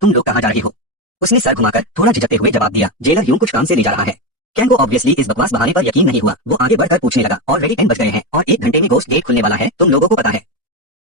तुम लोग कहाँ जा रहे हो? उसने सर घुमाकर थोड़ा झिझकते हुए जवाब दिया, जेलर ह्यूम कुछ काम से ले जा रहा है। कैन को ऑब्वियसली इस बकवास बहाने पर यकीन नहीं हुआ। वो आगे बढ़कर पूछने लगा, ऑलरेडी 10 बज गए हैं और 1 घंटे में गोस्ट गेट खुलने वाला है, तुम लोगों को पता है?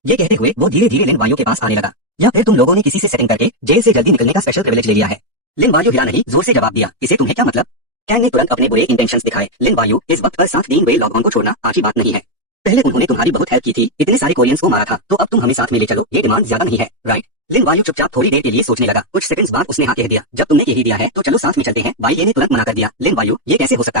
ये कहते हुए वो धीरे धीरे लिन वायु के पास आने लगा। या फिर तुम लोगों ने किसी से सेटिंग करके जेल से जल्दी निकलने का स्पेशल प्रिविलेज ले लिया है? लिन वायु हिला नहीं, जोर से जवाब दिया, इसे तुम्हें क्या मतलब? कैन ने तुरंत अपने बुरे इंटेंशंस दिखाए। लिन वायु, इस वक्त पर साथ दिन वे लॉग ऑन को छोड़ना आज की बात नहीं है। पहले उन्होंने तुम्हारी बहुत हेल्प की थी, इतने सारे कोरियंस को मारा था, तो अब तुम हमें साथ में ले चलो। ये डिमांड ज्यादा नहीं है, राइट? लिन वायु चुपचाप थोड़ी देर के लिए सोचने लगा। कुछ सेकंड्स बाद उसने हाँ कह दिया, जब तुमने कह ही दिया है तो चलो साथ में चलते हैं। बाई ने तुरंत मना कर दिया। लिन वायु, ये कैसे हो सकता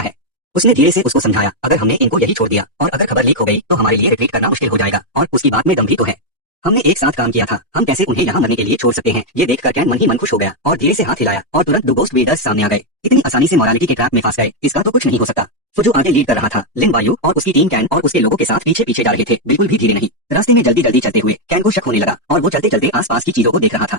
है? उसने धीरे से उसको समझाया, अगर हमने इनको यही छोड़ दिया और अगर खबर लीक हो गई तो हमारे लिए रिट्रीट करना मुश्किल हो जाएगा और उसकी बात में दम भी तो है। हमने एक साथ काम किया था, हम कैसे उन्हें यहाँ मरने के लिए छोड़ सकते हैं? ये देखकर कैन मन ही मन खुश हो गया और धीरे से हाथ हिलाया और तुरंत दो गोस्ट बिल्डर्स सामने आ गए। इतनी आसानी से मोरालिटी के ट्रैप में फंस गए, इसका तो कुछ नहीं हो सकता। फुजू आगे लीड कर रहा था। लिन वायु और उसकी टीम कैन और उसके लोगों के साथ पीछे पीछे जा रहे थे, बिल्कुल भी धीरे नहीं। रास्ते में जल्दी जल्दी चलते हुए कैन को शक होने लगा और वो चलते चलते आसपास की चीजों को देख रहा था।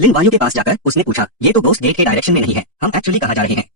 लिन वायु के पास जाकर उसने पूछा, ये तो गोस्ट गेट के डायरेक्शन में नहीं है, हम एक्चुअली कहाँ जा रहे हैं?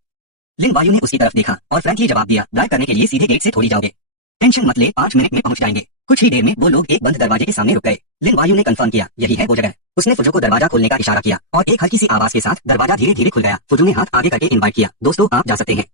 लिन वायु ने उसकी तरफ देखा और फ्रैंकली जवाब दिया, ड्राइव करने के लिए सीधे गेट से थोड़ी जाओगे, टेंशन मत ले, 5 मिनट में पहुंच जाएंगे। कुछ ही देर में वो लोग एक बंद दरवाजे के सामने रुक गए। लिन वायु ने कंफर्म किया, यही है वो जगह। उसने फुजू को दरवाजा खोलने का इशारा किया और एक हल्की सी आवाज के साथ दरवाजा धीरे धीरे खुल गया। फुजू ने हाथ आगे करके इनवाइट किया, दोस्तों आप जा सकते हैं।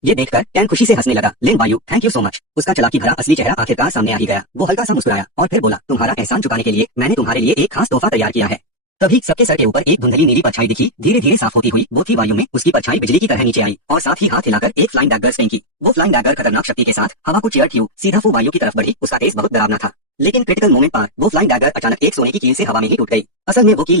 ये देखकर कैन खुशी से हंसने लगा। लिन वायु, थैंक यू सो मच। उसका चालाकी भरा असली चेहरा आखिरकार सामने आ ही गया। वो हल्का सा मुस्कुराया और फिर बोला, तुम्हारा एहसान चुकाने के लिए मैंने तुम्हारे लिए एक खास तोहफा तैयार किया है। तभी सबके सर के ऊपर एक धुंधली नीली परछाई दिखी, धीरे धीरे साफ होती हुई। वो थी वायु में। उसकी परछाई बिजली की तरह नीचे आई और साथ ही हाथ हिलाकर एक फ्लाइंग डैगर फेंकी। वो फ्लाइंग डैगर खतरनाक शक्ति के साथ हवा को चीयर ट्यूब सीधा फू वायु की तरफ बढ़ी। उसका तेज बहुत डरावना था, लेकिन क्रिटिकल मोमेंट पर वो फ्लाइंग डैगर अचानक एक सोने की कील से हवा में ही टूट गई। असल में वो कील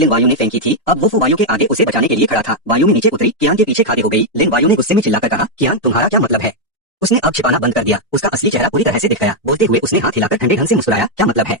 लिन वायु ने फेंकी थी। अब वो फू वायु के आगे उसे बचाने के लिए खड़ा था। वायु में नीचे उतरी, कियान के पीछे खड़े हो गई। लिन वायु ने गुस्से में चिल्लाकर कहा, कियान तुम्हारा क्या मतलब है? उसने अब छिपाना बंद कर दिया। उसका असली चेहरा पूरी तरह से दिख गया। बोलते हुए उसने हाथ हिलाकर ठंडे ढंग से मुस्कुराया, क्या मतलब है?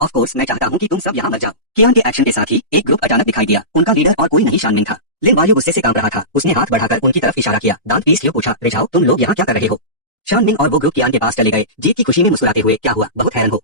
ऑफ कोर्स मैं चाहता हूँ कि तुम सब यहाँ मर जाओ। कियान के एक्शन के साथ ही एक ग्रुप अचानक दिखाई दिया। उनका लीडर और कोई नहीं शानमिंग था। लिन वायु गुस्से से कांप रहा था। उसने हाथ बढ़ाकर उनकी तरफ इशारा किया। दांत पीस क्यों पूछा, रिझाओ तुम लोग यहाँ क्या कर रहे हो? शानमिंग और वो ग्रुप कियान के पास चले गए। जीत की खुशी में मुस्कुराते हुए, क्या हुआ, बहुत हैरान हो?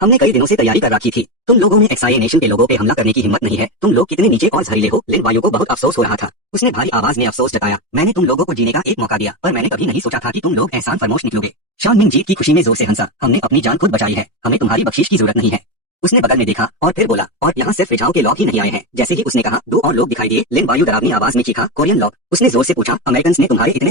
हमने कई दिनों से तैयारी कर रखी थी। तुम लोगों में एक्सआईए नेशन के लोगों पे हमला करने की हिम्मत नहीं है। तुम लोग कितने नीचे और जहरीले हो। लिन वायु को बहुत अफसोस हो रहा था। उसने भारी आवाज में अफसोस जताया, मैंने तुम लोगों को जीने का एक मौका दिया, पर मैंने कभी नहीं सोचा था कि तुम लोग एहसान फरमोश निकलोगे। शानमिंग जीत की खुशी में जोर से हंसा, हमने अपनी जान खुद बचाई है, हमें तुम्हारी बख्शीश की जरूरत नहीं है। उसने बगल में देखा और फिर बोला, और यहाँ सिर्फ रिझाओ के लॉग ही नहीं आए हैं। जैसे ही उसने कहा, 2 और लोग दिखाई दिए। लिन वायु डरावनी आवाज में चीखा, कोरियन लॉग। उसने जोर से पूछा, अमेरिकन ने तुम्हारे इतने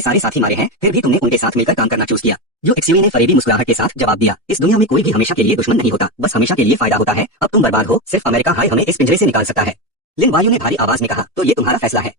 सारे साथी मारे हैं, फिर भी तुमने उनके साथ मिलकर काम करना चूज किया? यू एक्सयूवी ने फरेबी मुस्कुराहट के साथ जवाब दिया, इस दुनिया में कोई भी हमेशा के लिए दुश्मन नहीं होता, बस हमेशा के लिए फायदा होता है। अब तुम बर्बाद हो, सिर्फ अमेरिका हाय हमें इस पिंजरे से निकाल सकता है। लिन वायु ने भारी आवाज में कहा, तो ये तुम्हारा फैसला है?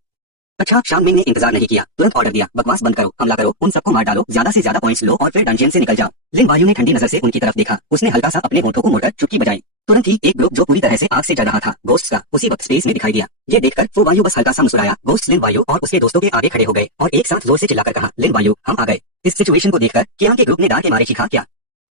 अच्छा। शानमिंग ने इंतजार नहीं किया, तुरंत ऑर्डर दिया, बकवास बंद करो, हमला करो, उन सबको मार डालो, ज्यादा से ज्यादा पॉइंट्स लो और फिर डंजियन से निकल जाओ। लिन वायु ने ठंडी नजर से उनकी तरफ देखा। उसने हल्का सा अपने होठों को मोड़कर चुटकी बजाई। तुरंत ही एक ग्रुप जो पूरी तरह से आग से जल रहा था, गोस्ट्स का, उसी वक्त स्पेस में दिखाई दिया। ये देखकर फू वायु बस हल्का सा मुस्कुराया। गोस्ट्स लिन वायु और उसके दोस्तों के आगे खड़े हो गए और एक साथ जोर से चिल्लाकर कहा, लिन वायु हम आ गए। इस सिचुएशन को देखकर कियान के ग्रुप ने डर के मारे चीखा, क्या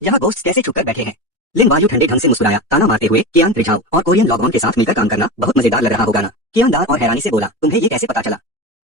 यहाँ गोस्ट्स कैसे छुपकर बैठे हैं? लिन वायु ठंडे ढंग से मुस्कुराया, ताना मारते हुए कियान त्रिझाओ और कोरियन लॉगऑन के साथ मिलकर काम करना बहुत मजेदार लग रहा होगा ना। कियान दार और हैरानी से बोला, तुम्हें ये कैसे पता चला?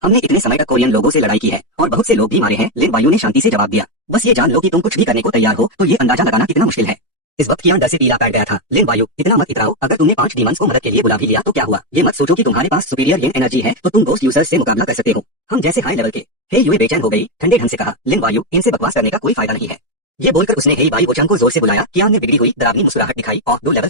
हमने इतने समय तक कोरियन लोगों से लड़ाई की है और बहुत से लोग भी मारे हैं। लिन वायु ने शांति से जवाब दिया, बस ये जान लो कि तुम कुछ भी करने को तैयार हो तो ये अंदाजा लगाना कितना मुश्किल है। इस वक्त कियान डर से पीला पड़ गया था। लिन वायु, इतना मत इतराओ, अगर तुमने 5 डीमंस को मदद के लिए बुला भी लिया तो क्या हुआ? ये मत सोचो कि तुम्हारे पास सुपीरियर येन एनर्जी है तो तुम गोस्ट यूजर्स से मुकाबला कर सकते हो। हम जैसे हाई लेवल के। हे युए बेचैन हो गई, ठंडे ढंग से कहा। लिन वायु, इनसे बकवास करने का कोई फायदा नहीं है। ये बोलकर उसने हे बाई ओचंग को जोर से बुलाया। कियान ने बिगड़ी हुई डरावनी मुस्कुराहट दिखाई और दो लेवल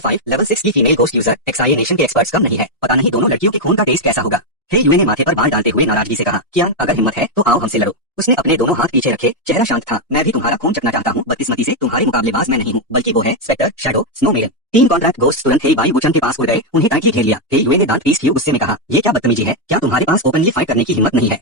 5, लेवल 6 की फीमेल गोस्ट यूजर एक्साई नेशन के एक्सपर्ट्स कम नहीं है। पता नहीं दोनों लड़कियों के खून का टेस्ट कैसा होगा। हे युए ने माथे पर बाल डालते हुए नाराजगी से कहा, कियान अगर हिम्मत है तो आओ हमसे लड़ो। उसने अपने दोनों हाथ पीछे रखे, चेहरा शांत था। मैं भी तुम्हारा खून चखना चाहता हूँ। बदकिस्मती से तुम्हारे मुकाबलेबाज मैं नहीं हूँ, बल्कि वो है spectre, shadow, snowmen. 3 contract ghost तुरंत हे बाई ओचंग के पास उड़ गए, उन्हें टाइटली घेर लिया। हे युए ने दांत पीस किए गुस्से में कहा, ये क्या बदतमीजी है? क्या तुम्हारे पास ओपनली फाइट करने की हिम्मत नहीं है?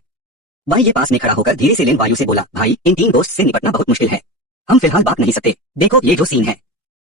बाई ये पास में खड़ा होकर धीरे से लिन वायु से बोला, भाई इन 3 दोस्त से निपटना बहुत मुश्किल है, हम फिलहाल बात नहीं सकते। देखो ये जो सीन है।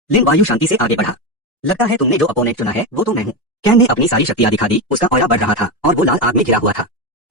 लिन वायु शांति से आगे बढ़ा, लगता है तुमने जो अपोनेंट चुना है वो तो मैं हूँ। कैन ने अपनी सारी शक्तियां दिखा दी, उसका ऑरा बढ़ रहा था और वो लाल आग में घिरा हुआ था।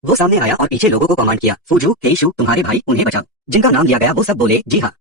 वो सामने आया और पीछे लोगों को कमांड किया, फूजू, केशु, तुम्हारे भाई, उन्हें बचाओ। जिनका नाम लिया गया वो सब बोले, जी हाँ।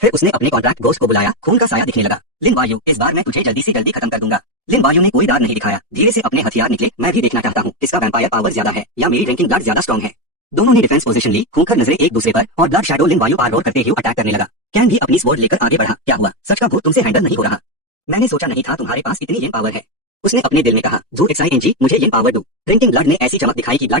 फिर उसने अपने कॉन्ट्रैक्ट गोस्ट को बुलाया, खून का साया दिखने लगा। लिन वायु, इस बार मैं तुझे जल्दी से जल्दी खत्म कर दूंगा। लिन वायु ने कोई डर नहीं दिखाया, धीरे से अपने हथियार निकले। मैं भी देखना चाहता हूँ किसका वैम्पायर पावर ज्यादा है या मेरी ड्रिंकिंग ब्लड ज्यादा स्ट्रॉन्ग है। दोनों ने डिफेंस पोजीशन ली, खूंखार नजरें एक दूसरे पर, और ब्लड शैडो लिन वायु पार रोड करते हुए अटैक करने लगा। कैन भी अपनी स्वॉर्ड लेकर आगे बढ़ा, क्या हुआ? सच का भूत तुमसे हैंडल नहीं हो रहा? मैंने सोचा नहीं था तुम्हारे पास इतनी येन पावर है। उसने अपने दिल में कहा, जो एक्साई एनजी, मुझे येन पावर दो। ड्रिंकिंग ब्लड ने ऐसी चमक दिखाई कि ब्लड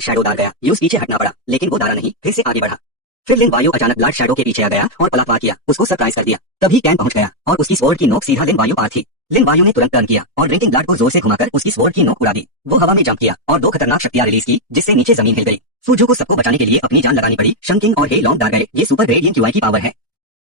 शैडो डाल गया। यूज पीछे हटना पड़ा, लेकिन वो डाला नहीं, फिर से आगे बढ़ा। फिर लिन वायु अचानक ब्लड शैडो के पीछे आ गया और पलटवार किया, उसको सरप्राइज कर दिया। तभी कैन पहुंच गया और उसकी स्वॉर्ड की नोक सीधा लिन वायु पार थी। लिन वायु ने तुरंत टर्न किया और ड्रिंकिंग ब्लड को जोर से घुमाकर उसकी स्वॉर्ड की नोक उड़ा दी। वो हवा में जंप किया और 2 खतरनाक शक्तियां रिलीज की, जिससे नीचे जमीन हिल गई। फूजू को सबको बचाने के लिए अपनी जान लगानी पड़ी। शंकिंग और हे लॉन्ग डाल गए, ये सुपर रेडियन क्यूआई की पावर है।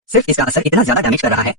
सिर्फ इसका असर इतना ज्यादा डैमेज कर रहा है।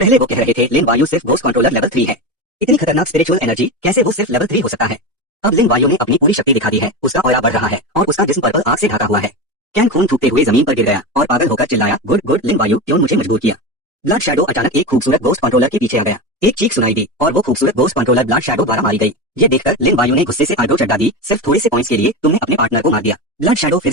पहले वो कह रहे थे लिन वायु सिर्फ गोस्ट कंट्रोलर लेवल 3 है, इतनी खतरनाक स्पिरिचुअल एनर्जी कैसे वो सिर्फ लेवल 3 हो सकता है? अब लिन वायु ने अपनी पूरी शक्ति दिखा दी है, उसका ऑरा बढ़ रहा है और उसका जिस्म पर्पल आग से ढका हुआ है। कैन खून थूकते हुए जमीन पर गिर गया और पागल होकर चिल्लाया, गुड गुड लिन वायु, क्यों मुझे मजबूर किया? ब्लड शैडो अचानक एक खूबसूरत गोस्ट कंट्रोलर के पीछे आ गया। एक चीख सुनाई दी और वो खूबसूरत गोस्ट कंट्रोलर ब्लड शैडो द्वारा मारी गई। ये देखकर लिन वायु ने गुस्से से आईब्रो चढ़ा दी, सिर्फ थोड़े से पॉइंट्स के लिए तुमने अपने पार्टनर को मार दिया। ब्लड शैडो फिर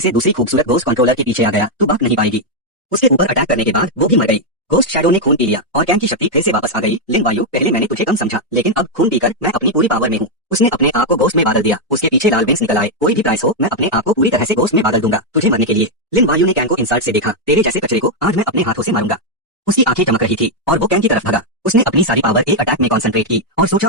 से दूसरी खूबसूरत गोस्ट कंट्रोलर के पीछे आ गया, तू बच नहीं पाएगी। उसके ऊपर अटैक करने के बाद वो भी मर गई। गोस्ट शैडो ने खून पी लिया और कैन की शक्ति फिर से वापस आ गई। लिन वायु, पहले मैंने तुझे कम समझा, लेकिन अब खून पीकर मैं अपनी पूरी पावर में हूँ। उसने अपने आप को गोस्ट में बादल दिया, उसके पीछे लाल विंग्स निकल आए। कोई भी प्राइस हो, मैं अपने आप को पूरी तरह से गोस्ट में बादल दूंगा तुझे मरने के लिए। लिन वायु ने कैन को इंसल्ट से देखा, तेरे जैसे कचरे को आज मैं अपने हाथों से मारूंगा। उसकी आंखें चमक रही थी और वो कैन की तरफ भागा। उसने अपनी सारी पावर एक अटैक में कॉन्सेंट्रेट की और सोचा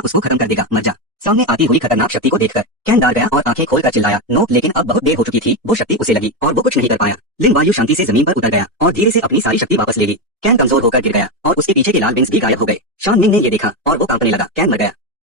उसको खत्म कर देगा, मर जा। सामने आती हुई खतरनाक शक्ति को देखकर कैन डर गया और आंखें खोलकर चिल्लाया, नो, लेकिन अब बहुत देर हो चुकी थी। वो शक्ति उसे लगी और वो कुछ नहीं कर पाया। लिन वायु शांति से जमीन पर उतर गया और धीरे से अपनी सारी शक्ति वापस ले ली। कैन कमजोर होकर गिर गया और उसके पीछे के लाल विंग्स भी गायब हो गए। शान मिंग ने ये देखा और वो कांपने लगा, कैन मर गया।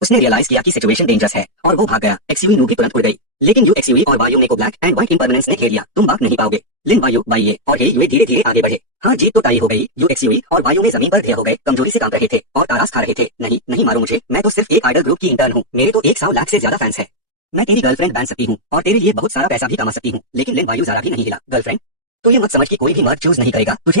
उसने रियलाइज किया कि सिचुएशन डेंजरस है और वो भाग गया। एक्सयूवी नू भी तुरंत उड़ गई, लेकिन यू एक्सयूवी और वायु ने को ब्लैक एंड व्हाइट इम्परमेनेंस ने घेर लिया। तुम भाग नहीं पाओगे। लिन वायु, वाइये और ये धीरे धीरे आगे बढ़े। हाँ, जीत तो तय हो गई। यू एक्सयूवी और वायु में जमीन पर ढेर हो गए, कमजोरी से काम रहे थे और तारास खा रहे थे। नहीं नहीं मारो मुझे, मैं तो सिर्फ एक आइडल ग्रुप की इंटर्न हूँ। मेरे तो 100 लाख से ज्यादा फैंस है। मैं तेरी गर्लफ्रेंड बन सकती हूँ और तेरे लिए बहुत सारा पैसा भी कमा सकती हूँ, लेकिन लिन वायु जरा भी नहीं हिला। गर्लफ्रेंड? तो ये मत समझ कि कोई भी मर्द चूज नहीं करेगा, तुझे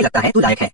लगता है तू लायक है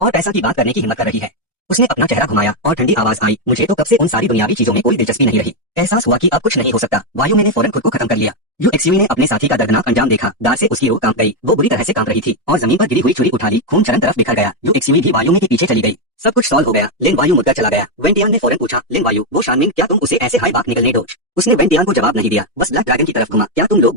और पैसा की बात करने की हिम्मत कर रही है। उसने अपना चेहरा घुमाया और ठंडी आवाज आई, मुझे तो कब से उन सारी दुनियावी चीजों में कोई दिलचस्पी नहीं रही। एहसास हुआ कि अब कुछ नहीं हो सकता। वायु ने फौरन खुद को खत्म कर लिया। यू एक्सयूवी ने अपने साथी का दर्दनाक अंजाम देखा। दार से उसकी रूह कांप गई। वो बुरी तरह से कांप रही थी और जमीन पर गिरी हुई छुरी उठा ली। खून चरण तरफ बिखर गया। यू एक्सयूवी भी वायु में के पीछे चली गई। सब कुछ सॉल्व हो गया। लिन वायु मुड़कर चला गया। वेंटियान ने फौरन पूछा, लिन वायु, वो शानमिंग, क्या तुम उसे ऐसे हाई बात निकलने दो? उसने वेंटियान को जवाब नहीं दिया, बस ब्लैक ड्रैगन की तरफ घुमा। क्या तुम लोग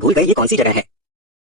भूल गए ये कौन सी जगह है?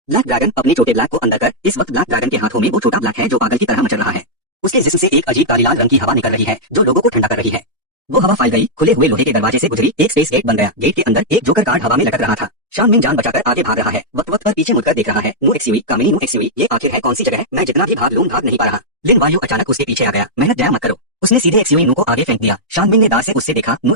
ब्लैक ड्रैगन अपने छोटे ब्लैक को अंदर कर। इस वक्त ब्लैक ड्रैगन के हाथों में वो छोटा ब्लैक है जो पागल की तरह मचल रहा है। उसके जिस्म से एक अजीब काली लाल रंग की हवा निकल रही है जो लोगों को ठंडा कर रही है। वो हवा फैल गई, खुले हुए लोहे के दरवाजे से गुजरी, एक स्पेस गेट बन गया। गेट के अंदर एक जोकर कार्ड हवा में लटक रहा था। शान मिंग जान बचाकर आगे भाग रहा है, वक्त वक्त पर पीछे मुड़कर देख रहा है। नो एक्सयूवी, कामिनी, नो एक्सयूवी, ये आखिर है कौन सी जगह है? मैं जितना भी भाग लूं भाग नहीं पा रहा। लिन वायु अचानक उसके पीछे आ गया। मेहनत जाया मत करो। उसने सीधे एक्सयूवी नू को आगे फेंक दिया। शान मिंग ने दार से उससे देखा। नो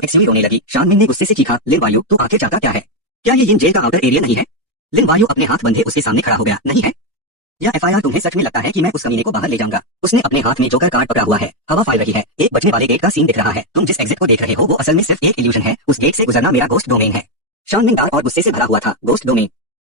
एक्सयूवी रोने लगी। शान मिंग ने गुस्से से चीखा, लिन वायु, तू आखिर चाहता क्या है? क्या ये जेल का आउटर एरिया नहीं है? लिन वायु अपने हाथ बंधे उसके सामने खड़ा हो गया। नहीं है? या एफआईआर, तुम्हें सच में लगता है कि मैं उस कमीने को बाहर ले जाऊंगा? उसने अपने हाथ में जोकर कार्ड पकड़ा हुआ है। हवा फैल रही है। एक बचने वाले गेट का सीन दिख रहा है। तुम जिस एग्जिट को देख रहे हो वो असल में सिर्फ एक इल्यूजन है। उस गेट से गुजरना मेरा गोस्ट डोमेन है। शान मिंग डार और गुस्से से भरा हुआ था। Ghost domain?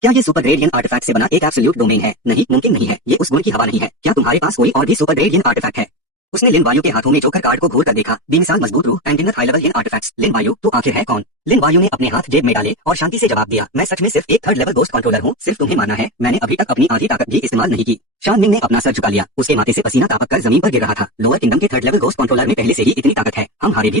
क्या ये सुपर रेडियन आर्टिफैक्ट से बना एक एब्सोल्यूट डोमेन है? नहीं, मुमकिन नहीं है। ये उस गुण की हवा नहीं है। क्या तुम्हारे पास कोई और भी सुपर रेडियन आर्टिफैक्ट है? उसने लिन वायु के हाथों में जोकर कार्ड को घोर कर देखा, बेमिसाल मजबूत रूह एंड इनर हाई लेवल हिन आर्टिफैक्ट्स। लिन वायु तो आखिर है कौन? लिन वायु ने अपने हाथ जेब में डाले और शांति से जवाब दिया, मैं सच में सिर्फ एक थर्ड लेवल गोस्ट कंट्रोलर हूँ, सिर्फ तुम्हें मानना है, मैंने अभी तक अपनी आधी ताकत भी इस्तेमाल नहीं की। शान मिंग ने अपना सर झुका लिया, उसके माथे से पसीना टपक कर जमीन पर गिर रहा था। लोअर किंगडम के थर्ड लेवल गोस्ट कंट्रोलर में पहले से ही इतनी ताकत है, हम हारे भी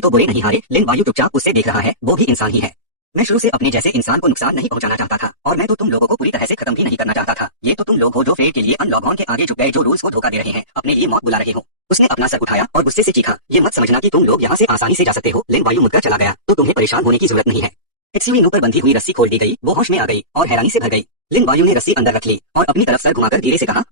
तो बुरे नहीं हारे। लिन वायु चुपचाप उससे देख रहा है, वो भी इंसान ही है। मैं शुरू से अपने जैसे इंसान को नुकसान नहीं पहुंचाना चाहता था, और मैं तो तुम लोगों को पूरी तरह से खत्म भी नहीं करना चाहता था। ये तो तुम लोग हो जो फेट के लिए अनलॉगऑन के आगे झुक गए, जो रूल्स को धोखा दे रहे हैं, अपने लिए मौत बुला रहे हो। उसने अपना सर उठाया और गुस्से से चीखा, ये मत समझना कि तुम लोग यहाँ से आसानी से जा सकते हो। लिन वायु मुड़कर चला गया, तो तुम्हें परेशान होने की जरूरत नहीं है। एक्सयूवी पर बंधी हुई रस्सी खोल दी गई, वो होश में आ गई और हैरानी से भर गई। लिन वायु ने रस्सी अंदर रख ली और अपनी तरफ सर घुमाकर धीरे से कहा,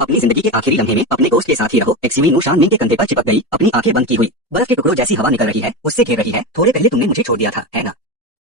अपनी जिंदगी के आखिरी लम्हे में अपने दोस्त के साथ ही रहो। एक्सयूवी शान मिंग के कंधे पर चिपक गई, अपनी आंखें बंद की हुई। बर्फ के टुकड़ों जैसी हवा निकल रही है, उससे घेर रही है। थोड़े पहले तुमने मुझे छोड़ दिया था, है ना?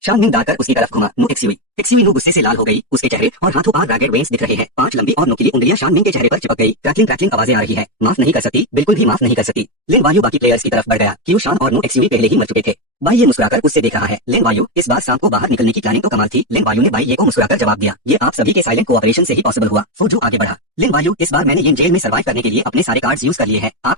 शान मिंग डालकर उसकी तरफ घुमा, नो एक्सयूवी। एक्सयूवी गुस्से से लाल हो गई, उसके चेहरे और हाथों पर रैगेड वेन्स दिख रहे हैं। 5 लंबी और नुकीली उंगलियां शान मिंग के चेहरे पर चिपक गई। क्रैकलिंग क्रैकलिंग आवाजें आ रही है। माफ नहीं कर सकती, बिल्कुल भी माफ नहीं कर सकती। लिन वायु बाकी प्लेयर्स की तरफ बढ़ गया, क्यों शान और नो एक्सयूवी पहले ही मर चुके थे। बाई ये मुस्कुराकर उससे देख रहा है। लिन वायु, इस बार सांप को बाहर निकलने की प्लानिंग तो कमाल थी। लिन वायु ने बाई ये को मुस्कुराकर जवाब दिया, ये आप सभी के साइलेंट कोऑपरेशन से ही पॉसिबल हुआ। फुजू आगे बढ़ा, लिन वायु, इस बार मैंने ये जेल में सर्वाइव करने के लिए अपने सारे कार्ड्स यूज कर लिए हैं। आप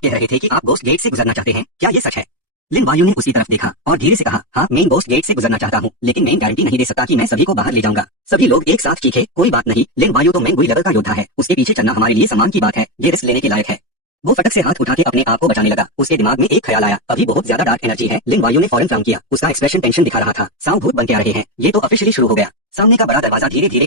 कह रहे थे कि आप गोस्ट गेट से गुजरना चाहते हैं, क्या ये सच है? लिन वायु ने उसी तरफ देखा और धीरे से कहा, हाँ, मेन गोस्ट गेट से गुजरना चाहता हूँ, लेकिन मैं गारंटी नहीं दे सकता कि मैं सभी को बाहर ले जाऊंगा। सभी लोग एक साथ चीखे, कोई बात नहीं, लिन वायु तो मैंगुई लेवल का योद्धा है, उसके पीछे चलना हमारे लिए सम्मान की बात है, ये रिस्क लेने के लायक है। वो फटक से हाथ उठा के अपने आप को बचाने लगा। उसके दिमाग में एक ख्याल आया, अभी बहुत ज्यादा डार्क एनर्जी है। लिन वायु ने फौरन फ्राउन किया, उसका एक्सप्रेशन टेंशन दिखा रहा था। सांप भूत बन के आ रहे हैं, ये तो ऑफिशियली शुरू हो गया। सामने का बड़ा दरवाजा धीरे धीरे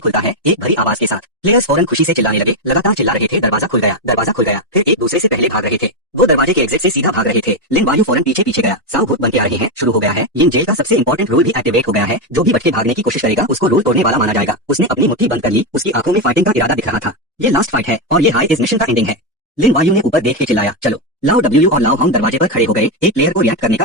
खुलता है, एक भरी आवाज के साथ। प्लेयर्स फौरन खुशी से चिल्लाने लगे, लगातार चिल्ला रहे थे, दरवाजा खुल गया, दरवाजा खुल गया। फिर एक दूसरे से पहले भाग रहे थे, वो दरवाजे के एग्जिट से सीधा भाग रहे थे। लिन वायु फौरन पीछे पीछे गया। सांप भूत बन के आ रहे हैं, शुरू हो गया है। ये जेल का सबसे इंपॉर्टेंट रूल भी एक्टिवेट हो गया है, जो भी बच के भागने की कोशिश करेगा उसको रूल तोड़ने वाला माना जाएगा। उसने अपनी मुट्ठी बंद कर ली, उसकी आंखों में फाइटिंग का इरादा दिख रहा था। ये लास्ट फाइट है और ये हाई इस मिशन का एंडिंग है। लिन वायु ने ऊपर देख के चिल्लाया, चलो। लाओ डब्ल्यू और लाओ होंग दरवाजे पर खड़े हो गए। एक प्लेयर को रिएक्ट करने का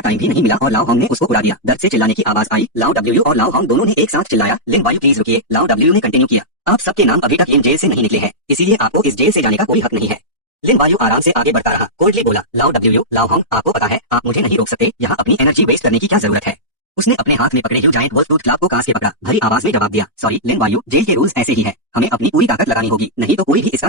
टाइम भी नहीं मिला और लाओ होंग ने उसको उड़ा दिया। दर्द से चिल्लाने की आवाज आई। लाओ डब्ल्यू और लाओ होंग दोनों ने एक साथ चिल्लाया, लिन वायु प्लीज रुकिए। लाओ डब्ल्यू ने कंटिन्यू किया, आप सबके नाम अभी तक ये जेल से नहीं निकले हैं, इसीलिए आपको इस जेल से जाने का कोई हक नहीं है। लिन वायु आराम से आगे बढ़ता रहा, कोल्डली बोला, लाओ डब्ल्यू, लाओ होंग, आपको पता है आप मुझे नहीं रोक सकते, यहाँ अपनी एनर्जी वेस्ट करने की क्या जरूरत है? उसने अपने हाथ में पकड़े हुए जायंट वुल्फ टूथ क्लब को कास के पकड़ा, भरी आवाज में जवाब दिया, सॉरी लिन वायु, जेल के रूल्स ऐसे ही है, हमें अपनी पूरी ताकत लगानी होगी, नहीं तो कोई भी इसका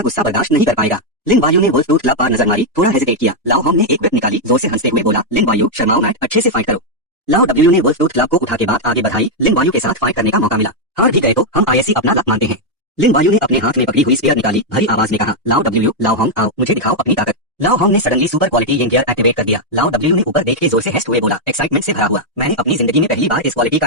गुस्सा बर्दाश्त नहीं कर पाएगा। लिन वायु ने वुल्फ टूथ क्लब पर नजर मारी, थोड़ा हेजिटेट किया। लाओ होंग ने एक व्हिप निकाली, जोर से हंसते हुए बोला, लिन वायु शर्माओ मत, अच्छे से फाइट करो। लाओ डब्ल्यू ने वुल्फ टूथ क्लब को उठा के बाद आगे बढ़ाई। लिन वायु के साथ फाइट करने का मौका मिला, हार भी गए तो हम आईएससी अपना लक मानते हैं। लिन वायु ने अपने हाथ में पकड़ी हुई स्पीयर निकाली, भरी आवाज में कहा, लाओ डब्ल्यू, लाओ होंग, आओ मुझे दिखाओ अपनी ताकत। लाओ होंग ने suddenly super quality Ying gear activate कर दिया। लाओ डब्ल्यू ने ऊपर देख के जोर से हंसते हुए बोला, एक्साइटमेंट से भरा हुआ, मैंने अपनी जिंदगी में पहली बार इस क्वालिटी का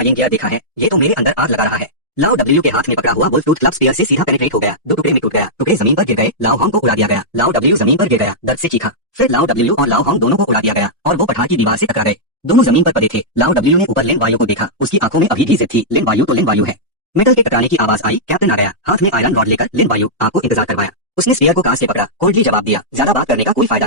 यिंग गियर देखा है, ये तो मेरे अंदर आग लगा रहा है। लाओ डब्ल्यू के हाथ में पकड़ा हुआ वुल्फ टूथ क्लब स्पीयर से सीधा पेनिट्रेट हो गया, 2 टुकड़े में टूट गया, टुकड़े जमीन पर गिर गए। लाओ होंग को उड़ा दिया गया। लाओ डब्ल्यू जमीन पर गिर गया, दर्द से चीखा। फिर लाओ डब्ल्यू और लाओ होंग दोनों को उड़ा दिया गया और वो पठार की दीवार से टकरा गए। दोनों जमीन पर पड़े थे। लाओ डब्ल्यू ने ऊपर लिन वायु को देखा, उसकी आंखों में अभी भी जिद थी, लिन वायु तो लिन वायु है। मेटल के टकराने की आवाज आई, कैप्टन आ गया, हाथ में आयरन रॉड लेकर। लिन वायु, आपको इंतजार करवाया। उसने स्पीयर को कांच से पकड़ा, कोल्डली जवाब दिया, ज्यादा बात करने का कोई फायदा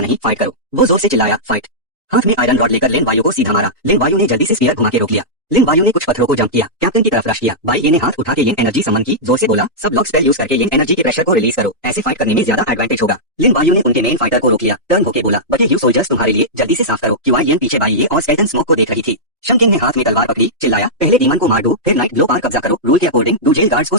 नहीं, फाइट करो। वो जोर से चिल्लाया, फाइट। हाथ में आयरन रॉड लेकर लिन वायु को सीधा मारा। लिन वायु ने जल्दी से स्पीयर घुमा के रोक लिया। लिन वायु ने कुछ पत्थरों को जंप किया, कैप्टन की तरफ रश किया। बाई ये ने हाथ उठा के यिंग एनर्जी समन की, जोर से बोला, सब लोग स्पेल यूज करके यिंग एनर्जी के प्रेशर को रिलीज करो, ऐसे फाइट करने में ज्यादा एडवांटेज होगा। लिन वायु ने उनके मेन फाइटर को रोक लिया, टर्न होके बोला, बटे यू सोल्जर्स तुम्हारे लिए, जल्दी से साफ करो। क्यों यिन पीछे बाई ये और स्केलेटन स्मोक को देख रही थी। शन किंग ने हाथ में तलवार पकड़ी, चिल्लाया, पहले डीमन को मार दो, फिर नाइट ग्लो पार कब्जा करो, रूल के अकॉर्डिंग दो जेल गार्ड्स को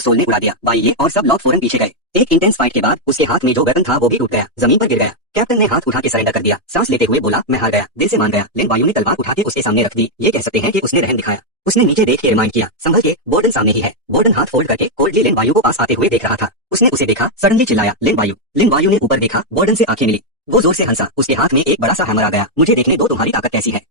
सोल ने उड़ा दिया। बाई ये और सब लोग फौरन पीछे गए। एक इंटेंस फाइट के बाद उसके हाथ में जो वेपन था वो भी टूट गया, जमीन पर गिर गया। कैप्टन ने हाथ उठा के सरेंडर कर दिया, सांस लेते हुए बोला, मैं हार गया, दिल से मान गया। लिन वायु ने तलवार उठा के उसके सामने रख दी, ये कह सकते हैं कि उसने रहम दिखाया। उसने नीचे देख के रिमाइंड किया, संभल के, बोर्डन सामने ही है। बोर्डन हाथ फोल्ड करके कोल्डली लिन वायु को पास आते हुए देख रहा था। उसने उसे देखा, सडनली चिल्लाया, लिन वायु। लिन वायु ने ऊपर देखा, बोर्डन से आंखें मिली, वो जोर से हंसा, उसके हाथ में एक बड़ा सा हैमर आ गया, मुझे देखने दो तुम्हारी ताकत कैसी है।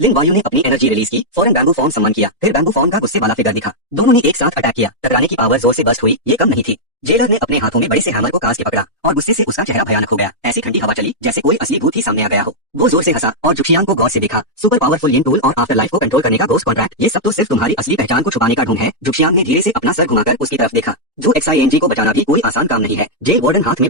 लिन वायु ने अपनी एनर्जी रिलीज की, फौरन बैम्बू फॉर्म सम्मन किया, फिर बैम्बू फॉर्म का गुस्से वाला फिगर दिखा। दोनों ने एक साथ अटैक किया, टकराने की पावर जोर से बस्ट हुई, ये कम नहीं थी। जेलर ने अपने हाथों में बड़े से हैमर को कांच के पकड़ा और गुस्से से उसका चेहरा भयानक हो गया, ऐसी ठंडी हवा चली जैसे कोई असली भूत ही सामने आ गया हो। वो जोर से हंसा और जुक्शियांग को गौर से देखा, सुपर पावरफुल यिंग टूल और आफ्टर लाइफ को कंट्रोल करने का गोस्ट कॉन्ट्रैक्ट, ये सब तो सिर्फ तुम्हारी असली पहचान को छुपाने का ढोंग है। जुक्शियांग ने धीरे से अपना सर घुमाकर उसकी तरफ देखा। जो XING को बचाना भी कोई आसान काम नहीं है। जेल वार्डन हाथ में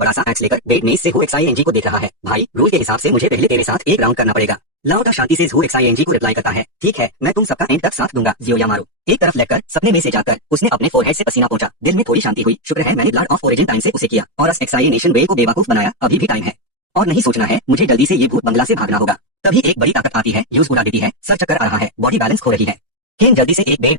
बड़ा सा एक्स लेकर बेड मेज से हो XING को देख रहा है, भाई रूल के हिसाब से मुझे पहले तेरे साथ एक राउंड करना पड़ेगा। लाओटा शांति से झू XING को रिप्लाई करता है, ठीक है, मैं तुम सबका एंड तक साथ दूंगा, जियोयामारू। एक तरफ लेकर सपने में से जाकर उसने अपने फोरहेड से पसीना पोंछा, दिल में थोड़ी शांति हुई, शुक्र है मैंने ब्लड ऑफ ओरिजिन टाइम से उसे किया और अस एक्साइनेशन वे को बेवकूफ बनाया, अभी भी टाइम है और नहीं सोचना है, मुझे जल्दी से ये भूत बंगला से भागना होगा। तभी एक बड़ी ताकत आती है, यूज उड़ा देती है, सर चक्कर आ रहा है, बॉडी बैलेंस खो रही है। केन जल्दी से एक बेड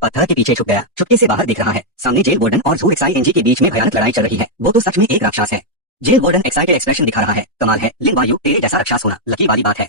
पत्थर के पीछे छुप गया, चुपके से बाहर दिख रहा है, सामने जेल वार्डन और झू XING के बीच में भयानक लड़ाई चल रही है, वो तो सच में एक राक्षस है। जेल वार्डन एक्साइटेड एक्सप्रेशन दिखा रहा है, कमाल है लिन वायु, तेरे जैसा राक्षस होना लकी वाली बात है।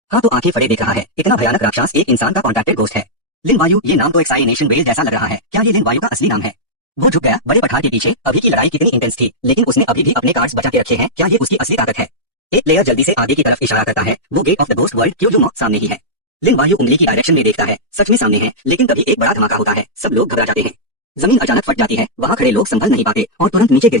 हाँ तो आंखें फड़े देख रहा है, इतना भयानक राक्षस एक इंसान का कॉन्ट्रैक्टेड गोस्ट है। लिन वायु, ये नाम तो एक साइनेशन वेल जैसा लग रहा है, क्या ये लिन वायु का असली नाम है? वो झुक गया, बड़े पठार के पीछे। अभी की लड़ाई कितनी इंटेंस थी, लेकिन उसने अभी भी अपने कार्ड्स बचा के रखे हैं। क्या ये उसकी असली ताकत है? एक प्लेयर जल्दी से आगे की तरफ इशारा करता है। वो gate of the ghost world क्यों जो मौत सामने ही है। लिन वायु उंगली की डायरेक्शन में देखता है, सच में सामने है, लेकिन तभी एक बड़ा धमाका होता है। सब लोग घबरा जाते हैं, जमीन अचानक फट जाती है, वहाँ खड़े लोग संभल नहीं पाते और तुरंत नीचे गिर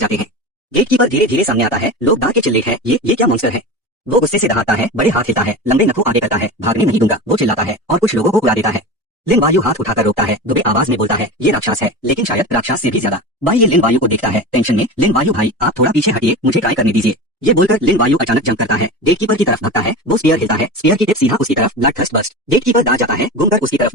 जाते हैं। गेट कीपर धीरे धीरे सामने आता है, लोग डर के चिल्ले हैं, ये क्या मॉन्स्टर है। वो गुस्से से दहाड़ता है, बड़े हाथ हिलता है, लंबे नखों आगे करता है, भागने नहीं दूंगा, वो चिल्लाता है और कुछ लोगों को उड़ा देता है। लिन वायु हाथ उठाकर रोकता है, दुबे आवाज में बोलता है, ये राक्षस है, लेकिन शायद राक्षस से भी ज्यादा। भाई ये लिन वायु को देखता है, टेंशन में, लिन वायु भाई आप थोड़ा पीछे हटिए, मुझे ट्राई करने दीजिए। ये बोलकर लिन वायु अचानक जंप करता है, गेटकीपर की तरफ भागता है। वो स्पीयर हिलता है, स्पीयर की टिप सीधा उसकी तरफ, ब्लड थर्स्ट बस्ट। गेटकीपर दांत जाता है, घूमकर उसकी तरफ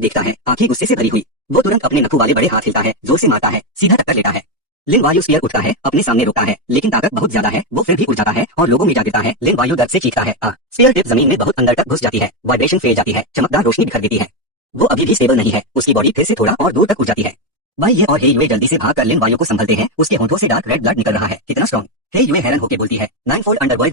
देखता है, आंखें गुस्से से भरी हुई। वो तुरंत अपने नखों वाले बड़े हाथ हिलता है, जोर से मारता है, सीधा टक्कर लेता है। लिन वायु स्पीयर उठता है, अपने सामने रोकता है, लेकिन ताकत बहुत ज्यादा है, वो फिर भी उड़ जाता है और लोगों में जा गिरता है। लिन वायु दर्द से चीखता है, स्पीयर टिप जमीन में बहुत अंदर तक घुस जाती है, वाइब्रेशन फैल जाती है, चमकदार रोशनी बिखर देती है। वो अभी भी स्टेबल नहीं है, उसकी बॉडी फिर से थोड़ा और दूर तक उड़ जाती है। भाई ये और हे युए जल्दी से भागकर लिन वायु को संभलते हैं, उसके होंठों से डार्क रेड ब्लड निकल रहा है, कितना स्ट्रॉन्ग। हे युए हैरान होकर बोलती है, नाइनफोल्ड अंडरवर्ल्ड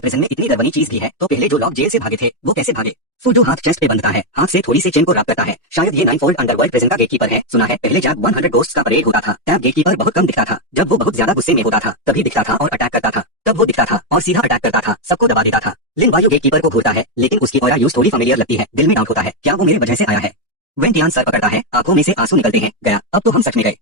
प्रिजन में इतनी डरवनी चीज भी है, तो पहले जो लोग जेल से भागे थे वो कैसे भागे। सो जो हाथ चेस्ट पे बंधता है, हाथ से थोड़ी सी चेन को रैप करता है, शायद ये नाइनफोल्ड अंडरवर्ल्ड प्रिजन का गेटकीपर है। सुना है पहले जब 100 गोस्ट्स का परेड होता था तब गेटकीपर बहुत कम दिखता था, जब वो बहुत ज्यादा गुस्से में होता था तभी दिखता था और अटैक करता था, तब वो दिखता था और सीधा अटैक करता था, सबको दबा देता था। लिन वायु गेटकीपर को घूरता है, लेकिन उसकी ऑरा यूज थोड़ी फेमिलियर लगती है, दिल में डाउट होता है, क्या वो मेरे वजह से आया है। वेंटियान सर पकड़ता है, आंखों में से आंसू निकलते हैं, गया अब तो हम सच में गए।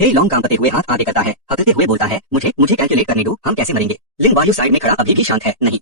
हे लॉन्ग कांपते हुए हाथ आगे करता है, हकलते हुए बोलता है, मुझे कैलकुलेट करने दो, हम कैसे मरेंगे। लिन वायु साइड में खड़ा अभी भी शांत है, नहीं।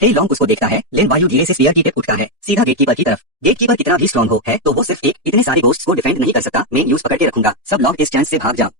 हे लॉन्ग उसको देखता है, लिन वायु धीरे से स्पीयर की टिप उठता है, सीधा गेटकीपर की तरफ। गेटकीपर कितना भी स्ट्रॉन्ग हो है तो वो सिर्फ एक, इतने सारे गोस्ट्स को डिफेंड नहीं कर सकता, मैं यूज पकड़ के रखूंगा, सब लोग इस चांस से भाग जाओ।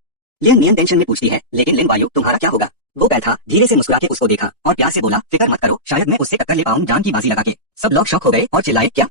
लिन टेंशन में पूछती है, लेकिन लिन वायु तुम्हारा क्या होगा। वो बैठा धीरे से मुस्कुरा के उसको देखा और प्यार से बोला, फिक्र मत करो, शायद मैं उससे टक्कर ले पाऊं जान की बाजी लगा के। सब लोग शॉक हो गए और चिल्लाए, क्या।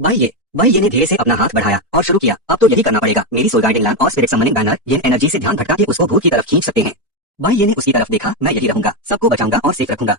भाई ये ने धीरे से अपना हाथ बढ़ाया और शुरू किया, अब तो यही करना पड़ेगा, मेरी सोल गाइडिंग लैंप और स्पिरिट समनिंग बैनर ये एनर्जी से ध्यान भटका के उसको भूत की तरफ खींच सकते हैं। भाई ये ने उसकी तरफ देखा, मैं यही रहूंगा, सबको बचाऊंगा और सेफ रखूंगा।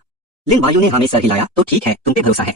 लिन वायु ने हमें सर हिलाया, तो ठीक है, तुम पे भरोसा है।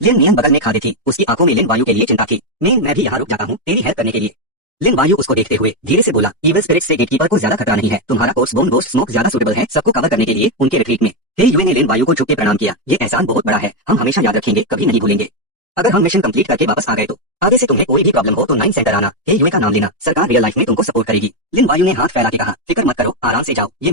लिन नियन बगल में खड़ी थी, उसकी आंखों में लिन वायु के लिए चिंता थी। मैं भी यहाँ रुक जाता हूँ तेरी हेल्प करने के लिए। लिन वायु उसको देखते हुए धीरे से बोला, इविल स्पिरिट से गेटकीपर को ज्यादा खतरा नहीं है, तुम्हारा कोर्स बोन गोस्ट स्मोक ज्यादा सूटेबल है सबको कवर करने के लिए उनके रिट्रीट में। हे युए ने लिन वायु को झुक के प्रणाम किया, ये एहसान बहुत बड़ा है, हम हमेशा याद रखेंगे, कभी नहीं भूलेंगे। अगर हम मिशन कंप्लीट करके वापस आ गए तो आगे से तुम्हें कोई भी प्रॉब्लम हो तो 9 सेंटर आना, हे युए का नाम लेना, सरकार रियल लाइफ में तुमको सपोर्ट करेगी। लिन वायु ने हाथ फैला के कहा, फिक्र मत करो, आराम से जाओ, ये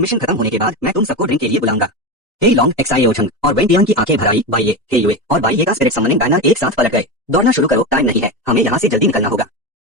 मिशन खत्म होने के बाद मैं तुम सबको ड्रिंक के लिए बुलाऊंगा। हे लॉन्ग एक्साई ओछंग और वेंटियान की आंखें भर आई, बाइये, हे युए और बाइये का स्पिरिट समनिंग बैनर एक साथ पलट गए। दौड़ना शुरू करो, टाइम नहीं है, हमें यहाँ से जल्दी निकलना होगा।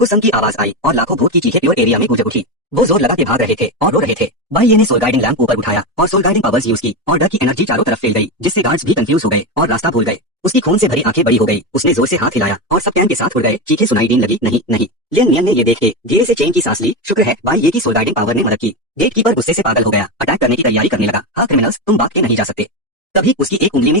कुछ संग की आवाज आई और लाखों भूत की चीखें प्योर एरिया में गूंज उठी। वो जोर लगा के भाग रहे थे और रो रहे थे। बाइये ने सोल गाइडिंग लैंप ऊपर उठाया और सोल गाइडिंग पावर्स यूज की और डर की एनर्जी चारों तरफ फैल गई, जिससे गार्ड्स भी कंफ्यूज हो गए और रास्ता भूल गए। उसकी खून से भरी आंखें बड़ी हो गई, उसने जोर से हाथ हिलाया और सब कैंप के साथ उड़ गए, चीखें सुनाई देने लगी, नहीं। लिन नियन ने ये देख के धीरे से चेन की सांस ली, शुक्र है बाइये की सोल गाइडिंग पावर ने मदद की। गेटकीपर गुस्से से पागल हो गया, अटैक करने की तैयारी करने लगा, हाँ क्रिमिनल्स तुम भाग के नहीं जा सकते। तभी उसकी एक उंगली में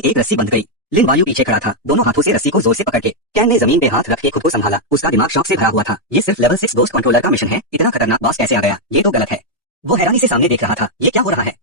एक रस्सी बंध गई। लिन वायु पीछे खड़ा था, दोनों हाथों से रस्सी को जोर से पकड़ के कैन ने जमीन पे हाथ रख के खुद को संभाला। उसका दिमाग शॉक से भरा हुआ था, ये सिर्फ लेवल 6 गोस्ट कंट्रोलर का मिशन है, इतना खतरनाक बॉस कैसे आ गया, ये तो गलत है। वो हैरानी से सामने देख रहा था, ये क्या हो रहा है।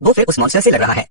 वो फिर उस मॉन्स्टर से लड़ रहा है,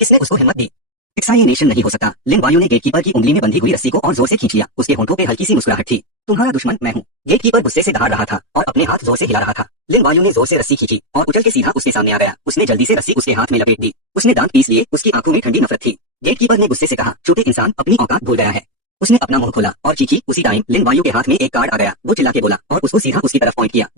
किसने उसको हिम्मत दी। एक्साइनेशन नहीं हो सकता। लिन वायु ने गेटकीपर की उंगली में बंधी हुई रस्सी को और जोर से खींच लिया, उसके होंठों पे हल्की सी मुस्कुराहट थी। तुम्हारा दुश्मन मैं हूँ। गेटकीपर गुस्से से दहाड़ रहा था और अपने हाथ जोर से हिला रहा था। लिन वायु ने जोर से रस्सी खींची और उछल के सीधा उसके सामने आ गया। उसने जल्दी से रस्सी उसके हाथ में लपेट दी, उसने दांत पीस लिए, उसकी आंखों में ठंडी नफरत थी। गेटकीपर ने गुस्से से कहा, छोटे इंसान अपनी औकात भूल गया है। उसने अपना मुंह खोला और चीखी। उसी टाइम लिन वायु के हाथ में एक कार्ड आ गया, वो चिल्ला के बोला और उसको सीधा उसकी तरफ पॉइंट किया,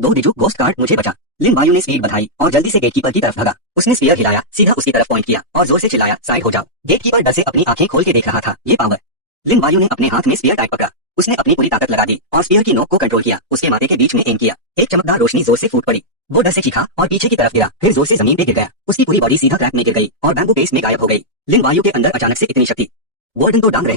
2 डिजिट गोस्ट कार्ड मुझे बचा। लिन वायु ने स्पीड बढ़ाई और जल्दी से गेटकीपर की तरफ भागा। उसने स्पीयर हिलाया, सीधा उसकी तरफ पॉइंट किया और जोर से चिल्लाया, साइड हो जाओ। गेटकीपर डर से अपनी आंखें खोल के देख रहा था, ये पावर। लिन वायु ने अपने हाथ में स्पीयर टाइट पकड़ा, उसने अपनी पूरी ताकत लगा दी और स्पीयर की नोक को कंट्रोल किया, उसके माथे के बीच में एम किया। एक चमकदार रोशनी जोर से फूट पड़ी, वो डर से चीखा और पीछे की तरफ गिरा, फिर जोर से जमीन पे गिर गया। उसकी पूरी बॉडी सीधा क्रैक में गिर गई और बैम्बू पेस्ट में गायब हो गई। लिन वायु के अंदर अचानक से इतनी शक्ति, वार्डन तो डांग रह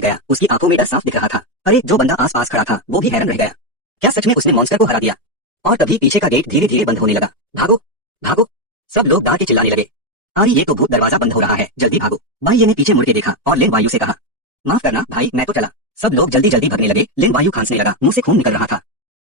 गया, उसकी आंखों में डर साफ दिख रहा था। अरे जो बंदा आस पास खड़ा था वो भी हैरान रह गया, क्या सच में उसने मॉन्स्टर को हरा दिया। और तभी पीछे का गेट धीरे धीरे बंद होने लगा। भागो भागो, सब लोग डर के चिल्लाने लगे, अरे ये तो भूत, दरवाजा बंद हो रहा है, जल्दी भागो। बाइये ने पीछे मुड़ के देखा और लिन वायु से कहा, माफ करना भाई, मैं तो चला। सब लोग जल्दी जल्दी भगने लगे। लिन वायु खांसने लगा, मुंह से खून निकल रहा था,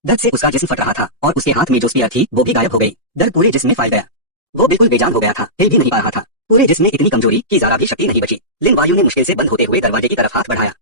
दर्द से उसका जिस्म फट रहा था और उसके हाथ में जो स्पीयर थी वो भी गायब हो गई। दर्द पूरे जिस्म में फैल गया, वो बिल्कुल बेजान हो गया था, हिल भी नहीं पा रहा था। पूरे जिस्म में इतनी कमजोरी कि जरा भी शक्ति नहीं बची। लिन वायु ने मुश्किल से बंद होते हुए दरवाजे की तरफ हाथ बढ़ाया,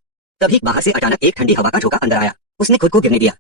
तभी बाहर से अचानक एक ठंडी हवा का झोंका अंदर आया। उसने खुद को गिरने दिया,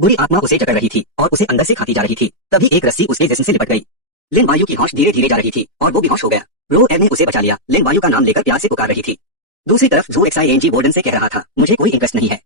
बुरी आत्मा उसे जकड़ रही थी और उसे अंदर से खाती जा रही थी। तभी एक रस्सी उसके जिस्म से लिपट गई। लिन वायु की होश धीरे धीरे जा रही थी और वो बेहोश हो गया। रो ने उसे बचा लिया, लिन वायु का नाम लेकर प्यार से पुकार रही थी। दूसरी तरफ जो XING वार्डन से कह रहा था, मुझे कोई इंटरेस्ट नहीं है,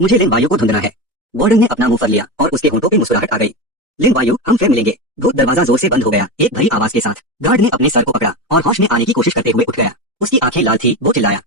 मुझे लिन वायु को ढूंढना है। वार्डन ने अपना मुंह फर लिया और उसके होंठों पे मुस्कुराहट आ गई। लिन वायु, हम फिर मिलेंगे। भूत दरवाजा जोर से बंद हो गया एक भरी आवाज के साथ। गार्ड ने अपने सर को पकड़ा और होश में आने की कोशिश करते हुए उठ गया। उसकी आंखें लाल थी, वो चिल्लाया,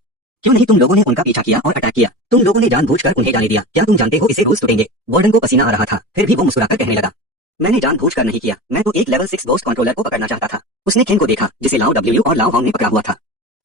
क्यों नहीं तुम लोगों ने उनका पीछा किया और अटैक किया? तुम लोगों ने जानबूझकर उन्हें जाने दिया। क्या तुम जानते हो इसे रूल्स टूटेंगे? वार्डन को पसीना आ रहा था, फिर भी वो मुस्कुराकर कहने लगा, मैंने जानबूझकर नहीं किया, मैं तो एक लेवल 6 गोस्ट कंट्रोलर को पकड़ना चाहता था। उसने केन को देखा जिसे लाओ डब्ल्यू और लाओ हॉन्ग ने पकड़ा हुआ था।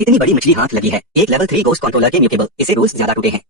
इतनी बड़ी मछली हाथ लगी है, एक लेवल 3 गोस्ट कंट्रोलर के म्यूटेबल, इसे रूल्स ज्यादा टूटे हैं।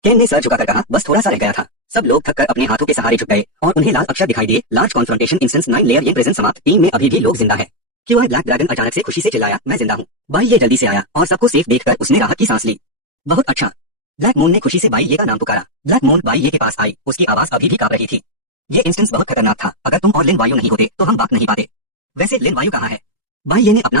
केन ने सर झुकाकर कहा, बस थोड़ा सा रह गया था। सब लोग थककर अपने हाथों के सहारे झुक गए और उन्हें लाल अक्षर दिखाई दिए, लार्ज कॉन्फ्रंटेशन इंस्टेंस 9 लेयर ये प्रेजेंट समाप्त। टीम में अभी भी लोग जिंदा है। क्यों ब्लैक ड्रैगन अचानक से खुशी से चिल्लाया, मैं जिंदा हूँ। बाई ये जल्दी से आया और सबको सेफ देखकर उसने राहत की सांस ली। बहुत अच्छा। ब्लैक मून ने खुशी से बाई ये का नाम पुकारा। ब्लैक मून बाई ये के पास आई, उसकी आवाज अभी भी कांप रही थी। ये इंस्टेंस बहुत खतरनाक था, अगर तुम और लिन वायु नहीं होते तो हम बात नहीं पाते। वैसे लिन वायु कहाँ है? बाई ये ने अपना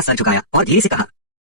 सर झुकाया और धीरे से कहा,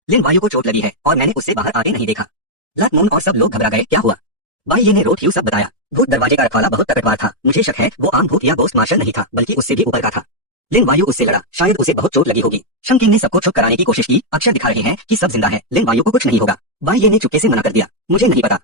लिन वायु को चोट लगी है और मैंने उससे बाहर आते नहीं देखा। ब्लैक मून और सब लोग घबरा गए, क्या हुआ? बाई ये ने रोट सब बताया। भूत दरवाजे का रखवाला बहुत ताकतवर था, मुझे शक है वो आम भूत या गोस्ट मार्शल नहीं था, बल्कि उससे भी ऊपर का था। लिन वायु उससे लड़ा, शायद उसे बहुत चोट लगी होगी। शंकिंग ने सबको चुप कराने की कोशिश की, अक्षर दिखा रहे हैं कि सब जिंदा है, लिन वायु को कुछ नहीं होगा। बाई ये ने चुपके से मना कर दिया, मुझे नहीं पता।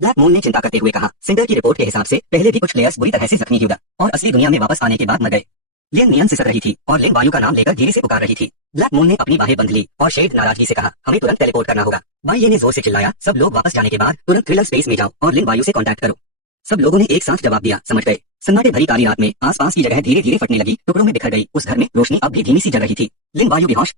ब्लैक मून ने चिंता करते हुए कहा, सेंटर की रिपोर्ट के हिसाब से पहले भी कुछ प्लेयर्स बुरी तरह से जख्मी हुए और असली दुनिया में वापस आने के बाद मर गए। लिन नियन सिसक रही थी और लिन वायु का नाम लेकर धीरे से पुकार रही थी। ब्लैक मून ने अपनी बाहें बंध ली और शेड नाराजगी से कहा, हमें तुरंत टेलीपोर्ट करना होगा। बाई ये ने जोर से चिल्लाया, सब लोग वापस जाने के बाद तुरंत थ्रिलर स्पेस में जाओ और लिन वायु से कांटेक्ट करो। सब लोगों ने एक साथ जवाब दिया, समझ गए। सन्नाटे भरी काली रात में आसपास की जगह धीरे धीरे फटने लगी, टुकड़ों में बिखर गई। उस घर में रोशनी अब भी धीमी सी जल रही थी। लिन वायु बेहोश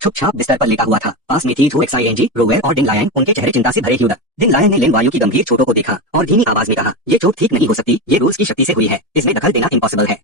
छुपछाप बिस्तर पर लेटा हुआ था। पास में थी जो XING, रोवेर और डिन लायन, उनके चेहरे चिंता से भरे हुए। डिन लायन ने लिन वायु की गंभीर चोटों को देखा और धीमी आवाज में कहा, ये चोट ठीक नहीं हो सकती, ये रूल्स की शक्ति से हुई है, इसमें दखल देना इम्पॉसिबल है।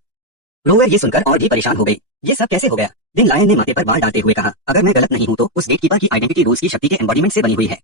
रोवेर ये सुनकर और भी परेशान हो गई, ये सब कैसे हो गया? डिन लायन ने माथे पर बाल डालते हुए कहा, अगर मैं गलत नहीं हूँ तो उस गेटकीपर की आइडेंटिटी रूल्स की शक्ति के एम्बॉडीमेंट से बनी हुई है।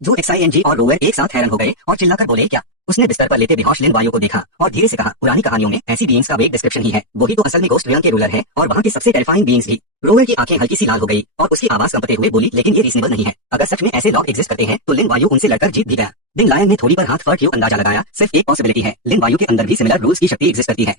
जो XING और रोवेर एक साथ हैरान हो गए और चिल्लाकर बोले, क्या? उसने बिस्तर पर लेटे बेहोश लिन वायु को देखा और धीरे से कहा, पुरानी कहानियों में ऐसी बीइंग्स का वेग डिस्क्रिप्शन ही है, वही तो असल में गोस्ट रियम के रूलर है और वहाँ के सबसे टेरिफाइंग बीइंग्स भी। रोवेर की आंखें हल्की सी लाल हो गई और उसकी आवाज कंपते हुए बोली, लेकिन ये रीजनेबल नहीं है। अगर सच में ऐसे लॉग एग्जिस्ट करते हैं तो लिन वायु उनसे लड़कर जीत भी गया। डिन लायन ने थोड़ी पर हाथ फट क्यों अंदाजा लगाया, सिर्फ एक पॉसिबिलिटी है, लिन वायु के अंदर भी सिमिलर रूल्स की शक्ति एग्जिस्ट करती है।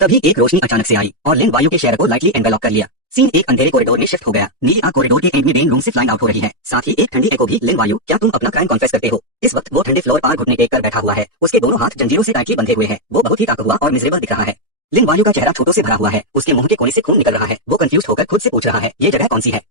तभी एक रोशनी अचानक से आई और लिन वायु के शेयर को लाइटली एनवेलॉप कर लिया। सीन एक अंधेरे कॉरिडोर में शिफ्ट हो गया। नीली आग कॉरिडोर के एंड में वेन रूम से फ्लाइंग आउट हो रही है, साथ ही एक ठंडी एको भी। लिन वायु, क्या तुम अपना क्राइम कॉन्फेस करते हो? इस वक्त वो ठंडे फ्लोर पर घुटने टेक कर बैठा हुआ है, उसके दोनों हाथ जंजीरों से टाइटली बंधे हुए हैं, वो बहुत ही ताकतवर और मिजरेबल दिख रहा है। लिन वायु का चेहरा छोटों से भरा हुआ है, उसके मुंह के कोने से खून निकल रहा है। वो कंफ्यूज होकर खुद से पूछ रहा है, ये जगह कौन सी है?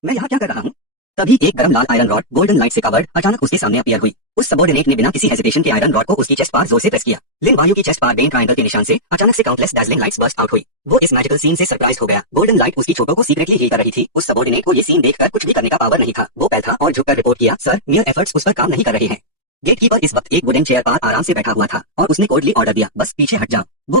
मैं यहाँ क्या कर रहा हूँ? तभी एक गरम लाल आयरन रॉड गोल्डन लाइट से कवर्ड अचानक उसके सामने अपीयर हुई। उस सबॉर्डिनेट ने बिना किसी हेजिटेशन के आयरन रॉड को उसकी चेस्ट पर जोर से प्रेस किया। लिन वायु की चेस्ट पर बेन ट्रायंगल के निशान से अचानक से काउंटलेस डैज़लिंग लाइट्स बर्स्ट आउट हुई। वो इस मैजिकल सीन से सरप्राइज हो गया। गोल्डन लाइट उसकी चोटों को सीक्रेटली हील कर रही थी। उस सबॉर्डिनेट को ये सीन देखकर कुछ भी करने का पावर नहीं था। वो पैर था और झुककर रिपोर्ट किया, सर मेयर एफर्ट्स उस पर काम नहीं कर रहे हैं। गेटकीपर इस वक्त एक वुडन चेयर पर आराम से बैठा हुआ था और उसने कोर्टली ऑर्डर दिया, बस पीछे हट जाओ। वो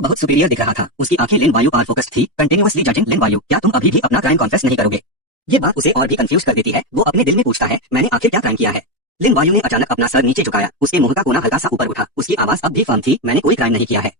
बहुत सुपीरियर दिख रहा था, उसकी आंखें लिन वायु पर फोकस्ड थी, कंटिन्यूअसली जजिंग लिन वायु, क्या तुम अभी भी अपना क्राइम कॉन्फेस नहीं करोगे? ये बात उसे और भी कंफ्यूज कर देती है। वो अपने दिल में पूछता है, मैंने आखिर क्या क्राइम किया है? लिन वायु ने अचानक अपना सर नीचे झुकाया, उसके मुंह का कोना हल्का सा ऊपर उठा, उसकी आवाज अब भी फर्म थी, मैंने कोई क्राइम नहीं किया है।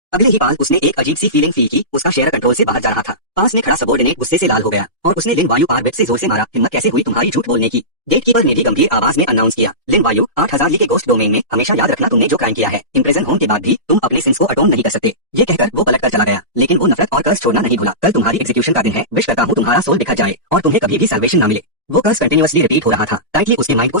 अगले ही पाल उसने एक अजीब सी फीलिंग फील की, उसका शेयर कंट्रोल से बाहर जा रहा था। पास में खड़ा सबॉर्डिनेट गुस्से से लाल हो गया और उसने लिन वायु पर बेड से जोर से मारा, हिम्मत कैसे हुई तुम्हारी झूठ बोलने की? गेटकीपर ने भी गंभीर आवाज में अनाउंस किया, लिन वायु 8000 ली के गोस्ट डोमेन में हमेशा याद रखना, तुमने जो क्राइम किया है इम्प्रिजन होने के बाद भी तुम अपने सिंस को अटोन नहीं कर सकते। ये कहकर वो पलट कर चला गया, लेकिन वो नफरत और कर्स छोड़ना नहीं भूला। कल तुम्हारी एग्जीक्यूशन का दिन है, विश करता हूँ तुम्हारा सोल बिखर जाए और तुम्हें कभी भी सैल्वेशन न मिले। वो कर्स कंटिन्यूअसली रिपीट हो रहा था, टाइटली उसके माइंड को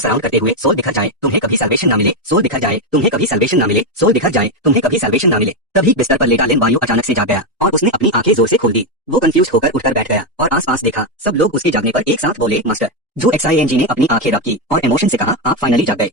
सराउंड करते हुए, सोल बिखर जाए, तुम्हें कभी सैल्वेशन न मिले, सोल बिखर जाए, तुम्हें कभी सैल्वेशन न मिले, सोल बिखर जाए, तुम्हें कभी सैल्वेशन न मिले। तभी बिस्तर पर लेटा लिन वायु अचानक से जाग गया और उसने अपनी आंखें जोर से खोल दी। वो कंफ्यूज होकर उठकर बैठ गया और आसपास देखा। सब लोग उसके जागने पर एक साथ बोले, मास्टर। जो XING ने अपनी आंखें रब की और इमोशन से कहा, आप फाइनली जाग गए।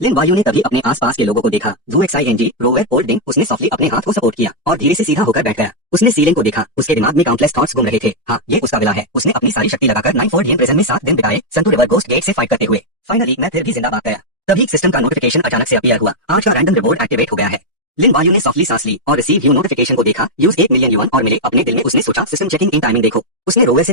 लिन वायु ने तभी अपने आसपास के लोगों को देखा। जो XING, रोवेर, ओल्डिंग, उसने सॉफ्टली अपने हाथ को सपोर्ट किया और धीरे से सीधा होकर बैठ गया। उसने सीलिंग को देखा, उसके दिमाग में काउंटलेस थॉट्स घूम रहे थे। हाँ, ये उसका विला है। उसने अपनी सारी शक्ति लगाकर 9 प्रिजन में 7 दिन बिताए, संतु रिवर गोस्ट गेट से फाइट करते हुए। फाइनली मैं फिर भी जिंदा भाग गया। तभी सिस्टम का नोटिफिकेशन अचानक से अपीयर हुआ, आज का रैंडम रिवॉर्ड एक्टिवेट हो गया है। लिन वायु ने सॉफ्टली सांस ली और रिसीव यू नोटिफिकेशन को देखा, यूज 1 मिलियन युआन और मिले। अपने दिल में उसने सोचा, सिस्टम चेकिंग इन टाइमिंग देखो। उसने रोवेर से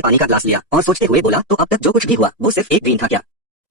पानी का ग्लास लिया और सोचते हुए बोला, तो अब तक जो कुछ भी हुआ वो सिर्फ एक ड्रीम था क्या?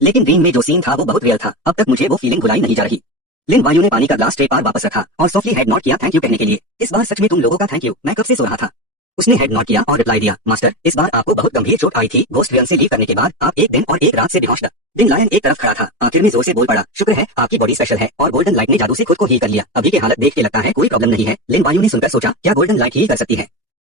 लेकिन ड्रीम में जो सीन था वो बहुत रियल था। अब तक मुझे वो फीलिंग भुलाई नहीं जा रही। लिन वायु ने पानी का ग्लास ट्रे पर वापस रखा और सॉफ्टली हेड नॉट किया, थैंक यू कहने के लिए। इस बार सच में तुम लोगों का थैंक यू, मैं कब से सो रहा था। उसने हेड नॉट किया और रिप्लाई दिया, मास्टर इस बार आपको बहुत गंभीर चोट आई थी। गोस्ट रियम से लीव करने के बाद आप एक दिन और एक रात से बेहोश। डिन लायन एक तरफ खड़ा था, आखिर में जोर से बोल पड़ा, शुक्र है आपकी बॉडी स्पेशल है और गोल्डन लाइट ने जादू से खुद को हील कर लिया। अभी की हालत देख के लगता है कोई प्रॉब्लम नहीं है। लिन वायु ने सुनकर सोचा, क्या गोल्डन लाइट हील कर सकती है?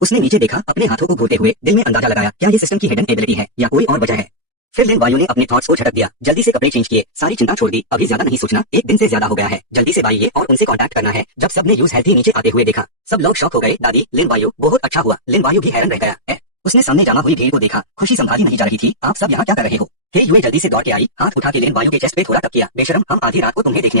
उसने नीचे देखा, अपने हाथों को घूरते हुए दिल में अंदाजा लगाया, क्या ये सिस्टम की हिडन एबिलिटी है या कोई और वजह है? फिर लिन वायु ने अपने थॉट्स को झटक दिया, जल्दी से कपड़े चेंज किए, सारी चिंता छोड़ दी। अभी ज्यादा नहीं सोचना, एक दिन से ज्यादा हो गया है, जल्दी से बाइये और उनसे कांटेक्ट करना है। जब सबने यूज हेल्थी नीचे आते हुए देखा, सब लोग शॉक हो गए। दादी, लिन वायु, बहुत अच्छा हुआ। लिन वायु भी हैरान रह गया। उसने सामने जमा हुई भीड़ को देखा, खुशी संभाली नहीं जा रही थी। आप सब यहाँ क्या कर रहे हो? हे युए जल्दी से दौड़ के आई, हाथ उठा के लिन वायु के चेस्ट पे थोड़ा टक किया। बेशरम, हम आधी रात को तुम्हें देखने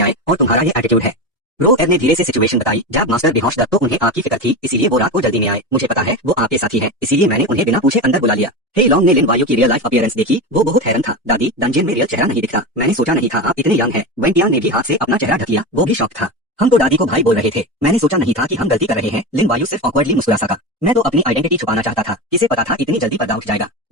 आए और तुम्हारा ये एटीट्यूड है। रो एव ने धीरे से सिचुएशन बताई। जब मास्टर बेहोश था तो उन्हें आपकी फिक्र थी, इसीलिए वो रात को जल्दी में आए। मुझे पता है वो आपके साथी है, इसीलिए मैंने उन्हें बिना पूछे अंदर बुला लिया। हे लॉन्ग ने लिन वायु की रियल लाइफ अपीयरेंस देखी, वो बहुत हैरान था। दादी, डंजियन में रियल चेहरा नहीं दिखता, मैंने सोचा नहीं था आप इतने यंग हैं। वेंटियान ने भी हाथ से अपना चेहरा ढक लिया, वो भी शॉक था। हम तो दादी को भाई बोल रहे थे, मैंने सोचा नहीं था कि हम गलती कर रहे हैं। लिन वायु सिर्फ ऑकवर्डली मुस्कुरा सका। मैं तो अपनी आइडेंटिटी छुपाना चाहता था, किसे पता था इतनी जल्दी पर्दा उठ जाएगा।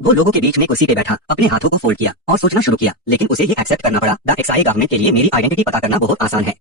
वो लोगों के बीच में कुर्सी पे बैठा, अपने हाथों को फोल्ड किया और सोचना शुरू किया, लेकिन उसे ये एक्सेप्ट करना पड़ा। द एक्साई गवर्नमेंट के लिए मेरी आइडेंटिटी पता करना बहुत आसान है,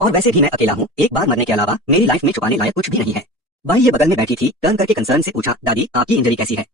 और वैसे भी मैं अकेला हूँ, एक बार मरने के अलावा मेरी लाइफ में छुपाने लायक कुछ भी नहीं है। भाई ये बगल में बैठी थी, टर्न करके कंसर्न से पूछा, दादी आपकी इंजरी कैसी है?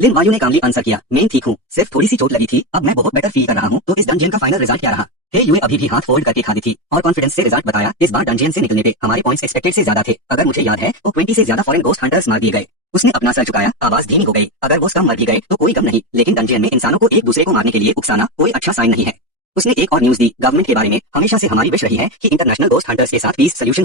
लिन वायु ने कामली आंसर किया, मैं ठीक हूँ, सिर्फ थोड़ी सी चोट लगी थी, अब मैं बहुत बेटर फील कर रहा हूँ। तो इस डंजियन का फाइनल रिजल्ट क्या रहा? हे युए अभी भी हाथ फोल्ड करके खड़ी थी और कॉन्फिडेंस से रिजल्ट बताया। इस बार डंजियन से निकलने पे हमारे पॉइंट्स एक्सपेक्टेड से ज्यादा थे। अगर मुझे याद है तो 20 से ज्यादा फॉरेन गोस्ट हंटर्स मार दिए गए। उसने अपना सर झुकाया, आवाज धीमी हो गई। अगर वो सब मर भी गए तो कोई गम नहीं, लेकिन डंजियन में इंसानों को एक दूसरे को मारने के लिए उकसाना कोई अच्छा साइन नहीं है। उसने एक और न्यूज दी, गवर्नमेंट के बारे में हमेशा से हमारी विश रही है कि इंटरनेशनल गोस्ट हंटर्स के साथ पीस सॉल्यूशन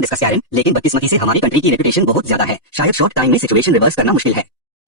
डिस्कस करें, लेकिन बदकिस्मती से हमारी कंट्री की रेपुटेशन बहुत ज्यादा है, शायद शॉर्ट टाइम में सिचुएशन रिवर्स करना मुश्किल है।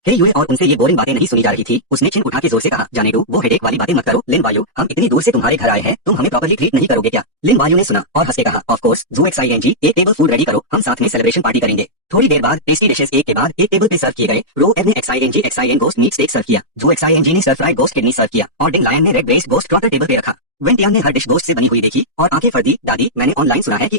हे युए और उनसे ये बोरिंग बातें नहीं सुनी जा रही थी। उसने चिन उठा के जोर से कहा, जाने दो, वो हेडेक वाली बातें मत करो। लिन वायु, हम इतनी दूर से तुम्हारे घर आए हैं, तुम हमें प्रॉपर्ली ट्रीट नहीं करोगे क्या? लिन वायु ने सुना और हंस के कहा, ऑफ कोर्स, जो एक्साइएनजी, एक टेबल फूड रेडी करो, हम साथ में सेलिब्रेशन पार्टी करेंगे। थोड़ी देर बाद टेस्टी डिशेस एक के बाद एक टेबल पे सर्व किए गए। रो एव ने एक्साइएन गोस्ट मीट स्टेक सर्व किया, जो एक्साइएनजी ने सर फ्राइड गोस्ट किडनी सर्व किया और डिंग लायन ने red based ghost trotter table पे रखा। वेंटियान ने हर डिश गोस्ट से बनी हुई देखी और आंखें फड़ दी। दादी, मैंने ऑनलाइन सुना है कि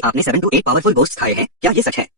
आपने 7 to 8 पावरफुल गोस्ट खाए हैं, क्या ये सच है?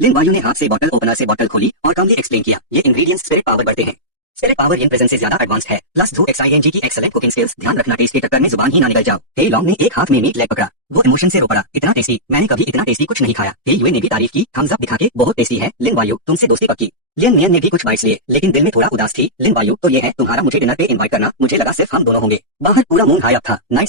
लिन वायु ने हाथ से बॉटल ओपनर से बॉटल खोली और कामली एक्सप्लेन किया, ये इंग्रेडिएंट्स स्पिरिट पावर बढ़ते हैं। स्पिरिट पावर इन प्रेजेंस से ज्यादा एडवांस्ड है, प्लस जो एक्साइएनजी की एक्सेलेंट कुकिंग स्किल्स, ध्यान रखना टेस्ट के टक्कर में जुबान ही ना निकल जाओ। हे लॉन्ग ने एक हाथ में मीट लेग पकड़ा, वो इमोशन से रो पड़ा, इतना टेस्टी, मैंने कभी इतना टेस्टी कुछ नहीं खाया। हे युए ने भी तारीफ की, थम्स अप दिखा के, बहुत टेस्टी है। लिन वायु, तुमसे दोस्ती पक्की। लिन मियन ने भी कुछ बाइट्स लिए, लेकिन दिल में थोड़ा उदास थी। लिन वायु, तो ये है तुम्हारा मुझे डिनर पे इनवाइट करना, मुझे लगा सिर्फ हम दोनों होंगे। बाहर पूरा मून हाई अप था, नाइट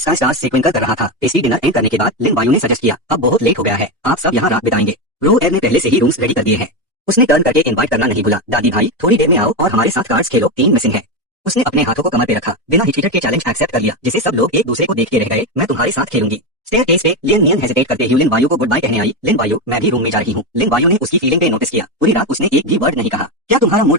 स्काई स्टार्स सीक्वेंस कर रहा था। टेस्टी डिनर एंड करने के बाद लिन वायु ने सजेस्ट किया, अब बहुत लेट हो गया है, आप सब यहाँ रात बिताएंगे। रो एव ने पहले से ही रूम्स रेडी कर दिए हैं। उसने टर्न करके इनवाइट करना नहीं भूला, दादी भाई थोड़ी देर में आओ और हमारे साथ कार्ड्स खेलो, टीम मिसिंग है। उसने अपने हाथों को कमर पे रखा, बिना हिचकिचाहट के चैलेंज एक्सेप्ट कर लिया, जिसे सब लोग एक दूसरे को देखते रह गए। मैं तुम्हारे साथ खेलूंगी। स्टेयरकेस पे लिन मियन हेजिटेट करते हुए लिन वायु को गुड बाय कहने आई। लिन वायु, मैं भी रूम में जा रही हूँ। लिन वायु ने उसकी फीलिंग पे नोटिस किया, पूरी रात उसने एक भी वर्ड नहीं कहा। क्या तुम्हारा मूड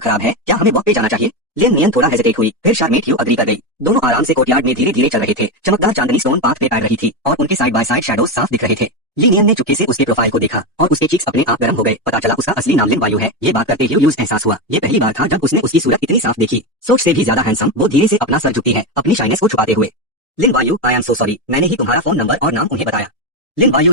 खराब है? क्या हमें वॉक पे जाना चाहिए? लिन मियन थोड़ा हेजिटेट हुई, फिर शार्मेट यू अग्री कर गई। दोनों आराम से कोर्टयार्ड में धीरे धीरे चल रहे थे। चमकदार चांदनी स्टोन पाथ पे तैर रही थी और उनके साइड बाय साइड शैडोज साफ दिख रहे थे। लिनियन ने चुपके से उसके प्रोफाइल को देखा और उसके चीक्स अपने आप गर्म हो गए। पता चला उसका असली नाम लिन वायु है। ये बात करते ही यूज एहसास हुआ, ये पहली बार था जब उसने उसकी सूरत इतनी साफ देखी। सोच से भी ज्यादा हैंडसम, वो धीरे से अपना सर झुकती है, अपनी शाइनेस को छुपाते हुए। लिन वायु, आई एम सो सॉरी, मैंने ही तुम्हारा फोन नंबर और नाम उन्हें बताया। लिन वायु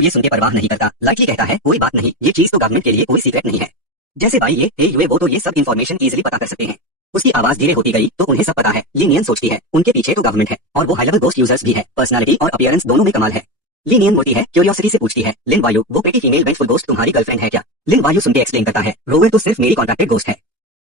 ये सुनते परवाह नहीं करता, लाइटली कहता है, कोई बात नहीं, ये चीज तो गवर्नमेंट के लिए कोई सीक्रेट नहीं है। जैसे भाई ये युए वो तो ये सब इन्फॉर्मेशन इजीली पता कर सकते हैं। उसकी आवाज धीरे होती गई, तो उन्हें सब पता है। लिनियन सोचती है, उनके पीछे तो गवर्नमेंट है और वो हाई लेवल गोस्ट यूजर्स भी है। पर्सनालिटी और अपीयरेंस दोनों में कमाल है। लिनियन बोलती है, क्यूरियोसिटी से पूछती है, लिन वायु, वो पेटी फीमेल वेंटफुल गोस्ट तुम्हारी गर्लफ्रेंड है क्या? लिन वायु सुन के एक्सप्लेन करता है, रोवर तो सिर्फ मेरी कॉन्ट्रैक्टेड गोस्ट है।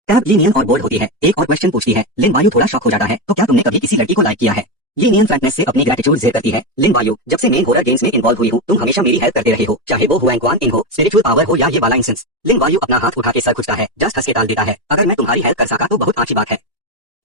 तब लिनियन और बोल्ड होती है, एक और क्वेश्चन पूछती है। लिन वायु थोड़ा शॉक हो जाता है, तो क्या तुमने कभी किसी लड़की को लाइक किया है? लिनियन फ्रैंकनेस से अपनी ग्रेटिट्यूड ज़ेर करती है। लिन वायु, जब से मेन हॉरर गेम्स में इन्वॉल्व हुई हूँ, तुम हमेशा मेरी हेल्प करते रहे हो, चाहे वो हुआंग इन हो, स्पिरिचुअल पावर हो या ये वाला इंसेंस। लिन वायु अपना हाथ उठा के सर खुजता है, जस्ट हंस के टाल देता है, अगर मैं तुम्हारी हेल्प कर सका तो बहुत अच्छी बात है।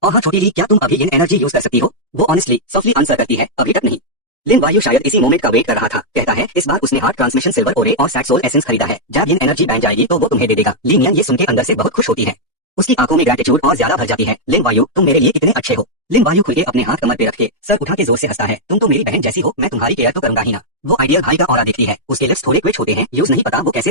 और हाँ छोटी ली, क्या तुम अभी ये एनर्जी यूज कर सकती हो? वो ऑनेस्टली सॉफ्टली आंसर करती है, अभी तक नहीं। लिन वायु शायद इसी मोमेंट का वेट कर रहा था। कहता है, इस बार उसने हार्ट ट्रांसमिशन सिल्वर ओरे और सैट सोल एसेंस खरीदा है, जब ये एनर्जी बैन जाएगी तो वो तुम्हें दे देगा। लिनियन ये सुनके अंदर से बहुत खुश होती है, उसकी आंखों में ग्रेटिट्यूड और ज्यादा भर जाती है। लिन वायु, तुम मेरे लिए इतने अच्छे हो। लिन वायु खुल के अपने हाथ कमर पे रख के सर उठा के जोर से हंसता है, तुम तो मेरी बहन जैसी हो, मैं तुम्हारी केयर तो करूंगा ही ना। वो आइडियल भाई का ऑरा देखती है, उसके लिप्स थोड़े क्विच होते हैं, यूज नहीं पता वो कैसे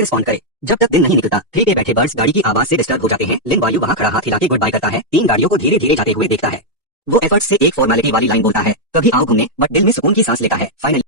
रिस्पॉन्ड करे। जब तक दिन नहीं निकलता, ट्री पे बैठे बर्ड्स गाड़ी की आवाज से डिस्टर्ब हो जाते हैं। लिन वायु वहां खड़ा हाथ हिला के गुड बाय करता है, 3 गाड़ियों को धीरे धीरे जाते हुए देखता है। वो एफर्ट से एक फॉर्मेलिटी वाली लाइन बोलता है, कभी आओ घूमने, बट दिल में सुकून की सांस लेता है। फाइनली